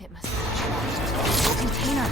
It must be a container.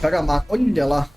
Pega a maca, olha lá.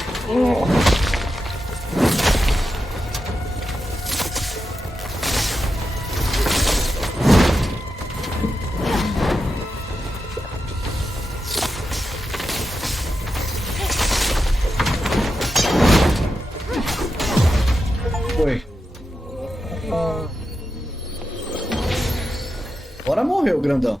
Bora morreu, grandão.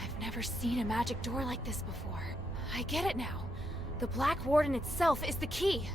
I've never seen a magic door like this before. I get it now. The Black Warden itself is the key.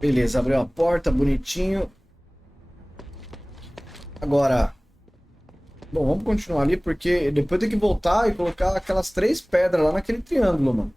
Beleza, abriu a porta, bonitinho. Agora... Bom, vamos continuar ali, porque depois tem que voltar e colocar aquelas 3 pedras lá naquele triângulo, mano.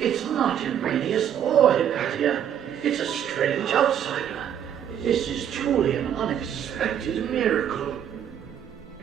It's not Iranius or Hypatia. It's a strange outsider. This is truly an unexpected miracle.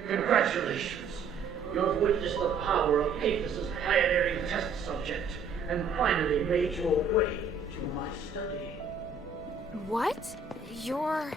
Congratulations. You have witnessed the power of Apis' pioneering test subject, and finally made your way to my study. What? You're...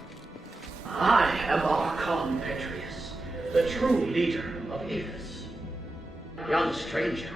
I am Archon Petrius, the true leader of Apis. Young stranger,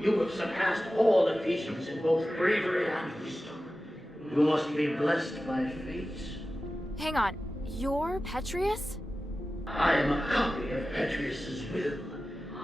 you have surpassed all Ephesians in both bravery and wisdom. You must be blessed by fate. Hang on. You're Petrius? I am a copy of Petrius's will.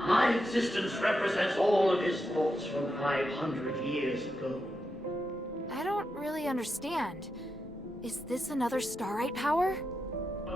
My existence represents all of his thoughts from 500 years ago. I don't really understand. Is this another Starite power?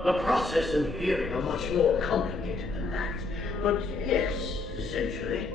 The process and theory are much more complicated than that. But yes, essentially.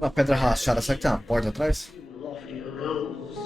Uma pedra rachada, será que tem uma porta atrás? Lofty the goals.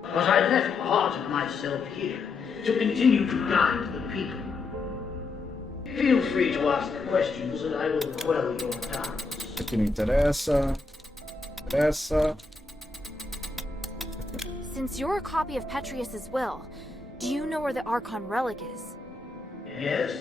But I left part of myself here to continue to guide the people. Feel free to ask questions and I will quell your doubts. Aqui não interessa. Interessa. Since you're a copy of Petrius's will, do you know where the Archon relic is? Yes,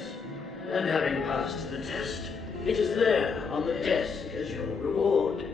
and having passed the test, it is there on the desk as your reward.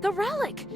The relic!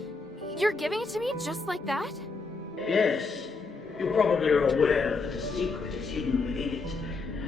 You're giving it to me just like that? Yes, you probably are aware that a secret is hidden within it.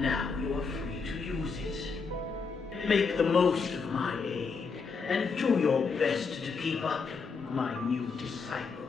Now you are free to use it. Make the most of my aid, and do your best to keep up, my new disciple.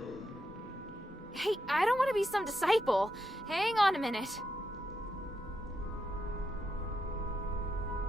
Hey, I don't want to be some disciple. Hang on a minute.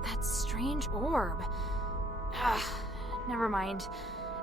That strange orb. Ugh, never mind.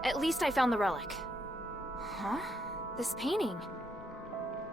At least I found the relic. Huh? This painting.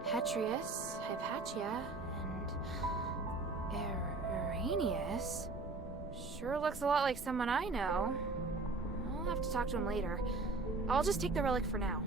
Petrius, Hypatia, and... Iranius? Sure looks a lot like someone I know. I'll have to talk to him later. I'll just take the relic for now.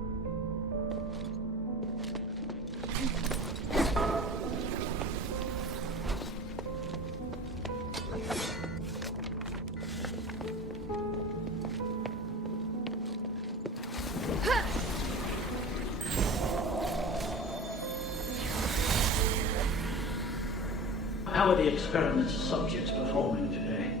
How are the experiment's subjects performing today?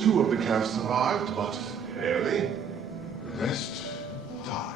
2 of the calves survived, but barely. The rest died.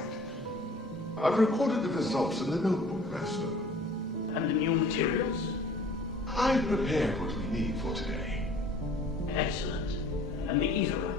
I've recorded the results in the notebook, Master. And the new materials? I've prepared what we need for today. Excellent. And the ether?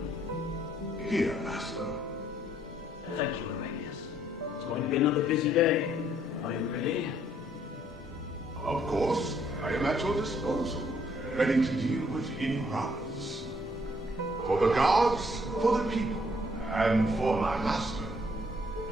Here, Master. Thank you, Iranius. It's going to be another busy day. Are you ready? Of course. I am at your disposal, ready to deal with any problems. For the gods, for the people, and for my master.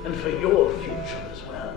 And for your future as well.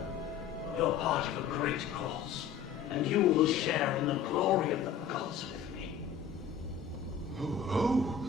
You're part of a great cause, and you will share in the glory of the gods with me. Oh,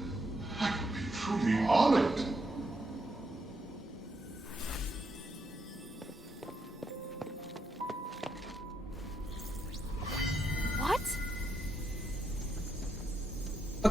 I would be truly honored. What?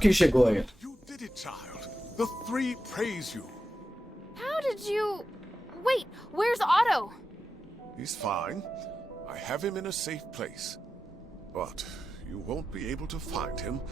Quem chegou aí? You did it, child. The 3 praise you. How did you... Wait, where's Otto? He He's fine. I have him in a safe place. But you won't be able to find him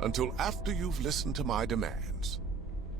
until after you've listened to my demands.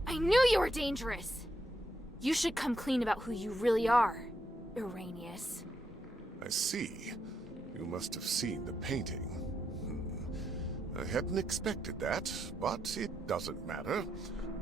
I knew you were dangerous! You should come clean about who you really are, Irenaeus. I see. You must have seen the painting. I hadn't expected that, but it doesn't matter.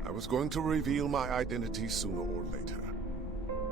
I was going to reveal my identity sooner or later.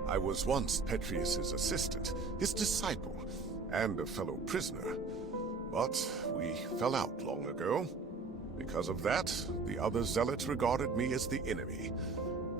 I was once Petrius's assistant, his disciple, and a fellow prisoner. But we fell out long ago. Because of that, the other zealots regarded me as the enemy.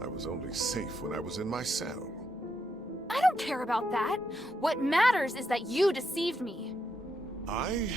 I was only safe when I was in my cell. I don't care about that. What matters is that you deceived me. I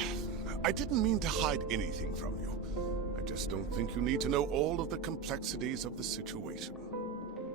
didn't mean to hide anything from you. I just don't think you need to know all of the complexities of the situation.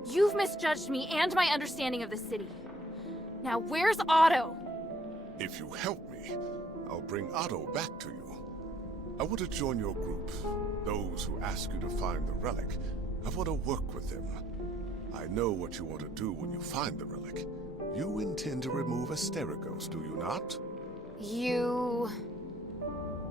You've misjudged me and my understanding of the city. Now where's Otto? If you help me, I'll bring Otto back to you. I want to join your group. Those who ask you to find the relic, I want to work with them. I know what you want to do when you find the relic. You intend to remove Asterigos, do you not?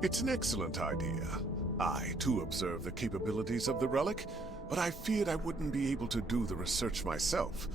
It's an excellent idea. I, too, observe the capabilities of the relic, but I feared I wouldn't be able to do the research myself,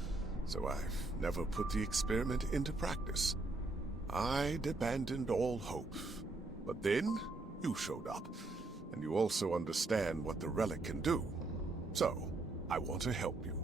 so I've never put the experiment into practice. I'd abandoned all hope. But then, you showed up, and you also understand what the relic can do. So, I want to help you.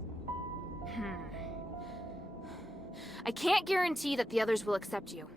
I can't guarantee that the others will accept you.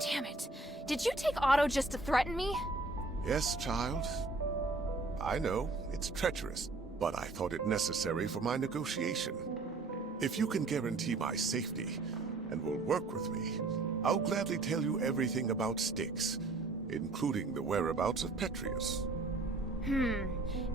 Damn it. Did you take Otto just to threaten me? Yes, child. I know, it's treacherous, but I thought it necessary for my negotiation. If you can guarantee my safety, and will work with me, I'll gladly tell you everything about Styx, including the whereabouts of Petrius.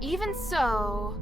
Even so...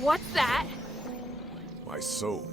What's that? My soul.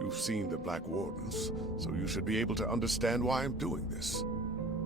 You've seen the Black Wardens, so you should be able to understand why I'm doing this.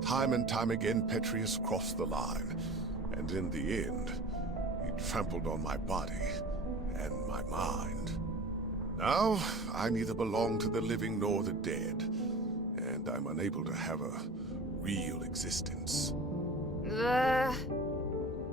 Time and time again, Petrius crossed the line, and in the end, he trampled on my body and my mind. Now, I neither belong to the living nor the dead, and I'm unable to have a real existence.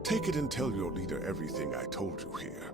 Take it and tell your leader everything I told you here.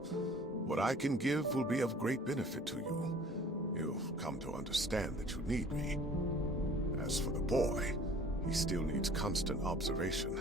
What I can give will be of great benefit to you. You'll come to understand that you need me. As for the boy, he still needs constant observation.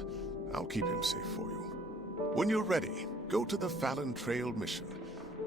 I'll keep him safe for you. When you're ready, go to the Fallon Trail mission.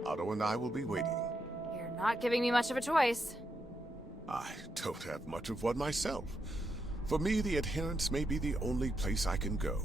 Otto and I will be waiting. You're not giving me much of a choice. I don't have much of one myself. For me, the Adherents may be the only place I can go.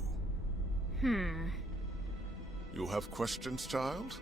You have questions, child?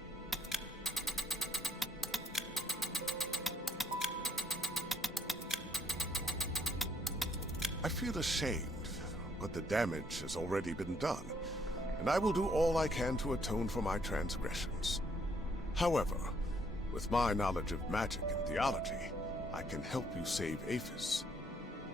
I feel ashamed, but the damage has already been done, and I will do all I can to atone for my transgressions. However, with my knowledge of magic and theology, I can help you save Aphis.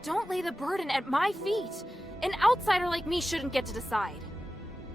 Don't lay the burden at my feet. An outsider like me shouldn't get to decide.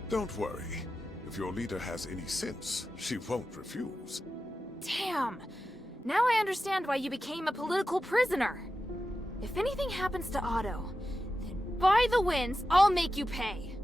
Don't worry. If your leader has any sense, she won't refuse. Damn! Now I understand why you became a political prisoner. If anything happens to Otto, then by the winds, I'll make you pay.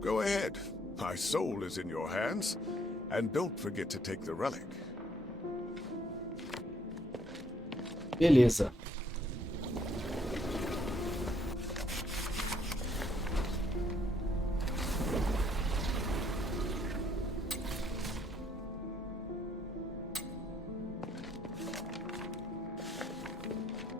Go ahead. My soul is in your hands. And don't forget to take the relic. Beleza.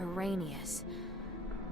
Irenaeus.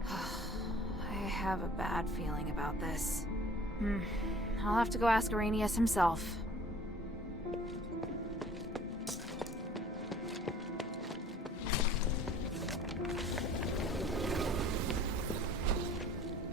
I have a bad feeling about this. I'll have to go ask Irenaeus himself.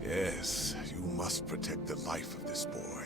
Yes, you must protect the life of this boy.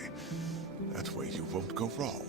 That way you won't go wrong.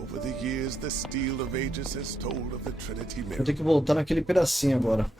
Over the years, the steel of ages has told of the Trinity Vou ter que voltar naquele pedacinho agora.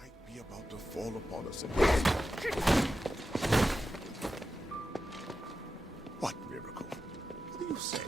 say?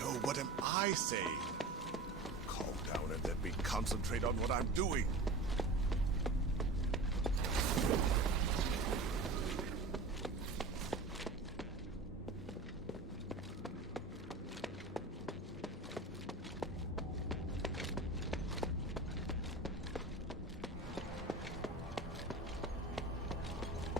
No, what am I saying? Calm down and let me concentrate on what I'm doing.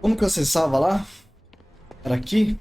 Como que eu acessava lá? Era aqui?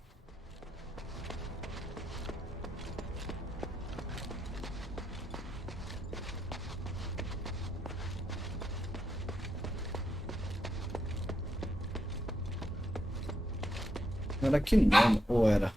Não era aqui não, ou era?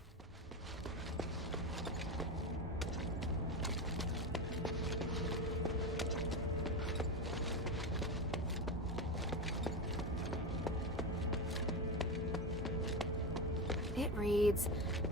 It reads,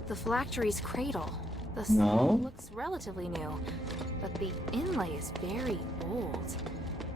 the phylactery's cradle. The No. sign looks relatively new, but the inlay is very old.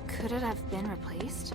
Could it have been replaced?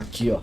Aqui, ó.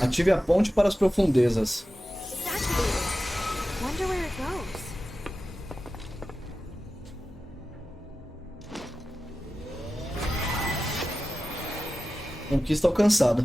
Ative a ponte para as profundezas. Wonder where it goes. Conquista alcançada.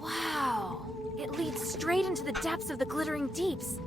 Wow! It leads straight into the depths of the glittering deeps.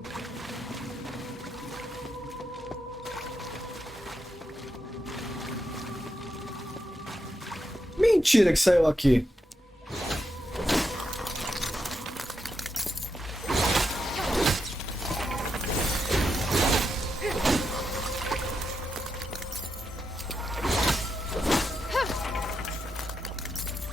Mentira que saiu aqui.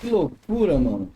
Que loucura, mano.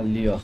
Ali, ó.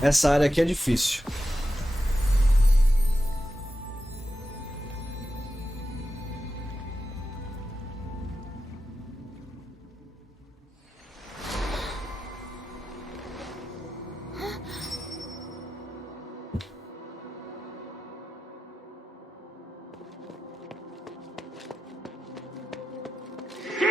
Essa área aqui é difícil.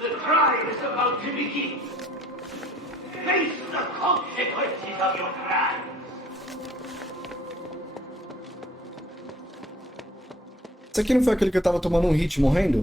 The trial is about to begin. Face the consequences of your crimes. Esse aqui não foi aquele que eu tava tomando um hit morrendo?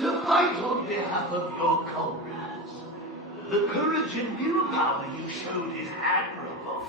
To fight on behalf of your comrades. The courage and willpower you showed is admirable.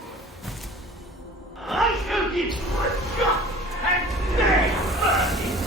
I shall give you a shot and then burn it.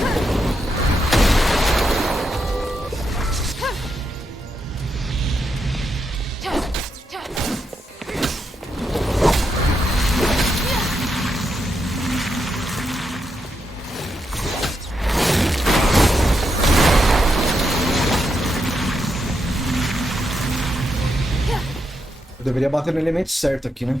deveria bater no elemento certo aqui, né?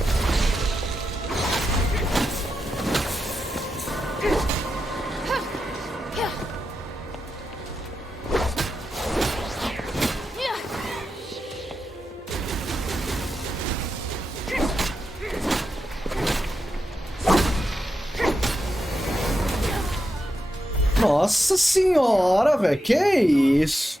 Nossa senhora, velho, que isso?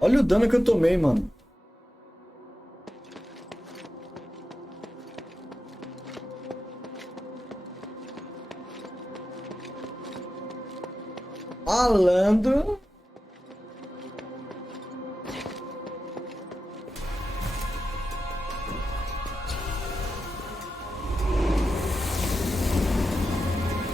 Olha o dano que eu tomei, mano. Malandro.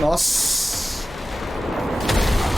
Nossa.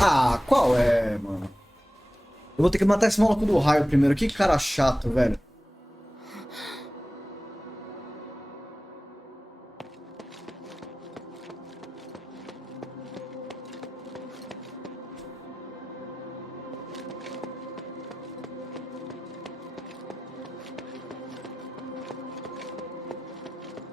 Ah, qual é, mano? Eu vou ter que matar esse maluco do raio primeiro. Que cara chato, velho.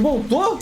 Voltou?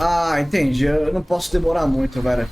Ah, entendi. Eu não posso demorar muito, velho.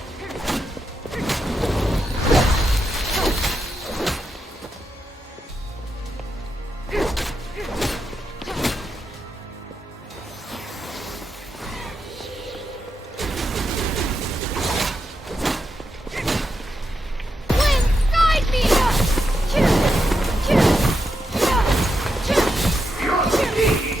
You're the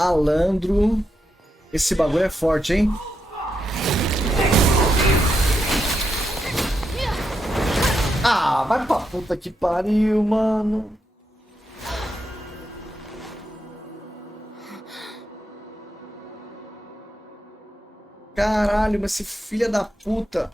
Malandro. Esse bagulho é forte, hein? Ah, vai pra puta que pariu, mano. Caralho, mas esse filho da puta.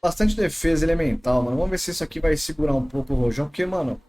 Bastante defesa elemental, mano. Vamos ver se isso aqui vai segurar um pouco o rojão, porque, mano...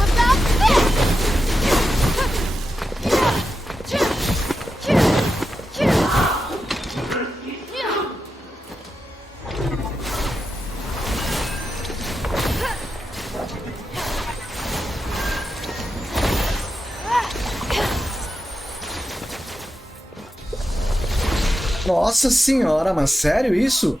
Nossa senhora, mas sério isso?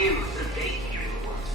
feel the danger once.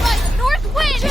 Like north wind!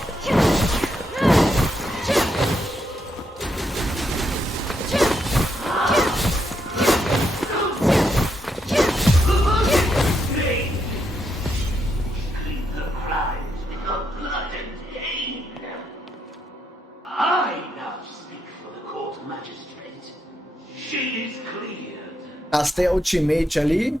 Castei a ultimate ali.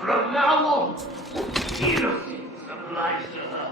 From now on, innocence applies to her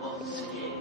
once again.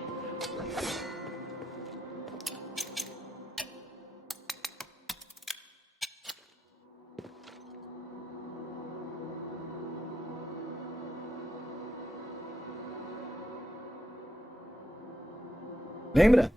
Lembra?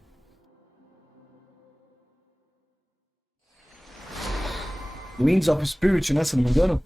Winds of Spirit, né? Se não me engano.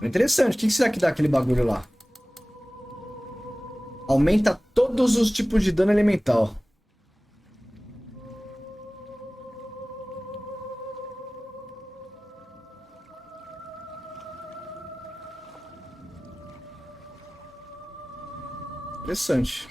Interessante. O que será que dá aquele bagulho lá? Aumenta todos os tipos de dano elemental. Interessante.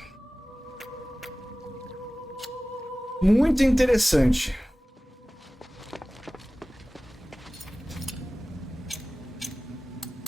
Muito interessante.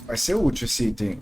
Vai ser útil esse item.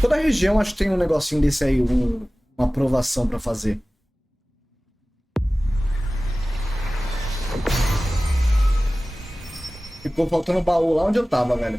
Toda região acho que tem um negocinho desse aí, uma aprovação pra fazer. Ficou faltando baú lá onde eu tava, velho.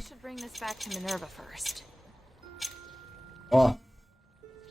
Ó.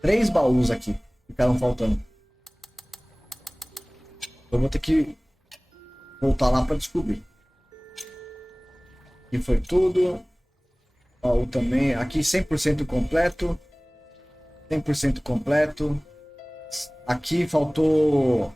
3 baús aqui. Ficaram faltando. Eu vou ter que voltar lá pra descobrir. Aqui foi tudo. Baú também. Aqui 100% completo. 100% completo. Aqui faltou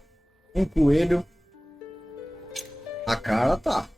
um coelho. A cara tá.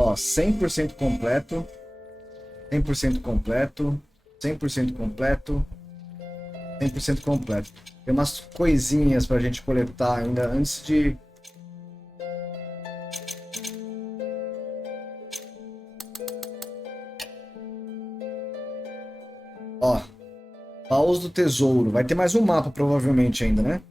Ó, 100% completo, 100% completo, 100% completo, 100% completo. Tem umas coisinhas pra gente coletar ainda antes de... Ó, baús do tesouro. Vai ter mais um mapa provavelmente ainda, né?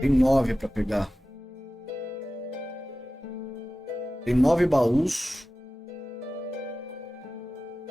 Tem 9 pra pegar. Tem 9 baús.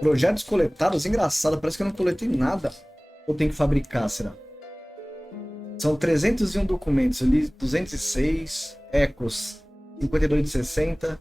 Projetos coletados. Engraçado, parece que eu não coletei nada. Ou tem que fabricar, será? São 301 documentos. Eu li 206. Ecos, 52 de 60.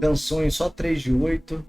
Canções, só 3 de 8.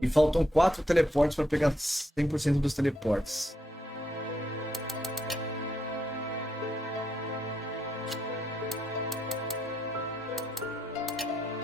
E faltam 4 teleportes para pegar 100% dos teleportes.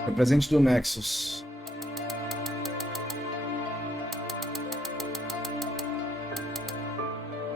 É presente do Nexus.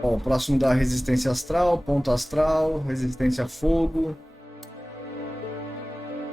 Ó, o próximo dá resistência astral, ponto astral, resistência a fogo.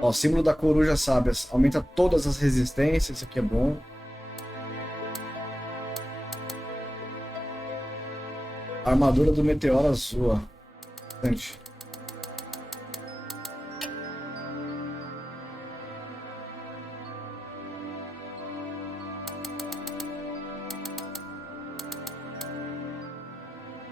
Ó, símbolo da coruja sábia. Aumenta todas as resistências, isso aqui é bom. Armadura do meteoro azul, ó. Bastante.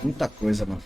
Muita coisa, mano.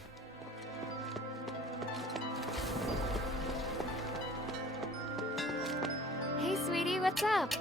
Hey, sweetie, what's up?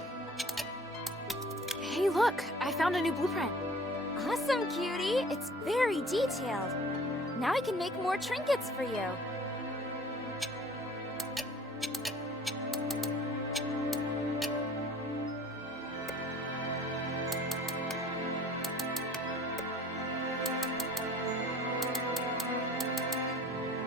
Hey, look, I found a new blueprint. Awesome, cutie. It's very detailed. Now I can make more trinkets for you.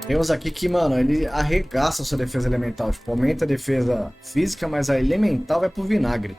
Tem Temos aqui que, mano, ele arregaça a sua defesa elemental. Tipo, aumenta a defesa física, mas a elemental vai pro vinagre.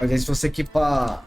Mas aí se você equipar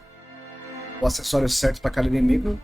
o acessório certo pra cada inimigo,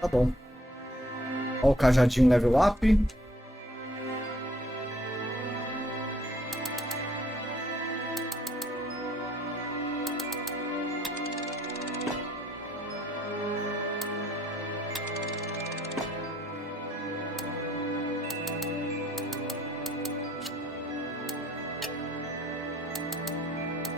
tá bom. Ó o cajadinho level up.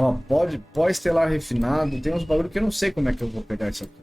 Ó, pó estelar refinado. Tem uns bagulho que eu não sei como é que eu vou pegar isso aqui.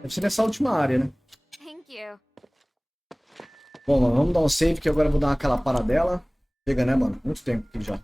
Deve ser nessa última área, né? Thank you. Bom, mano, vamos dar um save que agora eu vou dar aquela paradela. Chega, né, mano? Muito tempo aqui já.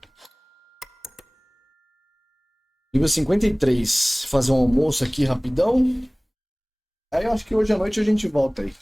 Nível 53. Fazer um almoço aqui rapidão. Aí eu acho que hoje à noite a gente volta aí.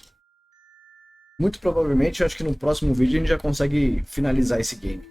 Muito provavelmente, eu acho que no próximo vídeo a gente já consegue finalizar esse game.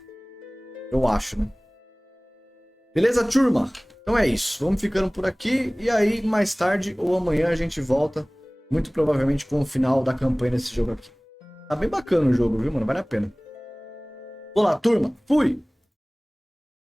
Eu acho, né? Beleza, turma? Então é isso. Vamos ficando por aqui. E aí, mais tarde ou amanhã a gente volta. Muito provavelmente com o final da campanha desse jogo aqui. Tá bem bacana o jogo, viu, mano? Vale a pena. Olá, turma. Fui!